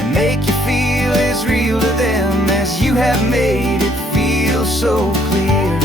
and make you feel as real to them as you have made it feel so clear.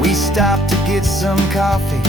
We stopped to get some coffee,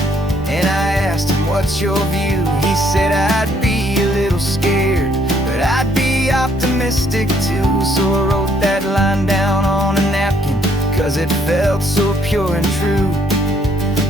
and I asked him, what's your view? He said, I'd be a little scared, but I'd be optimistic too. So I wrote that line down on a napkin, 'cause it felt so pure and true.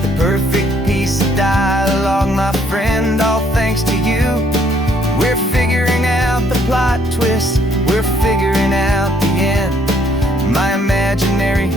The perfect piece of dialogue, my friend, all thanks to you. We're figuring out the plot twist, we're figuring out the end. My imaginary,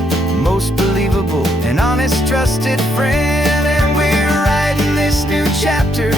most believable and honest trusted friend. And we're writing this new chapter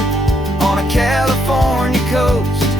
on a California coast,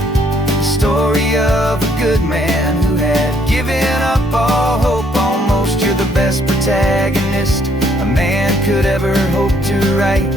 the story of a good man who had given up all hope almost. You're the best protagonist a man could ever hope to write.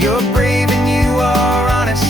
You're brave and you are honest,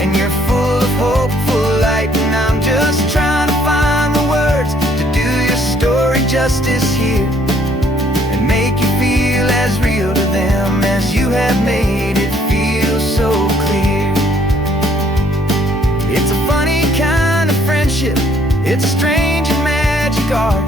and you're full of hopeful light. And I'm just trying to find the words to do your story justice here, and make you feel as real to them as you have made it feel so clear. It's a funny kind of friendship, it's a strange and magic art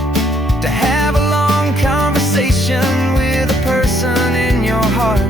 to have a long conversation with a person in your heart.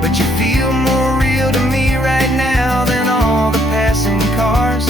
But you feel more real to me right now than all the passing cars,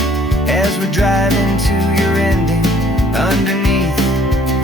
as we're driving to your ending underneath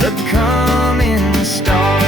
the coming stars.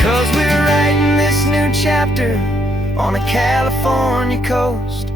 'Cause we're writing this new chapter on a California coast,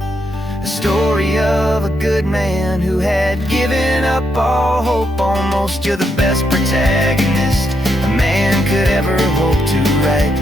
a story of a good man who had given up all hope almost. You're the best protagonist a man could ever hope to write.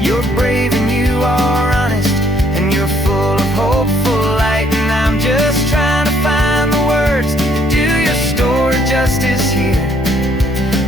You're brave and you are honest, and you're full of hopeful light. And I'm just trying to find the words to do your story justice here,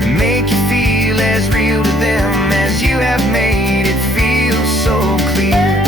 and make you feel as real to them as you have made it feel so clear.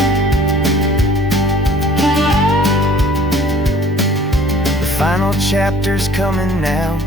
The final chapter's coming now,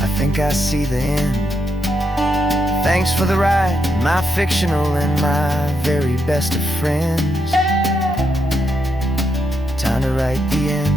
I think I see the end. Thanks for the ride, my fictional and my very best of friends. Time to write the end.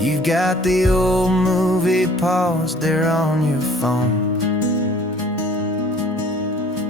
You've got the old movie paused there on your phone,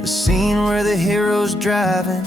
the scene where the hero's driving,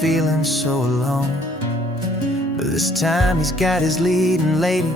feeling so alone. But this time he's got his leading lady,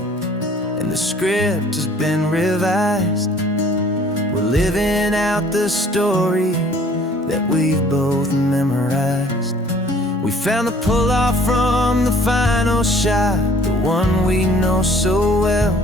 and the script has been revised. We're living out the story that we've both memorized. We found the pull-off from the final shot, the one we know so well.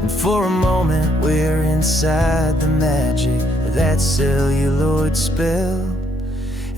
And for a moment we're inside the magic of that celluloid spell.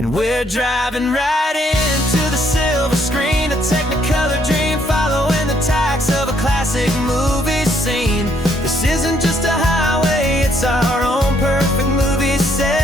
And we're driving right into the silver screen, a Technicolor dream, following the tacks of a classic movie scene. This isn't just a highway, it's our own perfect movie set.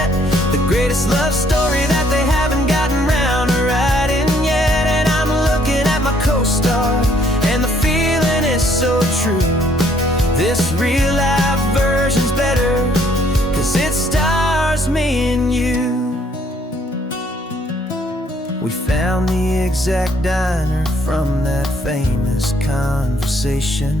exact diner from that famous conversation,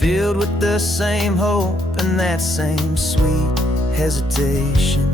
filled with the same hope and that same sweet hesitation.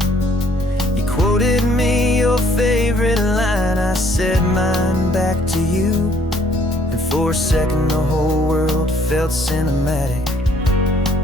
You quoted me your favorite line, I said mine back to you, and for a second the whole world felt cinematic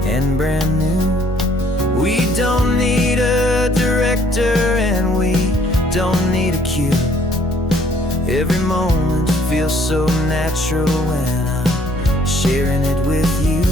and brand new. We don't need a director and we don't need a cue. Every moment feels so natural when I'm sharing it with you.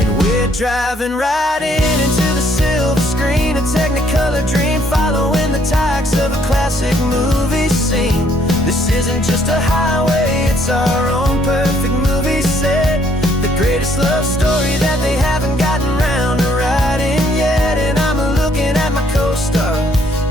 And we're driving right into the silver screen, a technicolor dream, following the tacks of a classic movie scene. This isn't just a highway, it's our own perfect movie set, the greatest love story that they haven't gotten round to writing yet. And I'm looking at my co-star,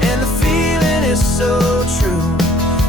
and the feeling is so true.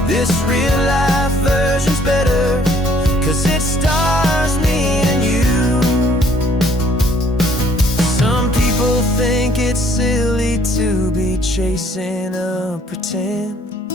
This real life version's better, 'cause it stars me and you. Some people think it's silly to be chasing a pretend,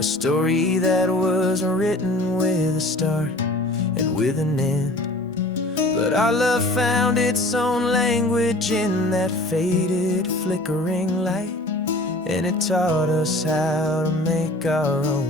a story that was written with a start and with an end. But our love found its own language in that faded, flickering light, and it taught us how to make our own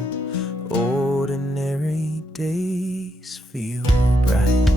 ordinary days feel bright.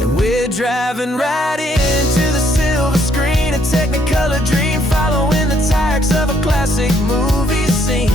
And we're driving right into the silver screen, a technicolor dream, following the tacks of a classic movie scene.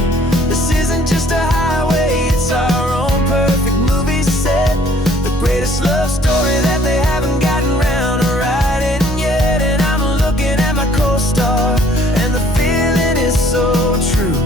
This isn't just a highway, it's our own perfect movie set, the greatest love story that they haven't gotten round to writing yet. And I'm looking at my co-star, and the feeling is so true.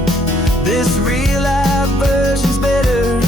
This real life version's better,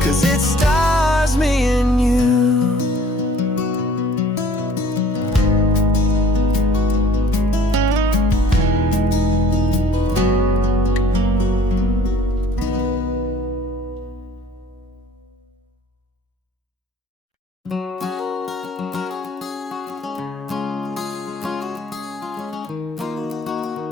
'cause it stars me and you.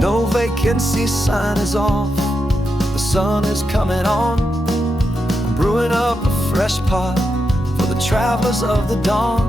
No vacancy sign is off, the sun is coming on. I'm brewing up a fresh pot for the travelers of the dawn.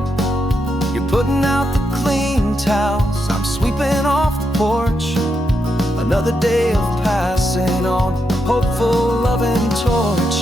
You're putting out the clean towels, I'm sweeping off the porch. Another day of passing on, a hopeful, loving torch.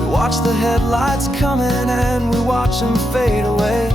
We watch the headlights coming and we watch them fade away,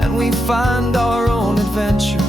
and we find our own adventure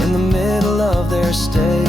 in the middle of their stay.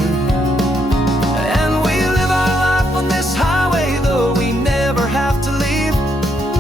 And we live our life on this highway, though we never have to leave.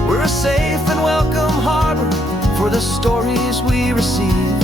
We're a safe and welcome harbor for the stories we receive.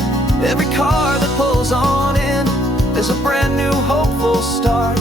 Every car that pulls on in is a brand new hopeful start,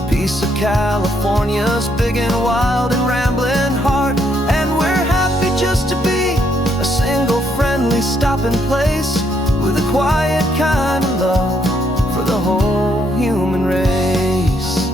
a piece of California's big and wild and rambling heart. And we're happy just to be a single friendly stopping place, with a quiet kind of love for the whole human race.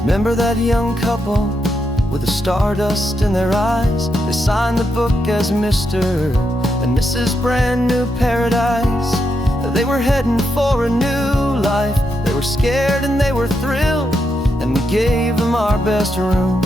Remember that young couple with the stardust in their eyes? They signed the book as Mr. and Mrs. Brand New Paradise. They were heading for a new life. They were scared and they were thrilled, and we gave them our best room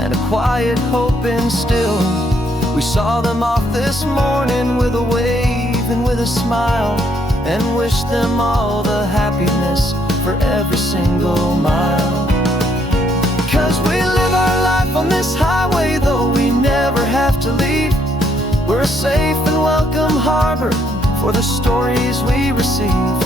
and a quiet hope instilled. We saw them off this morning with a wave and with a smile, and wished them all the happiness for every single mile. 'Cause we live our life on this highway, though we never have to leave. We're a safe and welcome harbor for the stories we receive.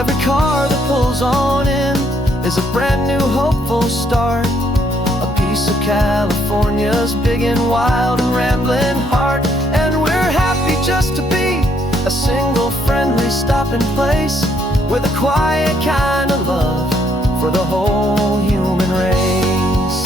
Every car that pulls on in is a brand new hopeful start, a piece of California's big and wild and rambling heart. And we're happy just to be a single friendly stopping place, with a quiet kind of love for the whole human race.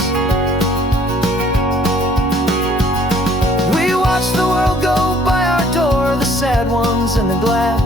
We watch the world go by our door, the sad ones and the glad,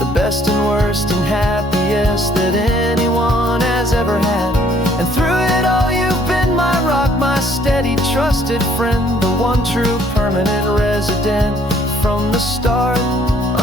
the best and worst and happiest that anyone has ever had. And through it all you've been my rock, my steady, trusted friend, the one true permanent resident, from the start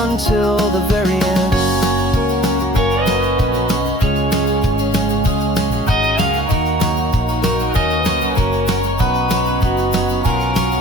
until the very end.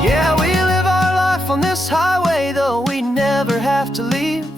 Yeah, we live our life on this highway, though we never have to leave.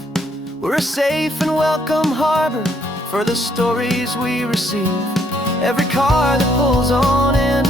We're a safe and welcome harbor for the stories we receive. Every car that pulls on in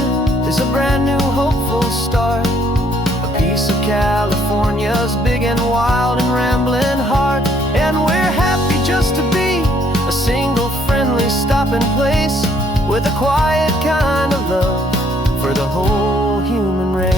is a brand new hopeful start, a piece of California's big and wild and rambling heart. And we're happy just to be a single friendly stopping place, with a quiet kind of love for the whole human race.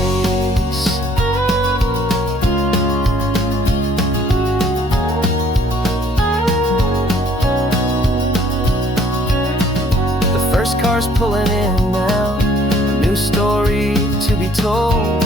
First car's pulling in now, a new story to be told.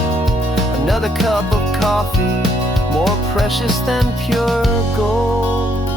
Another cup of coffee, more precious than pure gold.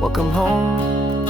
Welcome home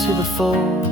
to the fold.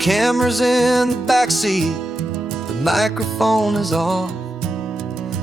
Camera's in the backseat, the microphone is on.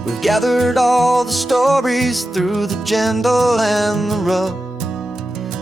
We've gathered all the stories through the gentle and the rough.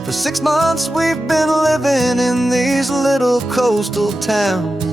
For 6 months we've been living in these little coastal towns,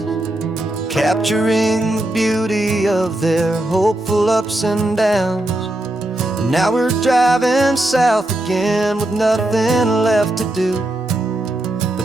capturing the beauty of their hopeful ups and downs. And now we're driving south again with nothing left to do.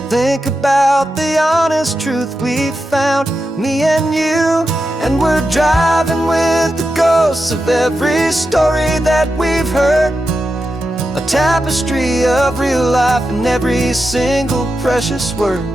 Think about the honest truth we found, me and you. And we're driving with the ghosts of every story that we've heard, a tapestry of real life and every single precious word.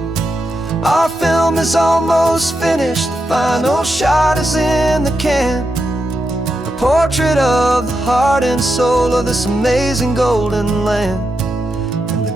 Our film is almost finished, the final shot is in the can, a portrait of the heart and soul of this amazing golden land.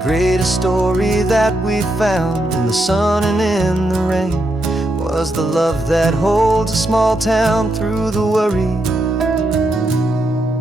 Greatest story that we found in the sun and in the rain was the love that holds a small town through the worry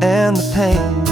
and the pain.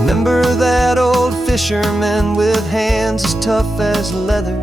Remember that old fisherman with hands as tough as leather?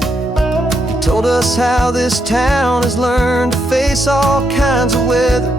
He told us how this town has learned to face all kinds of weather.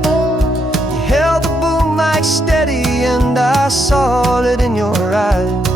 He held the boom mic steady and I saw it in your eyes.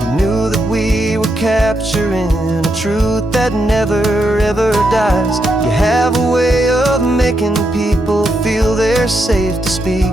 You knew that we were capturing a truth that never ever dies. You have a way of making people feel they're safe to speak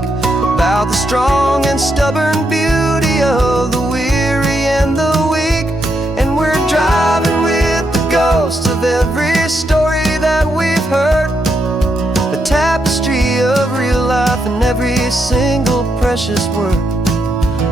about the strong and stubborn beauty of the weary and the weak. And we're driving with the ghosts of every story that we've heard, the tapestry of real life and every single precious word.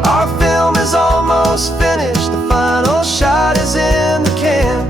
Our film is almost finished, the final shot is in the can,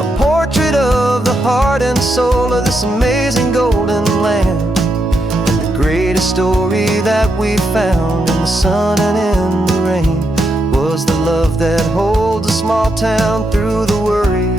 a portrait of the heart and soul of this amazing golden land. And the greatest story that we found in the sun and in the rain was the love that holds a small town through the worry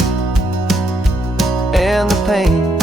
and the pain.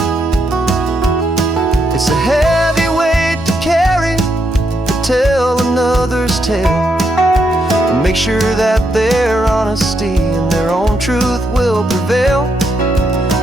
It's a heavy weight to carry, to tell another's tale, and make sure that their honesty and their own truth will prevail.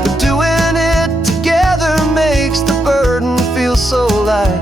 But doing it together makes the burden feel so light.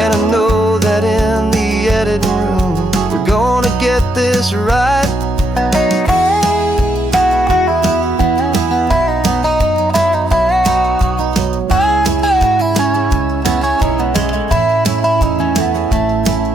And I know that in the editing room we're gonna get this right.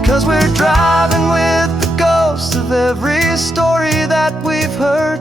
'Cause we're driving with the ghosts of every story that we've heard,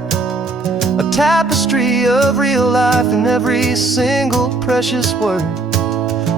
a tapestry of real life in every single precious word.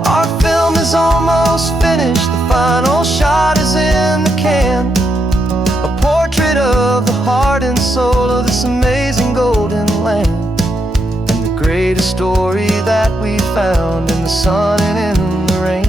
Our film is almost finished, the final shot is in the can. A portrait of the heart and soul of this amazing golden land. And the greatest story that we found in the sun and in the rain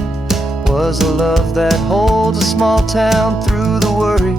was a love that holds a small town through the worry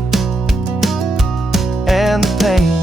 and the pain.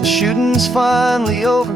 The shooting's finally over,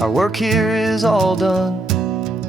our work here is all done.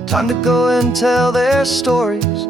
Time to go and tell their stories,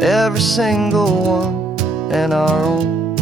every single one, and our own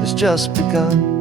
has just begun.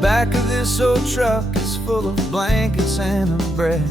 Back of this old truck is full of blankets and a bread.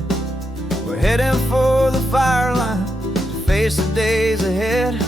We're heading for the fire line to face the days ahead.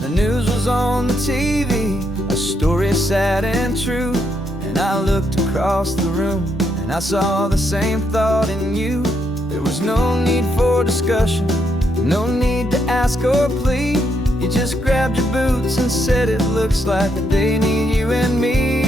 The news was on the TV, a story sad and true. And I looked across the room and I saw the same thought in you. There was no need for discussion, no need to ask or plead. You just grabbed your boots and said it looks like the day need you and me.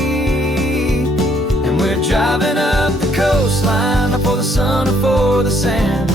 We're driving up the coastline, not for the sun or for the sand,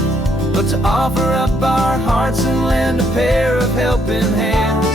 but to offer up our hearts and lend a pair of helping hands.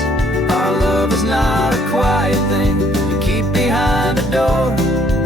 Our love is not a quiet thing you keep behind a door.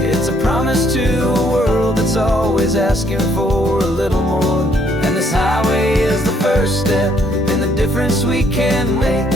It's a promise to a world that's always asking for a little more. And this highway is the first step in the difference we can make,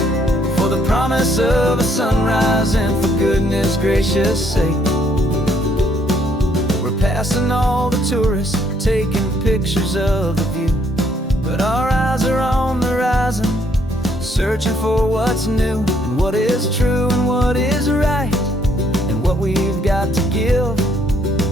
for the promise of a sunrise and for goodness gracious sake. Passing all the tourists, taking pictures of the view, but our eyes are on the horizon, searching for what's new and what is true and what is right, and what we've got to give.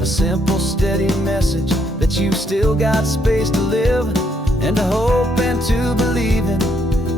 A simple, steady message that you've still got space to live, and to hope and to believe in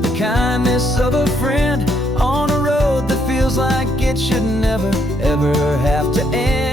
the kindness of a friend on a road that feels like it should never, ever have to end.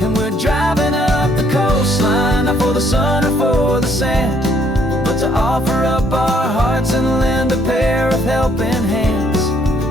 And we're driving up the coastline, not for the sun or for the sand, but to offer up our hearts and lend a pair of helping hands.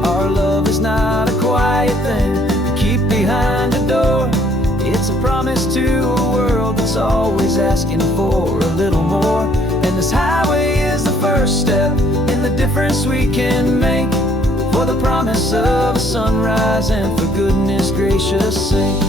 Our love is not a quiet thing to keep behind a door. It's a promise to a world that's always asking for a little more. And this highway is the first step in the difference we can make, for the promise of a sunrise and for goodness gracious sake.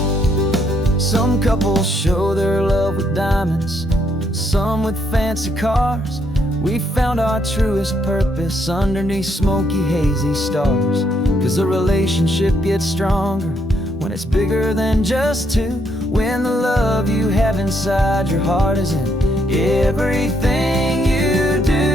Some couples show their love with diamonds, some with fancy cars. We found our truest purpose underneath smoky, hazy stars. 'Cause a relationship gets stronger when it's bigger than just two, when the love you have inside your heart is in everything you do.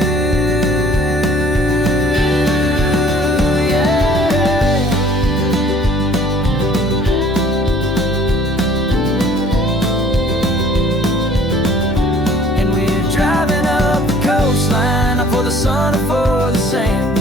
For the sun or for the sand,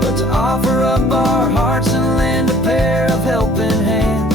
but to offer up our hearts and lend a pair of helping hands.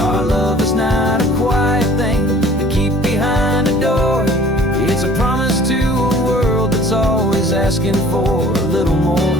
Our love is not a quiet thing to keep behind a door. It's a promise to a world that's always asking for a little more.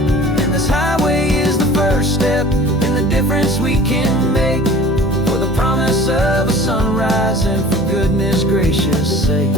And this highway is the first step in the difference we can make, for the promise of a sunrise and for goodness gracious sake.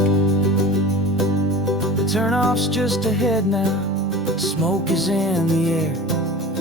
Turnoff's just ahead now, smoke is in the air.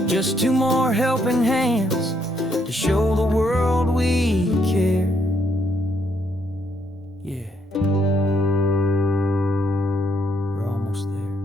Just two more helping hands to show the world we care. Yeah, we're almost there.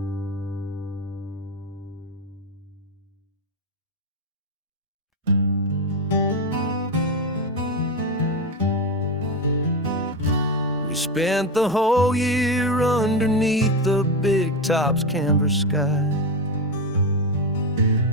We spent the whole year underneath the big top's canvas sky,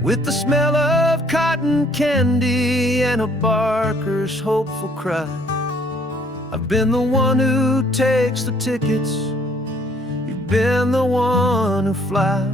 with the smell of cotton candy and a barker's hopeful cry. I've been the one who takes the tickets, you've been the one who flies,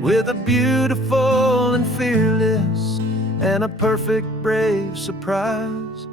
with a beautiful and fearless and a perfect brave surprise.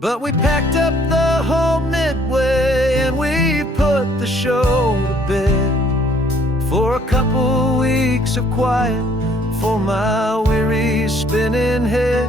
But we packed up the whole Midway and we put the show to bed, for a couple weeks of quiet for my weary spinning head.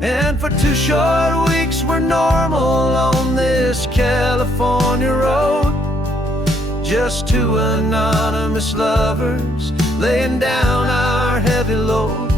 And for 2 short weeks we're normal on this California road, just 2 anonymous lovers laying down our heavy load.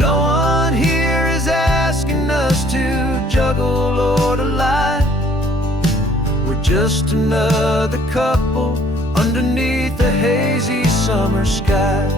No one here is asking us to juggle or to lie. We're just another couple underneath a hazy summer sky.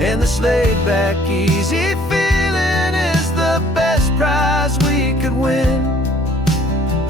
And this laid-back, easy feeling is the best prize we could win,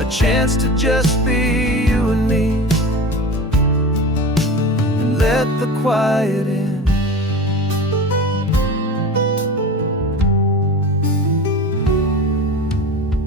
a chance to just be you and me, and let the quiet in.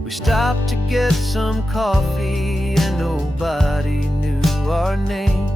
We stopped to get some coffee and nobody knew our names.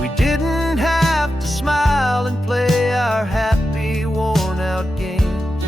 We didn't have to smile and play our happy, worn-out games.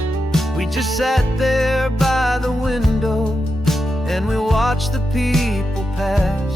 We just sat there by the window and we watched the people pass,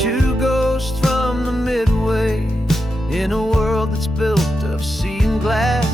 2 ghosts from the Midway in a world that's built of sea and glass.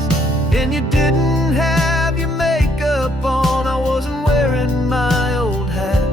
And you didn't have your makeup on, I wasn't wearing my old hat,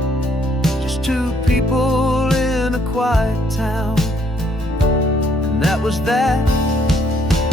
just 2 people in a quiet town, and that was that.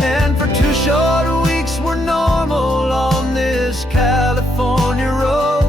And for 2 short weeks we're normal on this California road,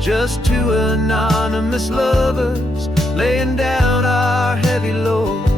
just 2 anonymous lovers laying down our heavy load.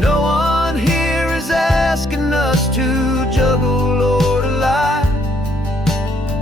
No one here is asking us to juggle or to lie.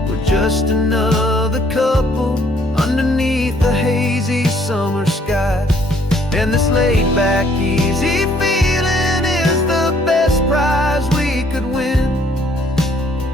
We're just another couple underneath the hazy summer sky. And this laid-back, easy feeling is the best prize we could win,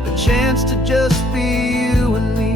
a chance to just be you and me,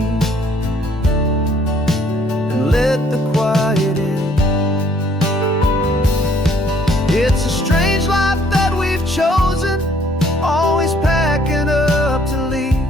and let the quiet in. It's a strange life that we've chosen, always packing up to leave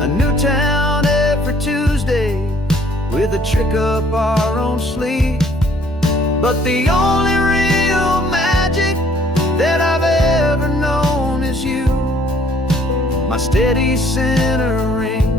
a new town every Tuesday with a trick up our own sleeve. But the only real magic that I've ever known is you, my steady centering,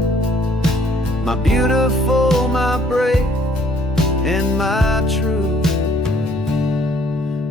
my beautiful, my brave, and my true.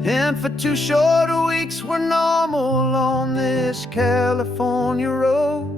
And for 2 short weeks we're normal on this California road,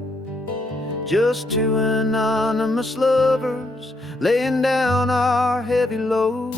just 2 anonymous lovers laying down our heavy load.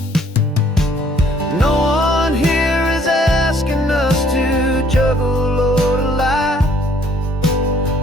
No one here is asking us to juggle or to lie.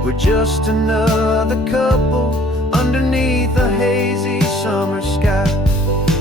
We're just another couple underneath a hazy summer sky.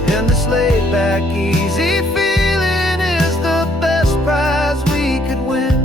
And this laid-back, easy feeling is the best prize we could win,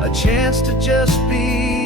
a chance to just be